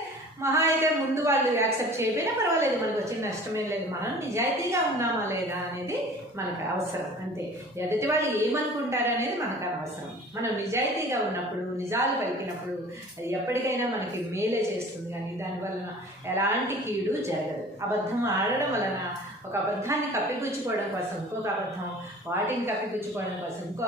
మహా అయితే ముందు వాళ్ళు యాక్సెప్ట్ చేయకపోయినా పర్వాలేదు, మనకు వచ్చిన నష్టమేం లేదు. మనం నిజాయితీగా ఉన్నామా లేదా అనేది మనకు అవసరం అంతే. ఎదుటి వాళ్ళు ఏమనుకుంటారు అనేది మనకు అనవసరం. మనం నిజాయితీగా ఉన్నప్పుడు, నిజాలు పలికినప్పుడు అది ఎప్పటికైనా మనకి మేలే చేస్తుంది, కానీ దానివలన ఎలాంటి కీడు జరగదు. అబద్ధం ఆడడం వలన ఒక అబద్ధాన్ని కప్పిపుచ్చుకోవడం కోసం ఇంకొక అబద్ధం, వాటిని కప్పిపుచ్చుకోవడం కోసం ఇంకో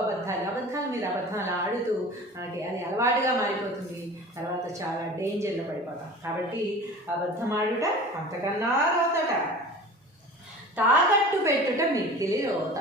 అబద్ధాల మీద అబద్ధాలు ఆడుతూ మనకి అది అలవాటుగా మారిపోతుంది. తర్వాత చాలా డేంజర్లో పడిపోతాం. కాబట్టి అబద్ధం ఆడుట అంతకన్నా రోతట, తాకట్టు పెట్టుట మిక్కిలి రోత.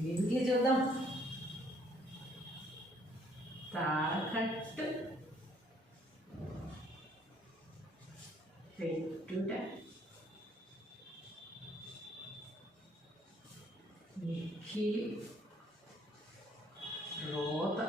దీనికి చూద్దాం. తాకట్టు పెట్టుట మిక్కిలి రోత.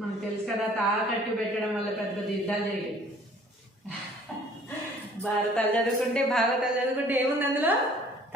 మనకు తెలుసు కదా, తాకట్టు పెట్టడం వల్ల పెద్ద యుద్ధాలు జరిగాయి. భారతాలు చదువుకుంటే, భాగవతాలు చదువుకుంటే ఏముంది అందులో?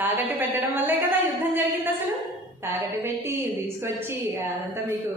తాకట్టు పెట్టడం వల్లే కదా యుద్ధం జరిగింది. అసలు తాకట్టు పెట్టి తీసుకొచ్చి అదంతా మీకు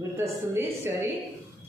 గుర్తొస్తుంది స్టోరీ.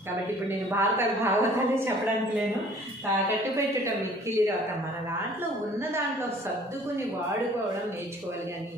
కాబట్టి ఇప్పుడు నేను భాగవతాలే చెప్పడానికి లేను. తాకట్టు పెట్టుట మిక్కిలి రోత. మన దాంట్లో ఉన్న దాంట్లో సర్దుకుని వాడుకోవడం నేర్చుకోవాలి. కానీ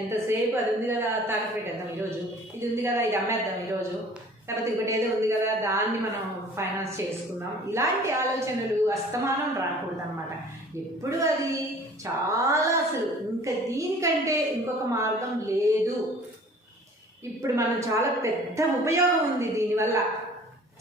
ఎంతసేపు అది ఉంది కదా తాకట్టు పెట్టేద్దాం ఈరోజు, ఇది ఉంది కదా ఇది అమ్మేద్దాం ఈరోజు, లేకపోతే ఇంకోటి ఏదో ఉంది కదా దాన్ని మనం ఫైనాన్స్ చేసుకుందాం, ఇలాంటి ఆలోచనలు అస్తమానం రాకూడదు అనమాట. ఎప్పుడు అది చాలా అసలు ఇంకా దీనికంటే ఇంకొక మార్గం లేదు. ఇప్పుడు మనం చాలా పెద్ద ఉపయోగం ఉంది దీనివల్ల.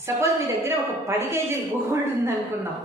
సపోజ్ మీ దగ్గర ఒక 10 కేజీలు గోల్డ్ ఉందనుకున్నాం,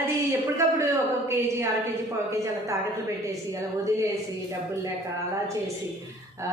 అది ఎప్పటికప్పుడు ఒక కేజీ, అర కేజీ, పావు కేజీ అలా తాకట్లు పెట్టేసి అలా వదిలేసి డబ్బులు లేక అలా చేసి,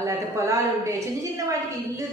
లేకపోతే పొలాలు ఉంటే చిన్న చిన్న వాటికి ఇల్లు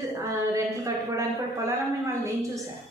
రెంట్లు కట్టుకోవడానికి కూడా పొలాలు అమ్మే వాళ్ళు నేను చూశాను.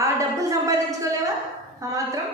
ఆ డబ్బులు సంపాదించుకోలేవా? ఆ మాత్రం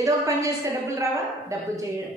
ఏదో ఒక పని చేస్తే డబ్బులు రావా?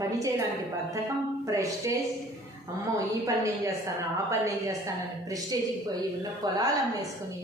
పని చేయడానికి బద్ధకం, ప్రెస్టేజ్. అమ్మో ఈ పని నేను చేస్తాను, ఆ పని నేను చేస్తానని ప్రెస్టేజ్కి పోయి ఉన్న పొలాలు అమ్మేసుకుని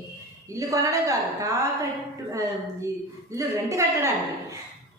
ఇల్లు కొనడం కాదు, తాకట్టు ఇల్లు రెంట్ కట్టడానికి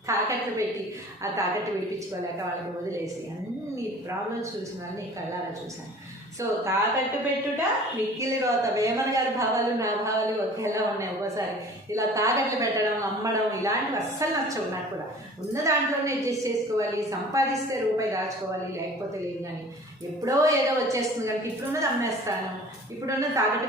తాకట్టు పెట్టి ఆ తాకట్టు వేయించుకోలేక వాళ్ళకి వదిలేసి అన్ని ప్రాబ్లమ్స్ చూసిన వాళ్ళని కళ్ళారా చూశాను. సో తాకట్టు పెట్టుట మిక్కిలి రోత. వేమన గారి భావాలు నా భావాలు ఒకేలా ఉన్నాయి. ఒక్కోసారి ఇలా తాకట్లు పెట్టడం, అమ్మడం ఇలాంటివి అస్సలు నచ్చవు నాకు కూడా. ఉన్న దాంట్లోనే అడ్జస్ట్ చేసుకోవాలి, సంపాదిస్తే రూపాయి దాచుకోవాలి, లేకపోతే లేదు. కానీ ఎప్పుడో ఏదో వచ్చేస్తుంది కనుక ఇప్పుడున్నది అమ్మేస్తాను, ఇప్పుడున్నది తాకట్టు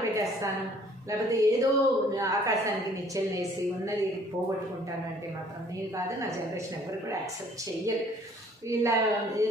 పెట్టేస్తాను, లేకపోతే ఏదో ఆకాశానికి నిచ్చెలు వేసి ఉన్నది పోగొట్టుకుంటాను అంటే మాత్రం నేను కాదు, నా జనరేషన్ ఎవరు కూడా యాక్సెప్ట్ చెయ్యరు. ఇలా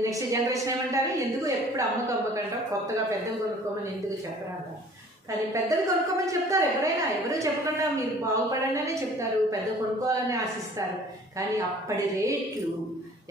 నెక్స్ట్ జనరేషన్ ఏమంటారు, ఎందుకు ఎప్పుడు అమ్మకంటారు, కొత్తగా పెద్దలు కొనుక్కోమని ఎందుకు చెప్పరా అంటారు. కానీ పెద్దలు కొనుక్కోమని చెప్తారు ఎవరైనా, ఎవరో చెప్పకుండా మీరు బాగుపడండి చెప్తారు, పెద్ద కొనుక్కోవాలని ఆశిస్తారు. కానీ అప్పటి రేట్లు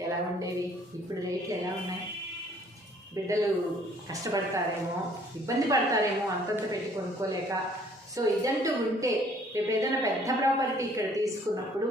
ఎలా ఉండేవి, ఇప్పుడు రేట్లు ఎలా ఉన్నాయి? బిడ్డలు కష్టపడతారేమో, ఇబ్బంది పడతారేమో అంతంత పెట్టి కొనుక్కోలేక. సో ఇదంటూ ఉంటే రేపు ఏదైనా పెద్ద ప్రాపర్టీ ఇక్కడ తీసుకున్నప్పుడు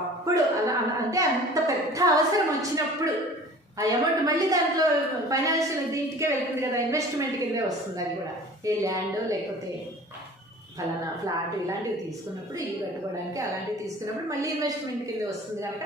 అప్పుడు అలా అంటే అంత పెద్ద అవసరం వచ్చినప్పుడు ఆ అమౌంట్ మళ్ళీ దాంట్లో ఫైనాన్షియల్ దీంట్కే వెళ్తుంది కదా, ఇన్వెస్ట్మెంట్ కిందే వస్తుంది. అది కూడా ఏ ల్యాండ్ లేకపోతే ఫలానా ఫ్లాట్ ఇలాంటివి తీసుకున్నప్పుడు, ఇల్లు కట్టుకోవడానికి అలాంటివి తీసుకున్నప్పుడు మళ్ళీ ఇన్వెస్ట్మెంట్ కింద వస్తుంది కనుక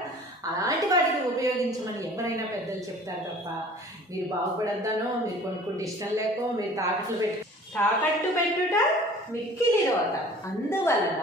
అలాంటి వాటిని ఉపయోగించమని ఎవరైనా పెద్దలు చెప్తారు తప్ప మీరు బాగుపడద్దానో, మీరు కొనుక్కుంటే ఇష్టం లేకో, మీరు తాకట్టు పెట్టుట మిక్కిలి రోత. అందువలన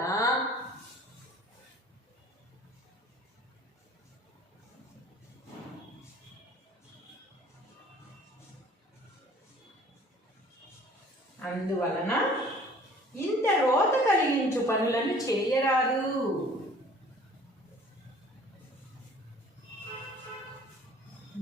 ఇంత రోత కలిగించు పనులను చేయరాదు.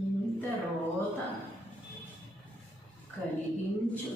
ఇంత రోత కలిగించు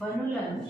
పనులను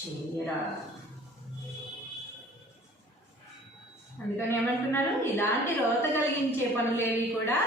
చేయరాదు. అందుకని ఏమంటున్నారు, ఇలాంటి రోత కలిగించే పనులేవి కూడా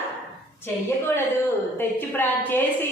చెయ్యకూడదు. చేసి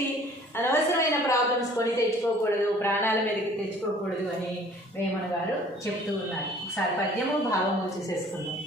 అనవసరమైన ప్రాబ్లమ్స్ కొని తెచ్చుకోకూడదు, ప్రాణాల మీదకి తెచ్చుకోకూడదు అని వేమన గారు చెప్తూ ఉన్నారు. ఒకసారి పద్యము భావము చూసేసుకుందాం.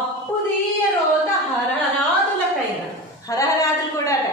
అప్పు దీయ రోత హరహరాదులకైనా, హరహరాదులు కూడా అట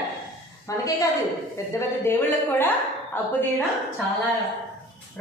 మనకే కాదు పెద్ద పెద్ద దేవుళ్ళకు కూడా అప్పు తీయడం చాలా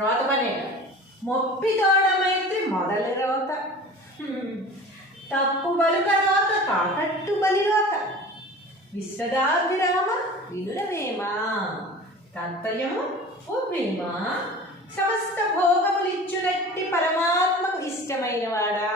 రోత పనే. మొప్పి తోడమైతే మొదలు రోత, తప్పు బలుక రోత, కాకట్టు బలి రోత, విశ్వదాభిరామ వినురవేమా, తాత్పర్యము ఓ ప్రేమ, సమస్త భోగములిచ్చునట్టి పరమాత్మకు ఇష్టమైన వాడా,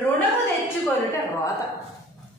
రుణము తెచ్చుకొనుట రోత.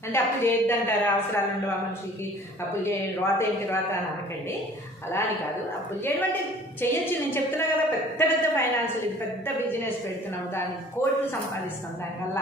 అంటే అప్పులు చేయొద్దంటారా, అవసరాలు ఉండవు ఆ మనిషికి, అప్పులు చేయండి, రోత ఏంటి రోత అని అనకండి. అలా అని కాదు, అప్పులు చేయడం అంటే చెయ్యొచ్చు. నేను చెప్తున్నా కదా, పెద్ద పెద్ద ఫైనాన్షియల్ పెద్ద బిజినెస్ పెడుతున్నాము, దానికి కోట్లు సంపాదిస్తాం దానివల్ల.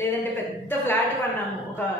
లేదంటే పెద్ద ఫ్లాట్ కొన్నాము, 1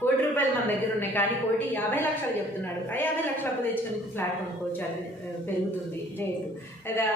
కోటి రూపాయలు మన దగ్గర ఉన్నాయి, కానీ 1,50,00,000 చెప్తున్నాడు. ఆ 50,00,000 అప్పు తెచ్చుకొని ఫ్లాట్ కొనుక్కోవచ్చు, అది పెరుగుతుంది రేటు. లేదా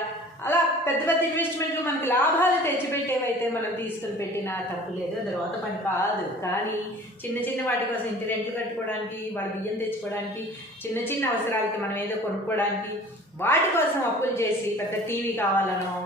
అలా పెద్ద పెద్ద ఇన్వెస్ట్మెంట్లు మనకి లాభాలు తెచ్చిపెట్టేవైతే మనం తీసుకుని పెట్టినా తప్పు లేదు, అది రోత పని కాదు. కానీ చిన్న చిన్న వాటి కోసం, ఇంటి రెంట్లు కట్టుకోవడానికి, వాళ్ళ బియ్యం తెచ్చుకోవడానికి, చిన్న చిన్న అవసరాలకి మనం ఏదో కొనుక్కోవడానికి, వాటి కోసం అప్పులు చేసి పెద్ద టీవీ కావాలనో,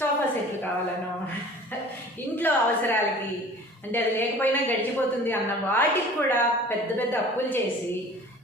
సోఫా సెట్లు కావాలనో, ఇంట్లో అవసరాలకి, అంటే అది లేకపోయినా గడిచిపోతుంది అన్న వాటికి కూడా పెద్ద పెద్ద అప్పులు చేసి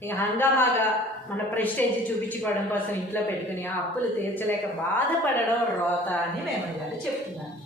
ఇక హంగామాగా మన ప్రెస్టేజ్ చూపించుకోవడం కోసం ఇంట్లో పెట్టుకుని ఆ అప్పులు తీర్చలేక బాధపడడం రోత అని వేమన గారు చెప్తున్నాను.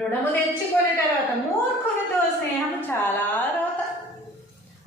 రుణము తెచ్చుకొని తర్వాత మూర్ఖునితో స్నేహం చాలా రోత,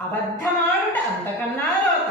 అబద్ధమాడుట అంతకన్నా రోత,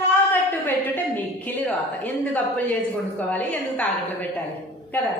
తాకట్టు పెట్టుట మిక్కిలి రోత. ఎందుకు అప్పులు చేసి కొనుక్కోవాలి, ఎందుకు తాకట్లు పెట్టాలి కదా.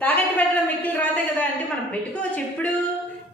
తాకట్టు పెట్టడం మిక్కిలి రోతే కదా. అంటే మనం పెట్టుకోవచ్చు, ఎప్పుడు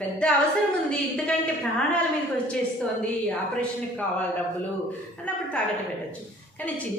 పెద్ద అవసరం ఉంది, ఎందుకంటే ప్రాణాల మీదకి వచ్చేస్తోంది, ఆపరేషన్కి కావాలి డబ్బులు అన్నప్పుడు తాకట్టు పెట్టచ్చు. కానీ చిన్న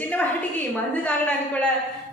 చిన్న వాటికి మందు తాగడానికి కూడా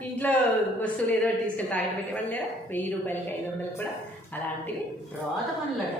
ఇంట్లో వస్తువులు ఏదో తీసుకెళ్ళి తాకట్టు పెట్టేవాళ్ళు లేరా, 1000 రూపాయలకి 500 కూడా. అలాంటివి రోత పనులట.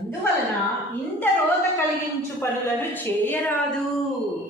అందువలన ఇంత రోత కలిగించు పనులను చేయరాదు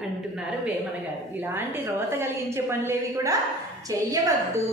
అంటున్నారు వేమన గారు. ఇలాంటి రోత కలిగించే పనులేవి కూడా చెయ్యవద్దు.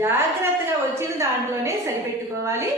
జాగ్రత్తగా వచ్చిన దాంట్లోనే సరిపెట్టుకోవాలి,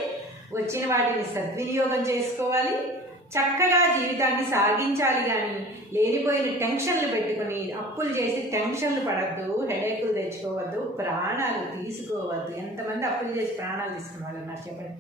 వచ్చిన వాటిని సద్వినియోగం చేసుకోవాలి, చక్కగా జీవితాన్ని సాగించాలి. కానీ లేనిపోయిన టెన్షన్లు పెట్టుకుని అప్పులు చేసి టెన్షన్లు పడద్దు, హెడేకులు తెచ్చుకోవద్దు, ప్రాణాలు తీసుకోవద్దు. ఎంతమంది అప్పులు చేసి ప్రాణాలు తీసుకున్న వాళ్ళు నాకు చెప్పండి.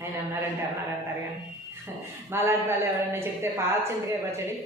ఆయన అన్నారంటారు కానీ మాలాంటి వాళ్ళు ఎవరైనా చెప్తే పాచింతగా పచ్చడి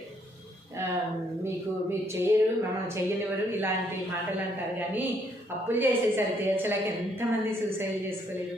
మీరు చేయరు, మమ్మల్ని చెయ్యనివ్వరు, ఇలాంటి మాటలు అంటారు. కానీ అప్పులు చేసేసరి తీర్చలేక ఎంతమంది సూసైడ్ చేసుకోలేదు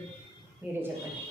మీరే చెప్పండి.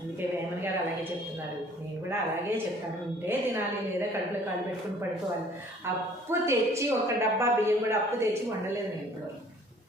అందుకే వేమన గారు అలాగే చెప్తున్నారు, నేను కూడా అలాగే చెప్తాను. ఉంటే తినాలి, లేదా కడుపులో కాళ్ళు పెట్టుకుని పడుకోవాలి. అప్పు తెచ్చి 1 డబ్బా బియ్యం కూడా అప్పు తెచ్చి వండలేదు నేను ఇప్పుడు.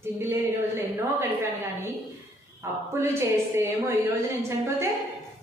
తిండి లేని రోజులు ఎన్నో గడిపాను. కానీ అప్పులు చేస్తే ఏమో ఈరోజు నేను చనిపోతే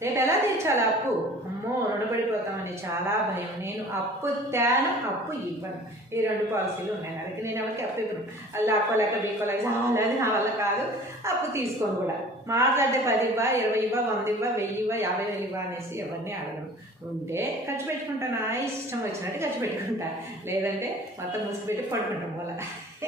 రేపు ఎలా తీర్చాలి అప్పు, అమ్మో రుణపడిపోతామని చాలా భయం. నేను అప్పు తేను, అప్పు ఇవ్వను. ఈ 2 పాలసీలు ఉన్నాయి. అందుకే నేను ఎవరికి అప్పు ఇవ్వను. అలా అప్పలేక బీకోలేక చాలని నా వల్ల కాదు. అప్పు తీసుకోను కూడా. మాట్లాడితే 10 ఇవ్వ, 20 ఇవ్వ, 100 ఇవ్వ, 1000 ఇవ్వ, 50,000 ఇవ్వ అనేసి ఎవరిని అడగను. ఉంటే ఖర్చు పెట్టుకుంటాను, నా ఇష్టం వచ్చినట్టు ఖర్చు పెట్టుకుంటా. లేదంటే మొత్తం మూసిపెట్టి పడుకుంటాం. వల్ల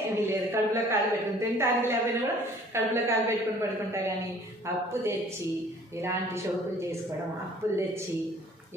ఏమీ లేదు, కడుపులో కాలు పెట్టుకుని తింటానికి లేకపోయినా కూడా కడుపులో కాలు పెట్టుకుని పడుకుంటా. కానీ అప్పు తెచ్చి ఇలాంటి షోకులు చేసుకోవడం, అప్పులు తెచ్చి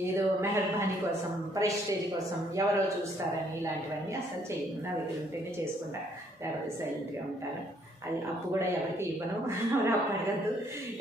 ఏదో మెహర్బానీ కోసం, ప్రెస్టేజ్ కోసం, ఎవరో చూస్తారని ఇలాంటివన్నీ అసలు చేయను. నా దగ్గర ఉంటేనే చేసుకుంటా, లేకపోతే సైలెంట్గా ఉంటాను. అది అప్పు కూడా ఎవరికి ఇవ్వను, అప్పు అడగద్దు,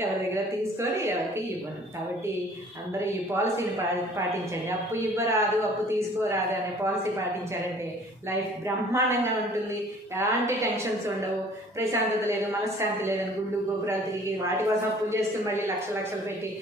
ఎవరి దగ్గర తీసుకొని ఎవరికి ఇవ్వను. కాబట్టి అందరూ ఈ పాలసీని పాటించండి. అప్పు ఇవ్వరాదు, అప్పు తీసుకోరాదు అనే పాలసీ పాటించారంటే లైఫ్ బ్రహ్మాండంగా ఉంటుంది. ఎలాంటి టెన్షన్స్ ఉండవు, ప్రశాంతత లేదు, మనశ్శాంతి లేదని గుళ్ళు గోపురాలు తిరిగి వాటి కోసం అప్పులు చేసుకుని మళ్ళీ లక్షలు పెట్టి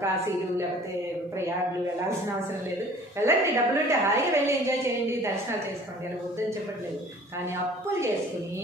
కాశీలు లేకపోతే ప్రయాగ్లు వెళ్ళాల్సిన అవసరం లేదు. వెళ్ళండి, డబ్బులు ఉంటే హాయిగా వెళ్ళి ఎంజాయ్ చేయండి, దర్శనాలు చేసుకోండి, అలా వద్దని చెప్పట్లేదు. కానీ అప్పులు చేసుకుని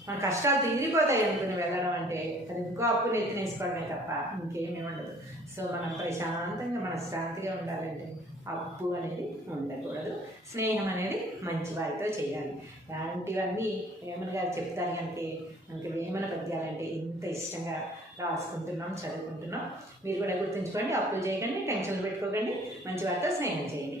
మన కష్టాలు తీరిపోతాయి అనుకుని వెళ్ళడం అంటే అది ఇంకో అప్పుని ఎత్తినేసుకోవడమే తప్ప ఇంకేమీ ఉండదు. సో మనం ప్రశాంతంగా మనశ్శాంతిగా ఉండాలంటే అప్పు అనేది ఉండకూడదు. స్నేహం అనేది మంచి వారితో చేయాలి. ఇలాంటివన్నీ వేమన గారు చెప్తారు. అంటే మనకి వేమన పద్యాలంటే ఇంత ఇష్టంగా రాసుకుంటున్నాం, చదువుకుంటున్నాం. మీరు కూడా గుర్తుంచుకోండి, అప్పులు చేయకండి, టెన్షన్లు పెట్టుకోకండి, మంచి వారితో స్నేహం చేయండి.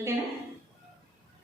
ఓకేనా?